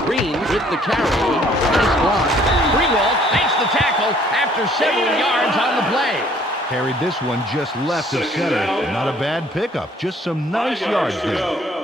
Green with the carry. Nice block. Greenwald makes the tackle after several yards on the play. Carried this one just left of center. Not a bad pickup. Just some nice yards there.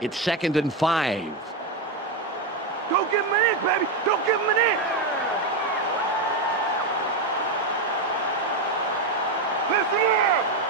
It's 2nd and 5. Don't give him an inch, baby. Don't give him an inch.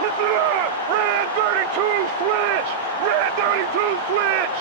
Listen up. Red 32 switch. Red 32 switch.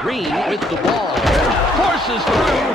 Green with the ball. Forces through.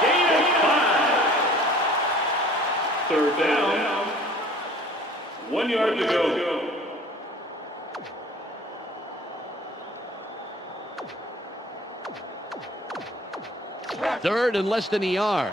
Gain of 5. Third down. 1 yard to go. 3rd and less than a yard.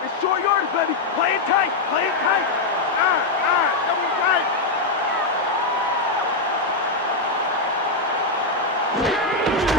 It's short yards, baby. Play it tight. Come on, tight.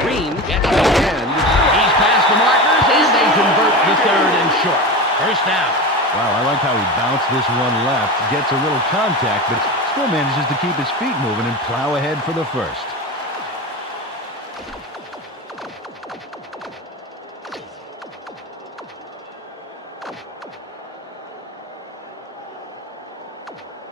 Green gets the end. He's past the markers, and they convert the 3rd and short. First down. Wow, I like how he bounced this one left. Gets a little contact, but still manages to keep his feet moving and plow ahead for the first.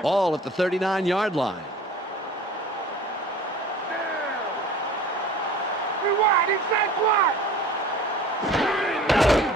Ball at the 39-yard line.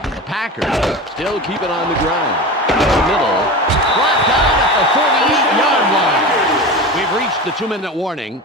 The Packers still keep it on the ground. In the middle. Brought down at the 48-yard line. We've reached the 2-minute warning.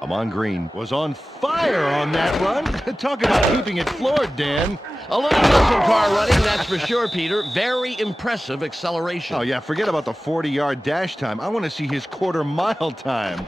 Amon Green was on fire on that run. Talk about keeping it floored, Dan. A little muscle car running, that's for sure, Peter. Very impressive acceleration. Oh, yeah, forget about the 40-yard dash time. I want to see his quarter-mile time.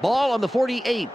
Ball on the 48.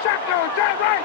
Shotgun, that right.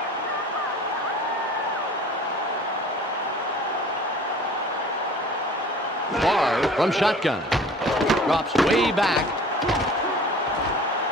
Barr from shotgun. Drops way back.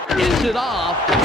Gets it off. Good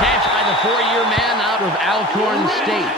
catch by the 4-year man out of Alcorn State.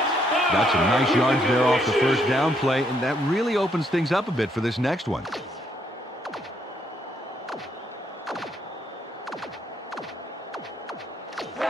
Got some nice yards there off the first down play, and that really opens things up a bit for this next one.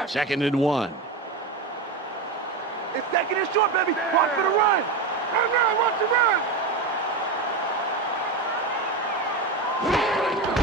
Second and 1. It's taking it short, baby. Watch for the run. Watch the run.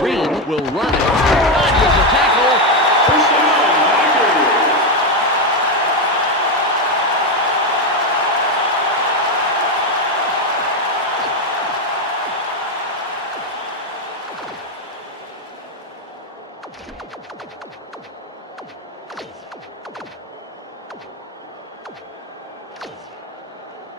Green will run it. Dodges the tackle. First down, Packers.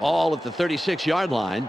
Ball at the 36-yard line.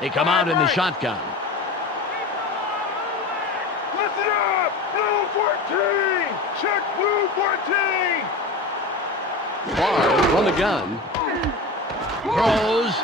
They come out in the shotgun. Listen up. Blue 14. Check blue 14. Barr from the gun. Throws.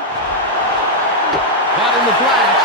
Caught in the flats.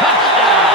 Touchdown.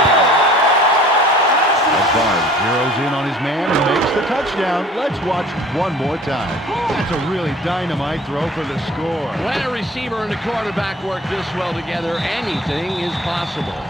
Barr zeroes in on his man and makes the touchdown. Let's watch one more time. That's a really dynamite throw for the score. When a receiver and a quarterback work this well together, anything is possible.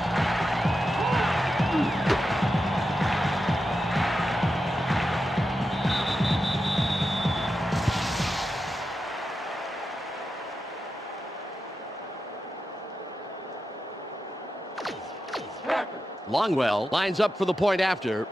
Longwell lines up for the point after.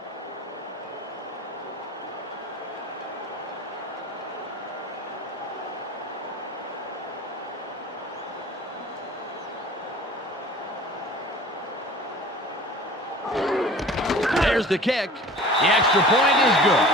There's the kick. The extra point is good.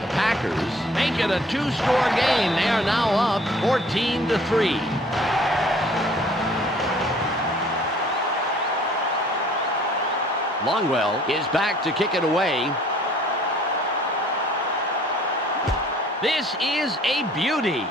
The Packers make it a two-score game. They are now up 14-3. Longwell is back to kick it away. This is a beauty.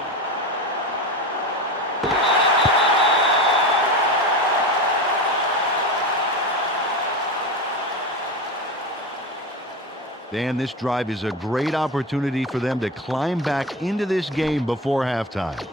Dan, this drive is a great opportunity for them to climb back into this game before halftime.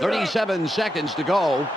"37 seconds to go.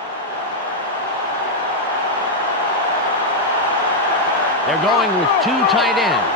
They're going with two tight ends.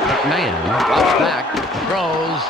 McMahon drops back, throws.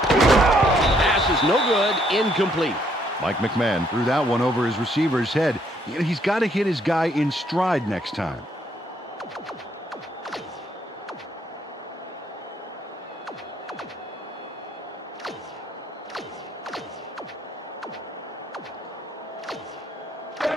Pass is no good, incomplete. Mike McMahon threw that one over his receiver's head. You know, he's got to hit his guy in stride next time.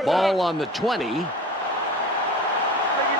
Ball on the 20. Take it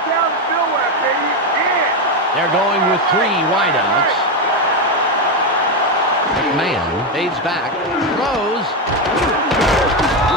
down the field, baby. Yeah. They're going with three wideouts. McMahon fades back, throws.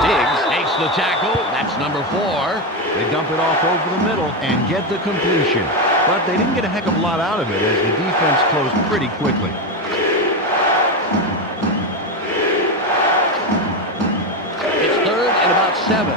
Diggs takes the tackle. That's number 4. They dump it off over the middle and get the completion. But they didn't get a heck of a lot out of it as the defense closed pretty quickly. It's 3rd and about 7.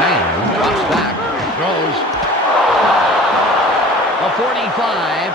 McMahon drops back, throws. A 45.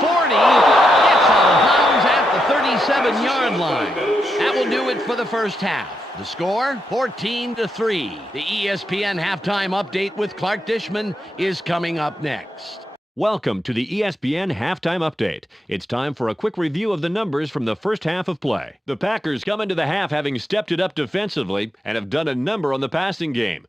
40. Gets out of bounds at the 37-yard line. That will do it for the first half. The score, 14-3. The ESPN halftime update with Clark Dishman is coming up next. Welcome to the ESPN Halftime Update. It's time for a quick review of the numbers from the first half of play. The Packers come into the half having stepped it up defensively and have done a number on the passing game.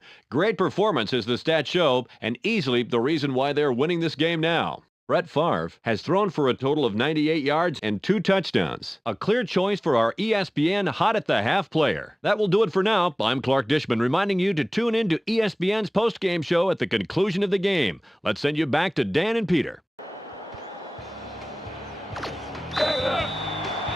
Great performance as the stats show, and easily the reason why they're winning this game now. Brett Favre has thrown for a total of 98 yards and 2 touchdowns. A clear choice for our ESPN Hot at the Half player. That will do it for now. I'm Clark Dishman reminding you to tune in to ESPN's postgame show at the conclusion of the game. Let's send you back to Dan and Peter.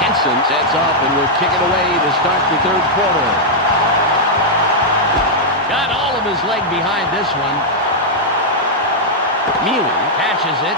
Henson sets up and will kick it away to start the third quarter. Got all of his leg behind this one. Mealy catches it.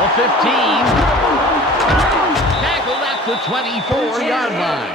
The 15. Tackled at the 24-yard line.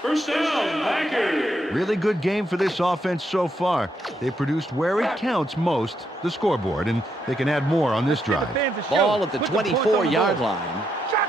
30. First down, Packers. Really good game for this offense so far. They produced where it counts most, the scoreboard, and they can add more on this drive. Ball at the 24-yard line.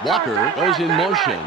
Walker goes in motion.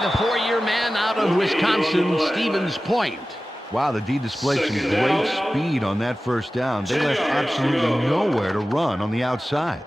The 4-year man out of Wisconsin, Stevens Point. Wow, the D displayed some great speed on that first down. They left absolutely nowhere to run on the outside.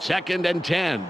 Second and 10.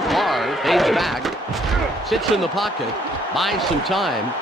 Favre fades back, sits in the pocket, buys some time.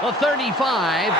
The 35.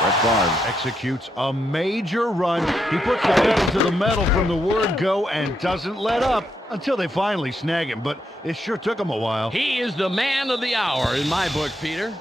Brett Favre executes a major run. He puts the pedal to the metal from the word go and doesn't let up until they finally snag him, but it sure took him a while. He is the man of the hour in my book, Peter.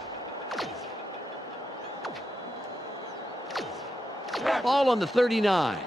Ball on the 39.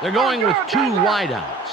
They're going with 2 wideouts.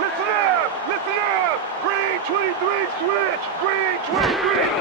Listen up! Listen up! Green 23 switch! Green 23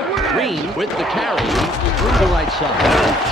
switch! Green with the carry through the right side.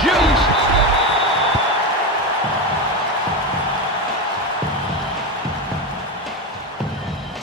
Juice!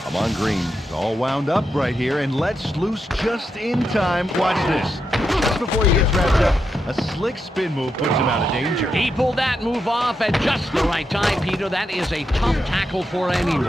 Come on, Green. He's all wound up right here and lets loose just in time. Watch this. Just before he gets wrapped up, a slick spin move puts him out of danger. He pulled that move off at just the right time, Peter. That is a tough tackle for anyone.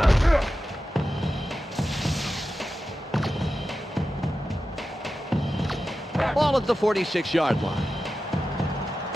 Ball at the 46-yard line.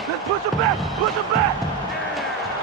Let's push him back! Push him back!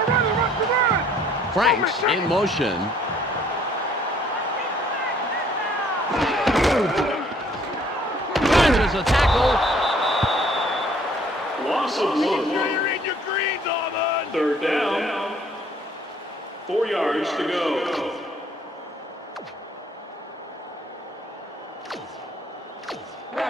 Run! Franks in motion. There's a tackle. Loss of 1. You're in your greens, Auburn! 3rd down. 4 yards to go.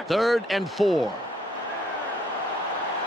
Third and 4.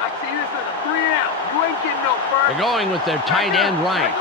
I see this as a 3 and out. You ain't getting no first. They're going with their tight end right.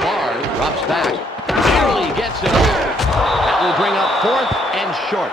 Barr drops back. Barely gets it. That will bring up 4th and short.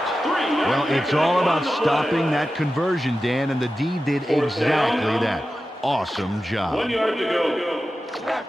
Well, it's all about stopping that conversion, Dan, and the D did exactly that. Awesome job. 1 yard to go.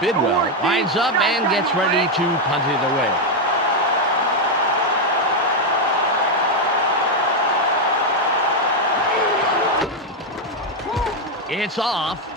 Bidwell lines up and gets ready to punt it away. It's off.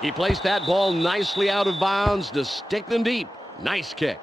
He placed that ball nicely out of bounds to stick them deep. Nice kick.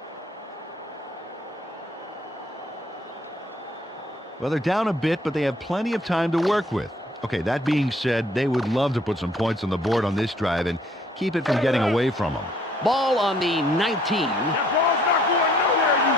Well, they're down a bit, but they have plenty of time to work with. Okay, that being said, they would love to put some points on the board on this drive and keep it from getting away from them. Ball on the 19. That ball's not going nowhere, you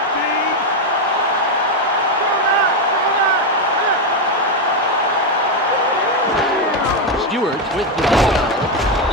thieves! Stewart with the ball.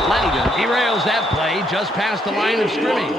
Flanagan derails that play just past the line of scrimmage.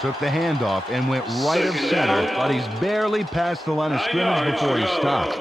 Took the handoff and went right of center, but he's barely past the line of scrimmage before he stopped.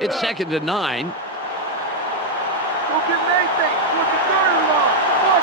It's 2nd and 9. Go get Nathan! Look at third and long!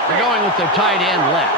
They're going with their tight end left.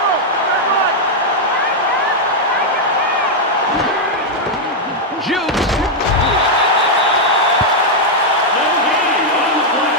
Jukes. No gain on the play.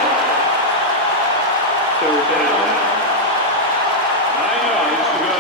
3rd down. 9 yards to go.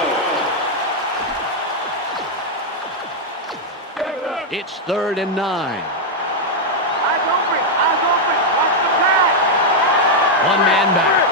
It's 3rd and 9. Eyes open! Eyes open! Watch the pass! One man back.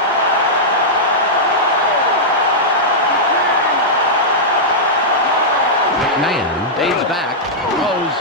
McMahon fades back, throws,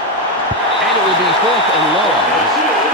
and it will be 4th and long.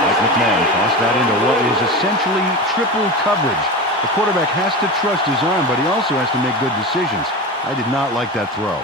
Mike McMahon tossed that into what is essentially triple coverage. The quarterback has to trust his arm, but he also has to make good decisions. I did not like that throw.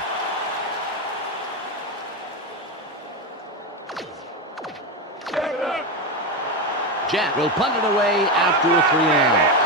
Jet will punt it away after a 3 and out.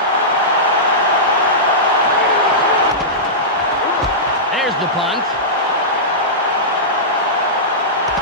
There's the punt.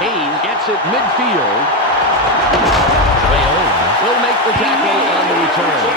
Hayes gets it midfield. Viola will make the tackle on the return.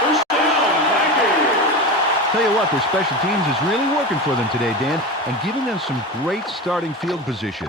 First down, Packers. Tell you what, their special teams is really working for them today, Dan, and giving them some great starting field position.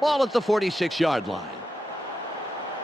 Ball at the 46-yard line.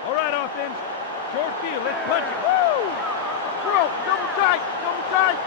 All right, offense. Short field. Let's punch it. Woo! Bro, double tight! Double tight!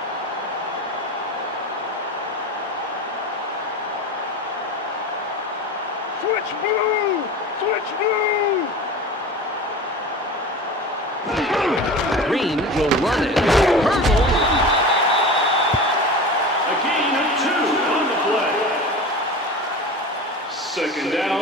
Switch blue! Switch blue! Green will run it. Hurdle. A gain of 2 on the play. 2nd down.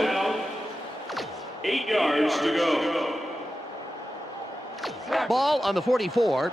8 yards to go. Ball on the 44.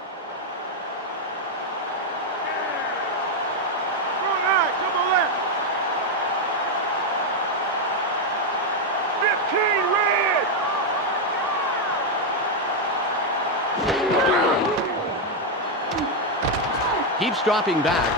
Keeps dropping back.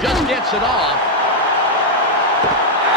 Just gets it off.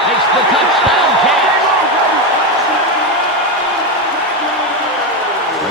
Makes the touchdown catch.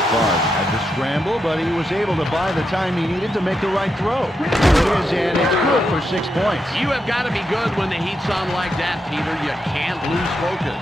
Favre had to scramble, but he was able to buy the time he needed to make the right throw. There it is, and it's good for 6 points. You have got to be good when the heat's on like that, Peter. You can't lose focus.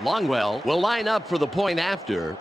Longwell will line up for the point after.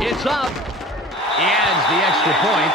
It's up. He adds the extra point.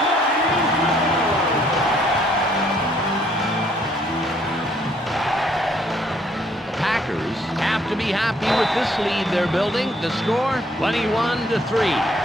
The Packers have to be happy with this lead they're building. The score, 21-3.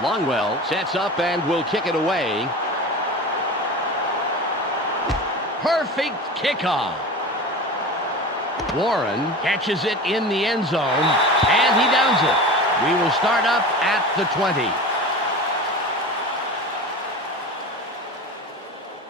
Longwell sets up and will kick it away. Perfect kickoff. Warren catches it in the end zone, and he downs it. We will start up at the 20.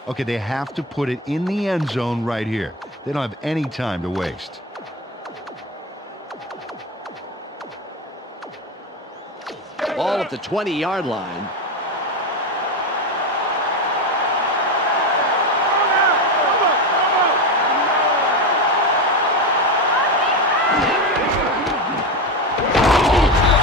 Okay, they have to put it in the end zone right here. They don't have any time to waste. Ball at the 20-yard line.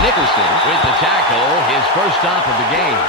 Nickerson with the tackle, his first stop of the game.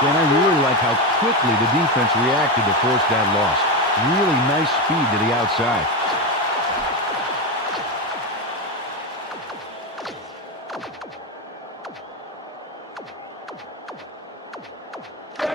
Dan, I really like how quickly the defense reacted to force that loss. Really nice speed to the outside.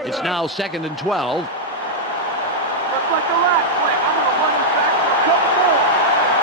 It's now 2nd and 12. Just like the last play, I'm going to run him back for a couple more.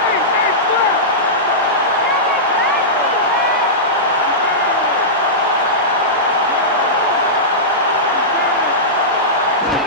Hey, flip!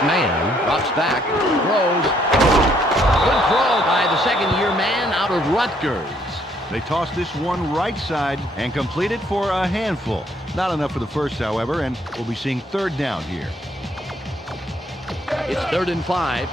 Man drops back, throws. Good throw by the second-year man out of Rutgers. They toss this one right side and complete it for a handful. Not enough for the first, however, and we'll be seeing 3rd down here. It's 3rd and 5.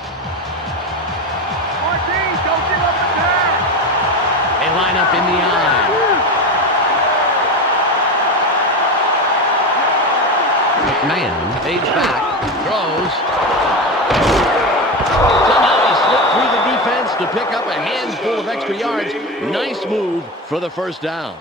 Martine, don't give up the pass! They line up in the eye. Man fades back, throws. Somehow he slipped through the defense to pick up a handful of extra yards. Nice move for the first down.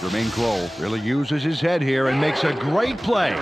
Jermaine Kroll really uses his head here and makes a great play.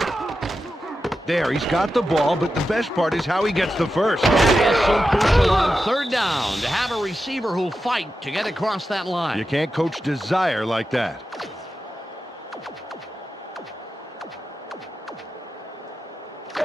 There, he's got the ball, but the best part is how he gets the first. That is so crucial on 3rd down to have a receiver who'll fight to get across that line. You can't coach desire like that.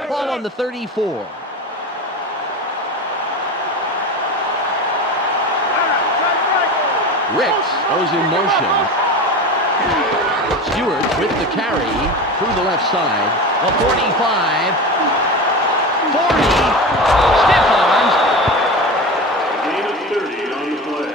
Ball on the 34. Ricks goes in motion. Stewart with the carry through the left side. A 45. 40. Stiff arms. Gain of 30 on the play.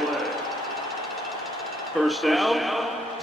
First down.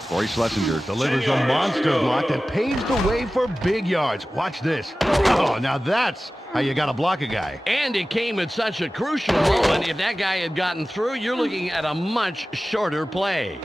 Corey Schlesinger delivers a monster block that paves the way for big yards. Watch this. Oh, now that's how you got to block a guy. And it came at such a crucial moment. If that guy had gotten through, you're looking at a much shorter play.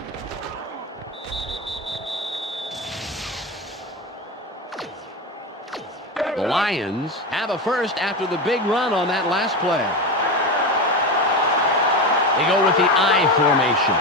The Lions have a first after the big run on that last play. They go with the I formation.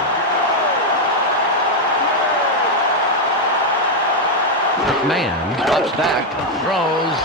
McMahon drops back, throws.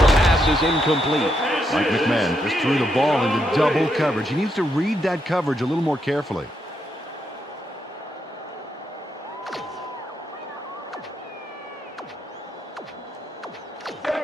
The pass is incomplete. Mike McMahon just threw the ball into double coverage. He needs to read that coverage a little more carefully.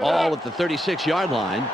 All at the 36-yard line.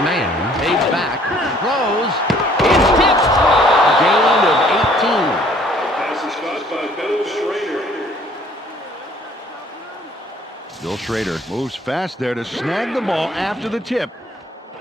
Man fades back, throws, it's tipped. A gain of 18. Pass is caught by Bill Schrader. Bill Schrader moves fast there to snag the ball after the tip.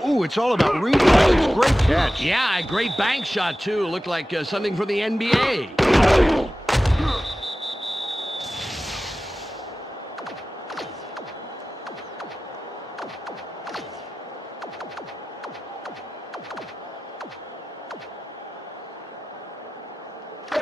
Ooh, it's all about reflexes. Great catch. Yeah, a great bank shot, too. Looked like something from the NBA.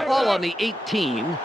Ball on the 18.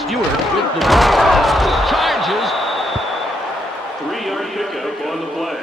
Stewart with the ball. Charges. 3-yard pickup on the play.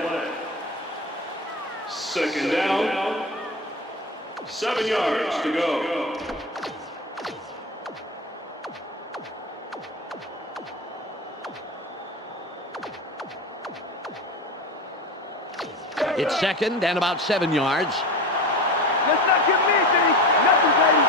Second down. 7 yards to go. It's second and about 7 yards. Let's not give me anything. Nothing, baby.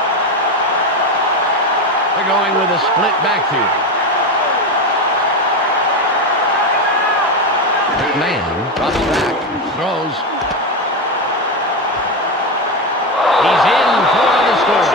They're going with a split backfield. Man drops back, throws. He's in for the score.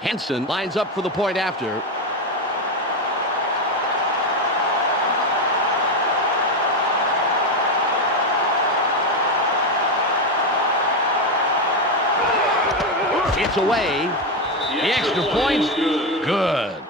Henson lines up for the point after. It's away. The extra point's good.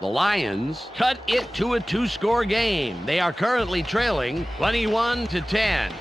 The Lions cut it to a 2-score game. They are currently trailing 21-10.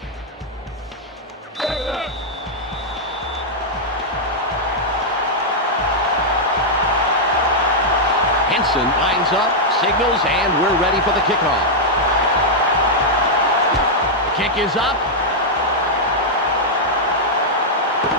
Henson lines up, signals, and we're ready for the kickoff. Kick is up.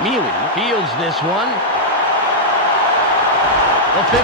Mealy fields this one. The 15.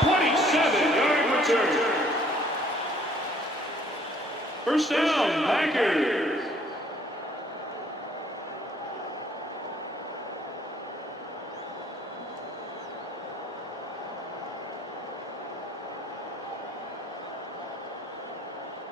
27-yard return. First down, Packers.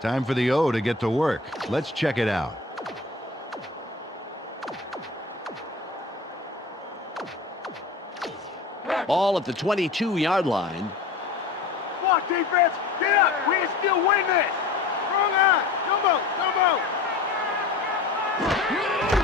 Time for the O to get to work. Let's check it out. Ball at the 22-yard line. Come on, defense. Get up. We can still win this. Wrong eye. Jumbo.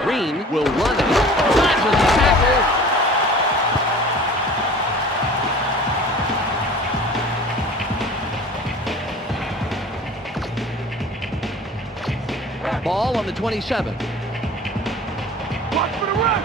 Green will run it. Dodges the tackle. Ball on the 27. Watch for the run.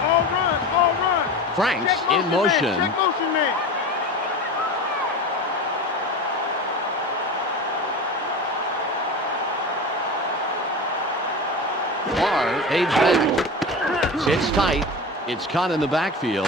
All run. Franks in motion. Check motion, man. Barr fades back. Sits tight. It's caught in the backfield.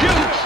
Shoots.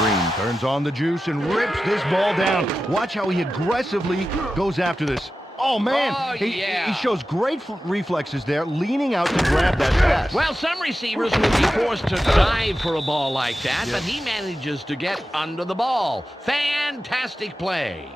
Green turns on the juice and rips this ball down. Watch how he aggressively goes after this. Oh, man. He shows great reflexes there, leaning out to grab that pass. Well, some receivers would be forced to dive for a ball like that, but he manages to get under the ball. Fantastic play.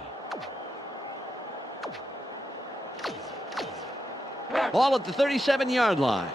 Ball at the 37-yard line.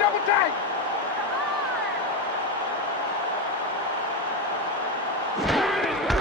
Double tight.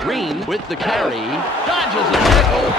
Green with the carry. Dodges a tackle.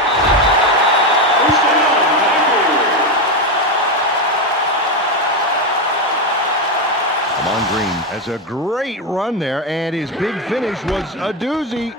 Green has a great run there, and his big finish was a doozy.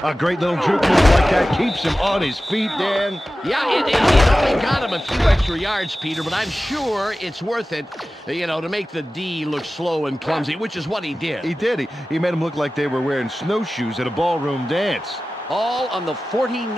A great little juke move like that keeps him on his feet, Dan. Yeah, it only got him a few extra yards, Peter, but I'm sure it's worth it, to make the D look slow and clumsy, which is what he did. He did. He made them look like they were wearing snowshoes at a ballroom dance. All on the 49.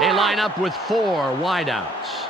They line up with 4 wideouts.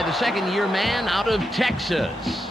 The second-year man out of Texas.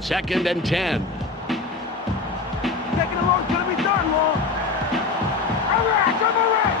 Second and 10. Taking a long time to be done, Long. All right, come on, right.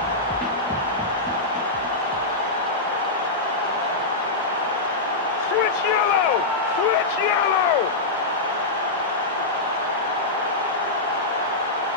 Switch yellow! Switch yellow!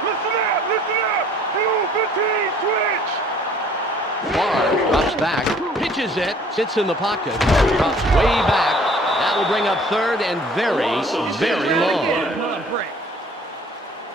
Listen up! Listen up! Blue 15, switch! Barr drops back, pitches it, sits in the pocket, drops way back. That will bring up third and very long.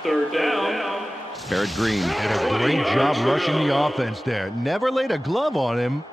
Third down. Barrett Green Did a great job rushing the offense there. Never laid a glove on him.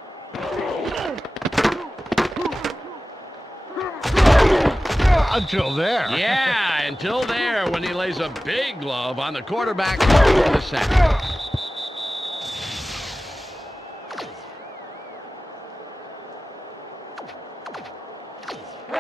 Until there. Yeah, until there when he lays a big glove on the quarterback for the sack.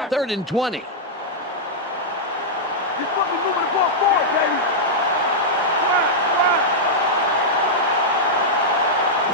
Third and 20. He's fucking moving the ball forward, baby.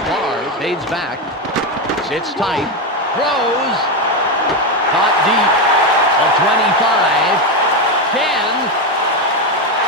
Barr fades back, sits tight, throws, caught deep, a 25, 10.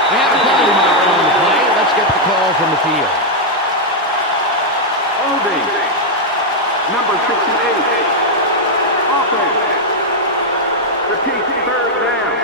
We have a penalty marker on the play. Let's get the call from the field. Holding. Number 68. Offense. Repeat, third down.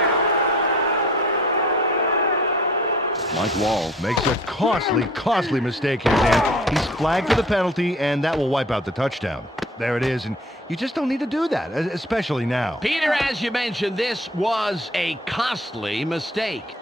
Mike Wall makes a costly mistake here, Dan. He's flagged for the penalty, and that will wipe out the touchdown. There it is, and you just don't need to do that, especially now. Peter, as you mentioned, this was a costly mistake.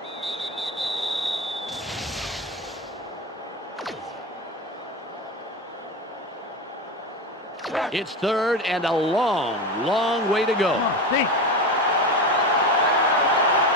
It's third and a long way to go.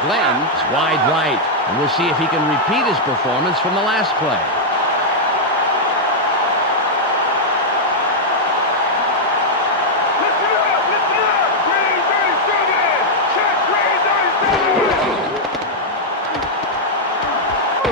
Glenn's wide right, and we'll see if he can repeat his performance from the last play. Listen up! Listen up! Green 37! Check Green 37!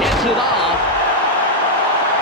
Gets it off.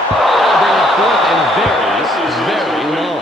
That'll bring up fourth and very low.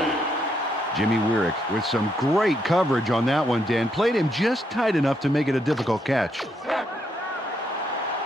Jimmy Wierick with some great coverage on that one, Dan. Played him just tight enough to make it a difficult catch.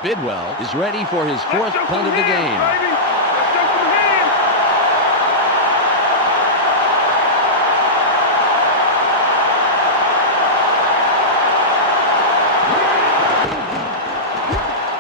Bidwell is ready for his fourth punt of the game.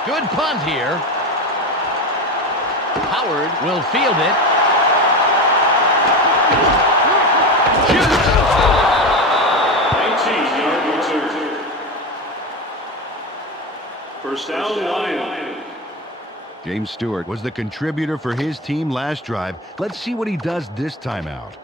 Good punt here. Howard will field it. Shoots. 19-yard return. First down, Lions. James Stewart was the contributor for his team last drive. Let's see what he does this time out.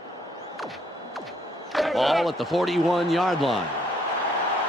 Ball at the 41-yard line.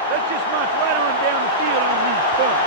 Let's just march right on down the field on these punts.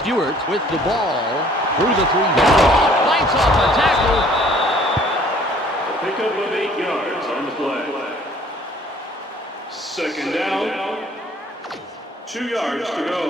Stewart with the ball through the 3 yards. Lights off a tackle. A pickup of 8 yards on the play. Second down. 2 yards to go.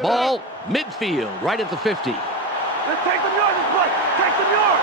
Ball midfield, right at the 50. Let's take them yards this play. Take them yards.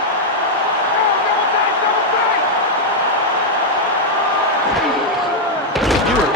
Stewart.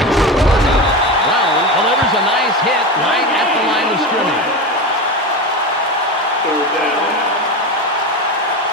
Brown delivers a nice hit right at the line of scrimmage. Third down.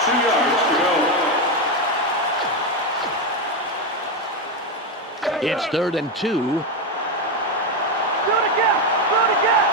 2 yards to go. It's third and 2. Do it again. Do it again.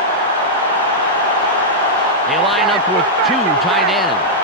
They line up with two tight ends.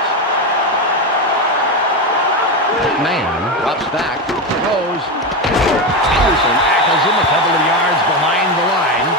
Man drops back, throws. Anderson tackles him a couple of yards behind the line.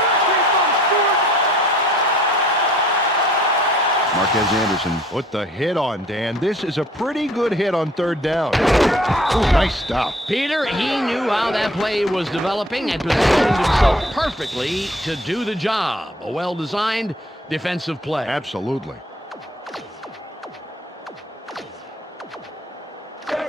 Marquez Anderson put the hit on, Dan. This is a pretty good hit on third down. Ooh, nice stop. Peter, he knew how that play was developing and positioned himself perfectly to do the job. A well-designed defensive play. Absolutely.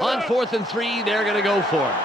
On 4th and 3, they're going to go for it.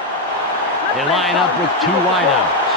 They line up with two wideouts.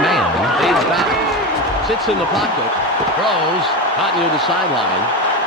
Man fades back, sits in the pocket, throws, caught near the sideline.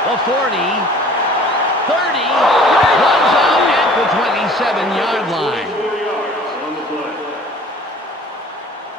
The 40, 30, runs out at the 27-yard line. 4 yards on the play.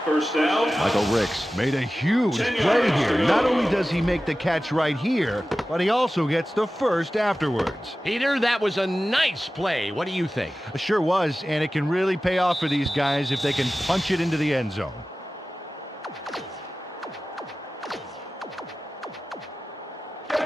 First down. Michael Ricks made a huge 10 play yards here. to go. Not only does he make the catch right here, but he also gets the first afterwards. Peter, that was a nice play. What do you think? It sure was, and it can really pay off for these guys if they can punch it into the end zone.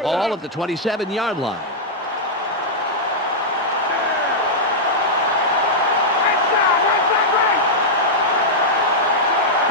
Ball at the 27-yard line.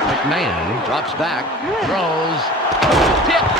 McMahon drops back, throws, tipped.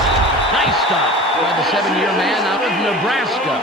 Nice stop by the 7-year man out of Nebraska.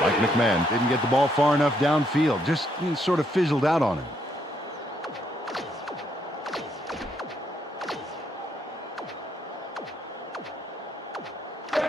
Mike McMahon didn't get the ball far enough downfield, just sort of fizzled out on him.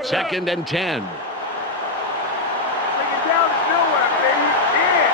Second and 10. Bring it down to nowhere, baby. Yeah.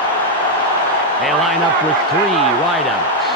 They line up with three wideouts.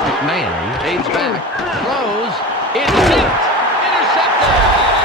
McMahon fades back, throws, it's tipped, intercepted.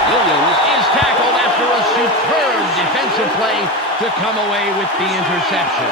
Williams is tackled after a superb defensive play to come away with the interception.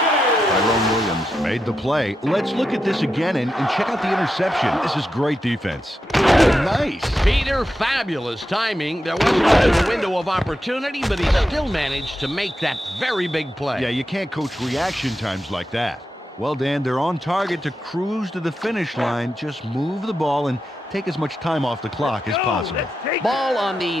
Tyrone Williams made the play. Let's look at this again and check out the interception. This is great defense. Nice. Peter, fabulous timing. There wasn't much of a window of opportunity, but he still managed to make that very big play. Yeah, you can't coach reaction times like that. Well, Dan, they're on target to cruise to the finish line. Just move the ball and take as much time off the clock as possible. Ball on the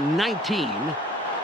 19.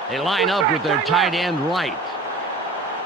They line up with their tight end right.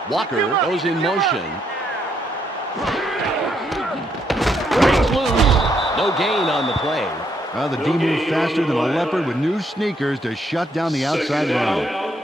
Walker goes in motion. Breaks loose. No gain on the play. Well, the D moved faster than a leopard with new sneakers to shut down the outside Second line. down.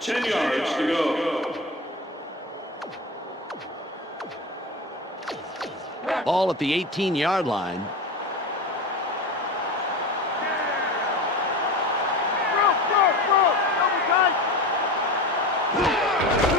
10 yards to go. Ball at the 18-yard line.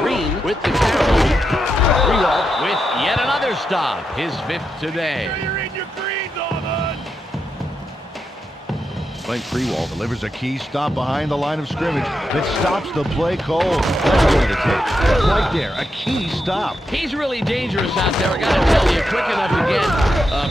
Green with the carry. Rewalt with yet another stop. His 5th today. Clint Freewald delivers a key stop behind the line of scrimmage that stops the play cold. Let's go to the tape. Right there, a key stop. He's really dangerous out there. I got to tell you, quick enough to get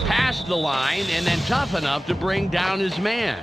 past the line and then tough enough to bring down his man.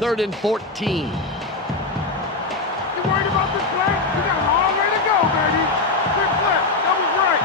Third and 14. You worried about this play? You got a long way to go, baby. Quick flip. That was right.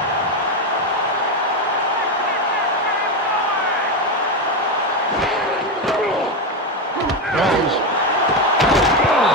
Throws.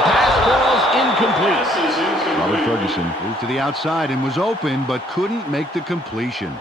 Pass ball's incomplete. This is incomplete. Robert Ferguson moved to the outside and was open, but couldn't make the completion.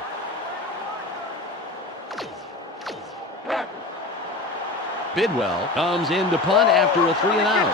Bidwell comes in to punt after a 3-and-out.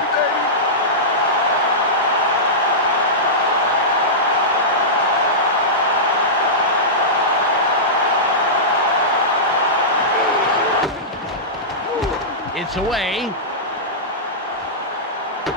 It's away.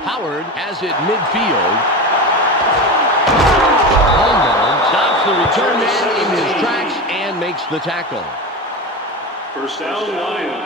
Howard has it midfield. Holmberg stops the return man in his tracks and makes the tackle. First down, Lions.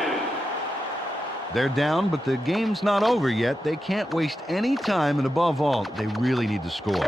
They're down, but the game's not over yet. They can't waste any time, and above all, they really need to score.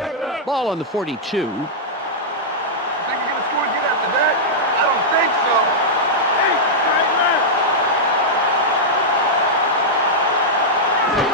Ball on the 42. Think you're gonna score and get after that? I don't think so. Hey, tight left.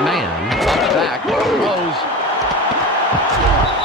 Man drops back, throws.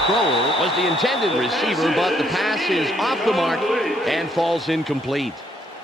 Crowell was the intended receiver, but the pass is off the mark and falls incomplete.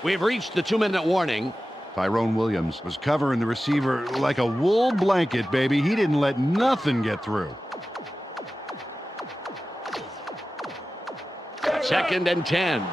We've reached the 2-minute warning. Tyrone Williams was covering the receiver like a wool blanket, baby. He didn't let nothing get through. 2nd and 10.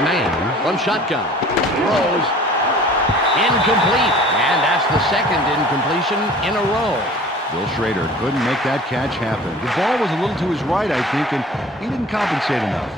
Man from shotgun. Throws. Incomplete. And that's the 2nd incompletion in a row. Bill Schrader couldn't make that catch happen. The ball was a little to his right, I think, and he didn't compensate enough.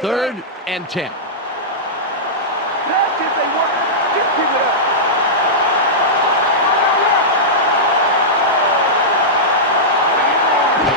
3rd and 10.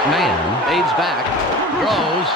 Man fades back, throws.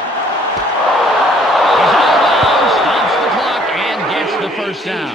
He's out of bounds, stops the clock, and gets the first down.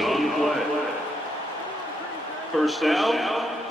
First down.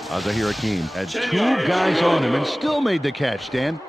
Azahir Hakeem had 2 guys on him and still made the catch, Dan.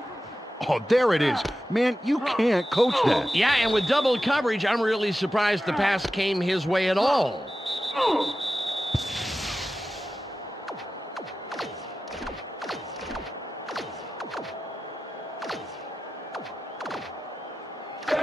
Oh, there it is. Man, you can't coach that. Yeah, and with double coverage, I'm really surprised the pass came his way at all.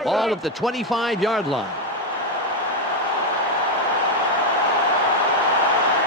Ball at the 25-yard line.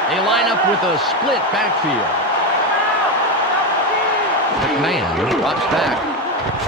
They line up with a split backfield. McMahon drops back.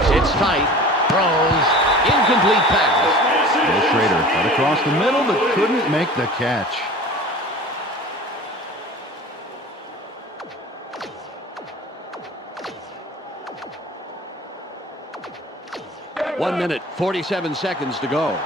Sits tight. Throws. Incomplete pass. Bill Schrader cut across the middle but couldn't make the catch. One minute, 47 seconds to go.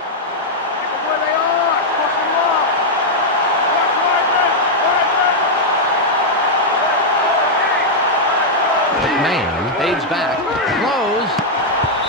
McMahon fades back, throws.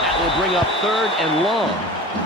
That will bring up 3rd and long.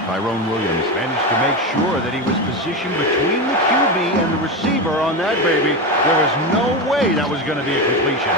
Tyrone Williams managed to make sure that he was positioned between the QB and the receiver on that baby. There was no way that was going to be a completion.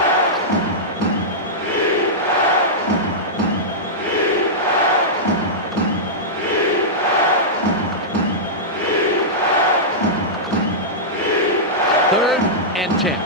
And 10.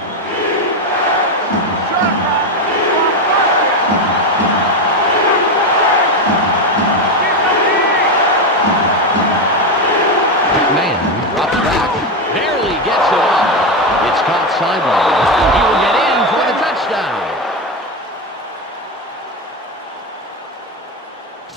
Man drops back, barely gets it off. It's caught sideline. He will get in for the touchdown.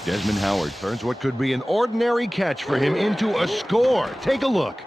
Desmond Howard turns what could be an ordinary catch for him into a score. Take a look.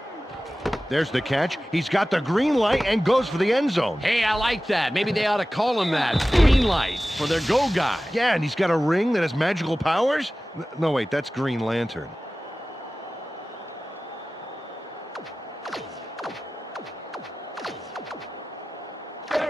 There's the catch. He's got the green light and goes for the end zone. Hey, I like that. Maybe they ought to call him that. Green light for their go guy. Yeah, and he's got a ring that has magical powers? No, wait, that's Green Lantern.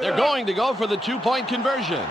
They're going to go for the 2-point conversion.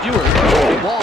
Stewart the ball.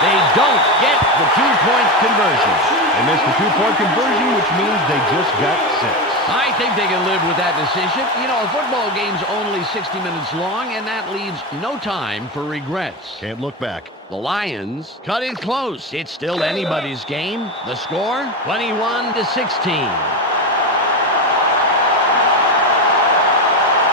They don't get the 2-point conversion. They missed the 2-point conversion, which means they just got 6. I think they can live with that decision. You know, a football game's only 60 minutes long, and that leaves no time for regrets. Can't look back. The Lions cut it close. It's still anybody's game. The score, 21-16.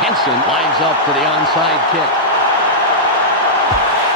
Henson lines up for the onside kick.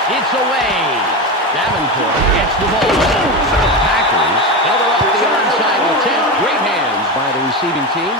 It's away. Davenport gets the ball. The Packers cover up the onside attempt. Great hands by the receiving team.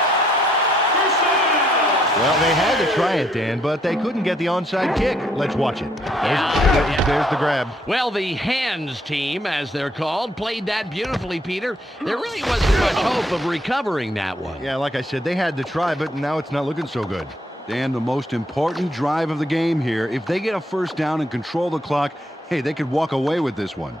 Well, they had to try it, Dan, but they couldn't get the onside kick. Let's watch it. There's the grab. Well, the hands team, as they're called, played that beautifully, Peter. There really wasn't much hope of recovering that one. Yeah, like I said, they had to try, but now it's not looking so good. Dan, the most important drive of the game here. If they get a first down and control the clock, hey, they could walk away with this one.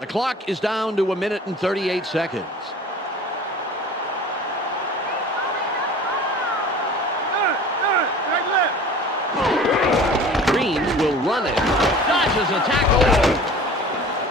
The clock is down to 1 minute and 38 seconds. running. Dodges a tackle.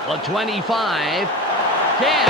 The 25. 10.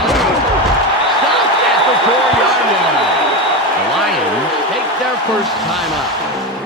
Stopped at the 4-yard line. The Lions take their first timeout.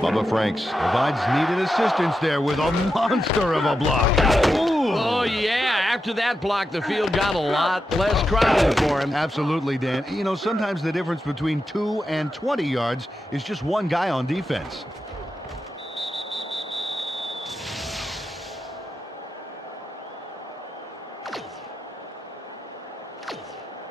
Bubba Franks provides needed assistance there with a monster of a block. Ooh. Oh, yeah. After that block, the field got a lot less crowded for him. Absolutely, Dan. You know, sometimes the difference between 2 and 20 yards is just one guy on defense.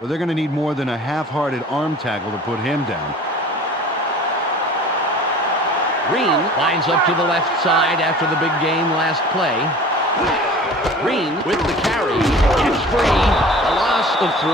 But they're going to need more than a half-hearted arm tackle to put him down. Green lines up to the left side after the big game last play. Green with the carry. Gets free. A loss of 3.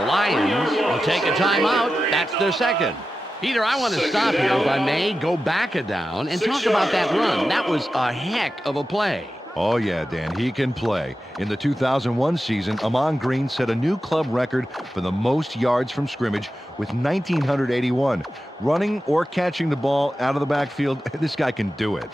The Lions will take a timeout. That's their second. Peter, I want to stop here, if I may, go back a down, and talk about that run. That was a heck of a play. Oh, yeah, Dan, he can play. In the 2001 season, Amon Green set a new club record for the most yards from scrimmage with 1,981. Running or catching the ball out of the backfield, this guy can do it.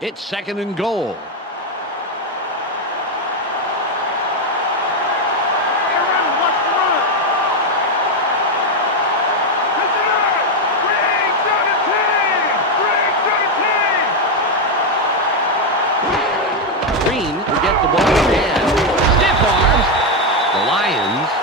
It's 2nd and goal.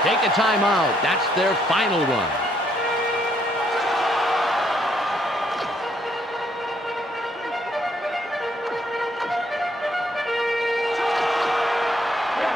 Take a timeout. That's their final one.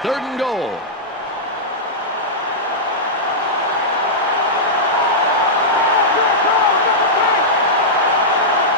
Third and goal.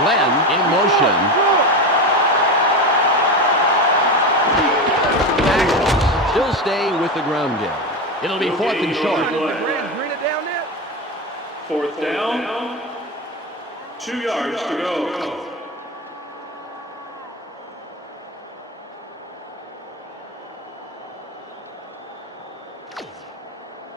Glenn in motion. Packers still staying with the ground game. It'll be 4th and short. 4th down. 2 yards to go.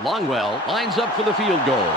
Longwell lines up for the field goal.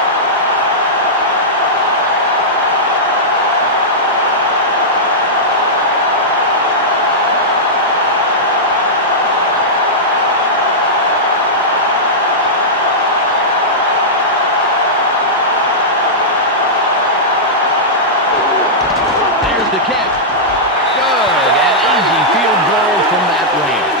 The kick. Good. An easy field goal from that range.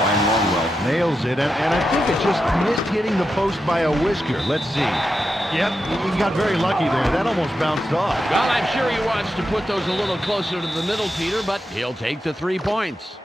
Ryan Longwell nails it, and I think it just missed hitting the post by a whisker. Let's see. Yep, he got very lucky there. That almost bounced off. Well, I'm sure he wants to put those a little closer to the middle, Peter, but he'll take the 3 points.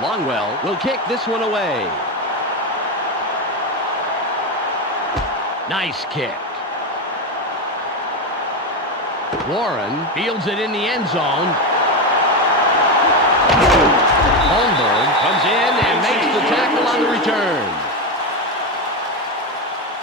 Longwell will kick this one away. Nice kick. Warren fields it in the end zone. Holmberg comes in and makes the tackle on the return.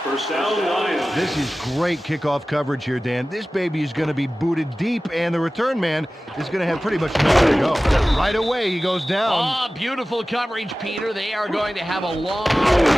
First down, Lions. This is great kickoff coverage here, Dan. This baby is going to be booted deep, and the return man is going to have pretty much nowhere to go. Right away, he goes down. Oh, beautiful coverage, Peter. They are going to have a long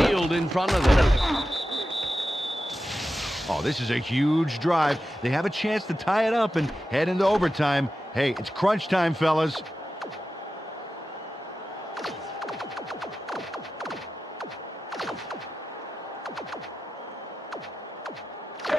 field in front of them. Oh, this is a huge drive. They have a chance to tie it up and head into overtime. Hey, it's crunch time, fellas.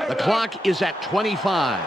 The clock is at 25.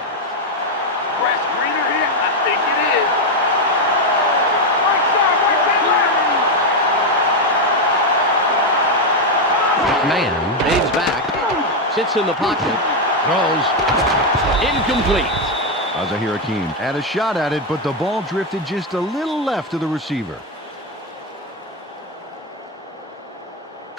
Grass greener here? I think it is. Man fades back, sits in the pocket, throws, incomplete. Zahir Hakeem had a shot at it, but the ball drifted just a little left of the receiver.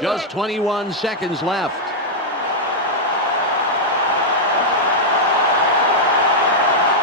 Just 21 seconds left.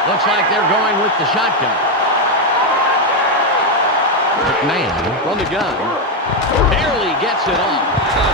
Looks like they're going with the shotgun. McMahon from the gun. Barely gets it off.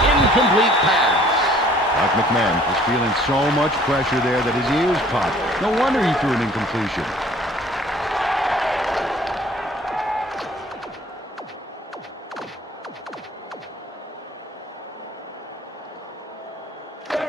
Incomplete pass. Like McMahon was feeling so much pressure there that his ears popped. No wonder he threw an incompletion.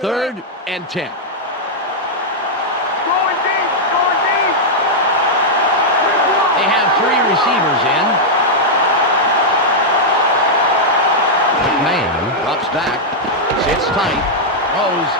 Third and 10. They have 3 receivers in. McMahon drops back, sits tight, throws.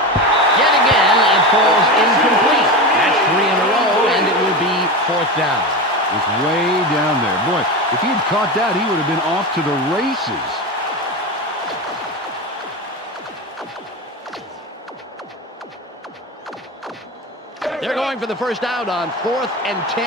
Yet again, it falls incomplete. That's 3 in a row, and it will be 4th down. It's way down there. Boy, if he had caught that, he would have been off to the races. They're going for the first out on 4th and 10.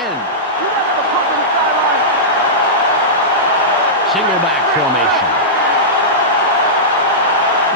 Single back formation.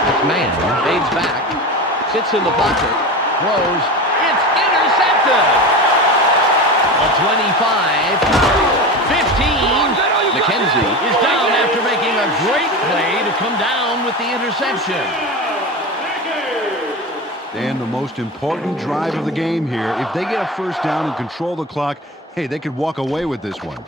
McMahon fades back, sits in the pocket, throws. It's intercepted. A 25, 15. McKenzie is down after making a great play to come down with the interception. And the most important drive of the game here. If they get a first down and control the clock, hey, they could walk away with this one.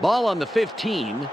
Ball on the 15.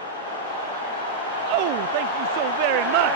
Oh, thank you so very much.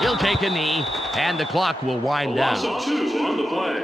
He'll take a knee, and the clock will wind down. Loss of 2 on the play.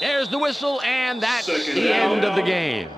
There's the whistle, and that's Second the down. end of the game.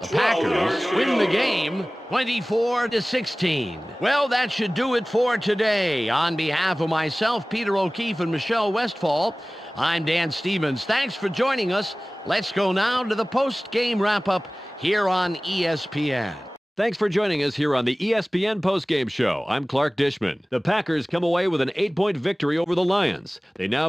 The 12 Packers yards to win go. the game 24-16. Well, that should do it for today. On behalf of myself, Peter O'Keefe, and Michelle Westfall, I'm Dan Stevens. Thanks for joining us. Let's go now to the post-game wrap-up here on ESPN. Thanks for joining us here on the ESPN postgame show. I'm Clark Dishman. The Packers come away with an 8-point victory over the Lions. They now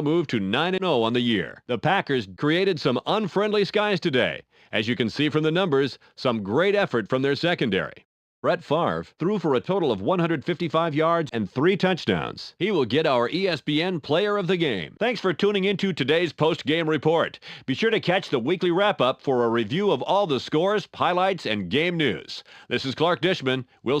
move to 9-0 on the year. The Packers created some unfriendly skies today. As you can see from the numbers, some great effort from their secondary. Brett Favre threw for a total of 155 yards and 3 touchdowns. He will get our ESPN Player of the Game. Thanks for tuning into today's post-game report. Be sure to catch the weekly wrap-up for a review of all the scores, highlights, and game news. This is Clark Dishman. We'll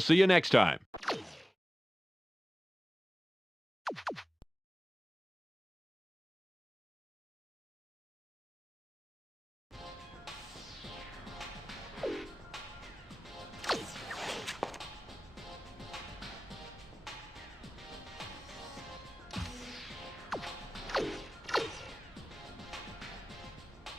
see you next time.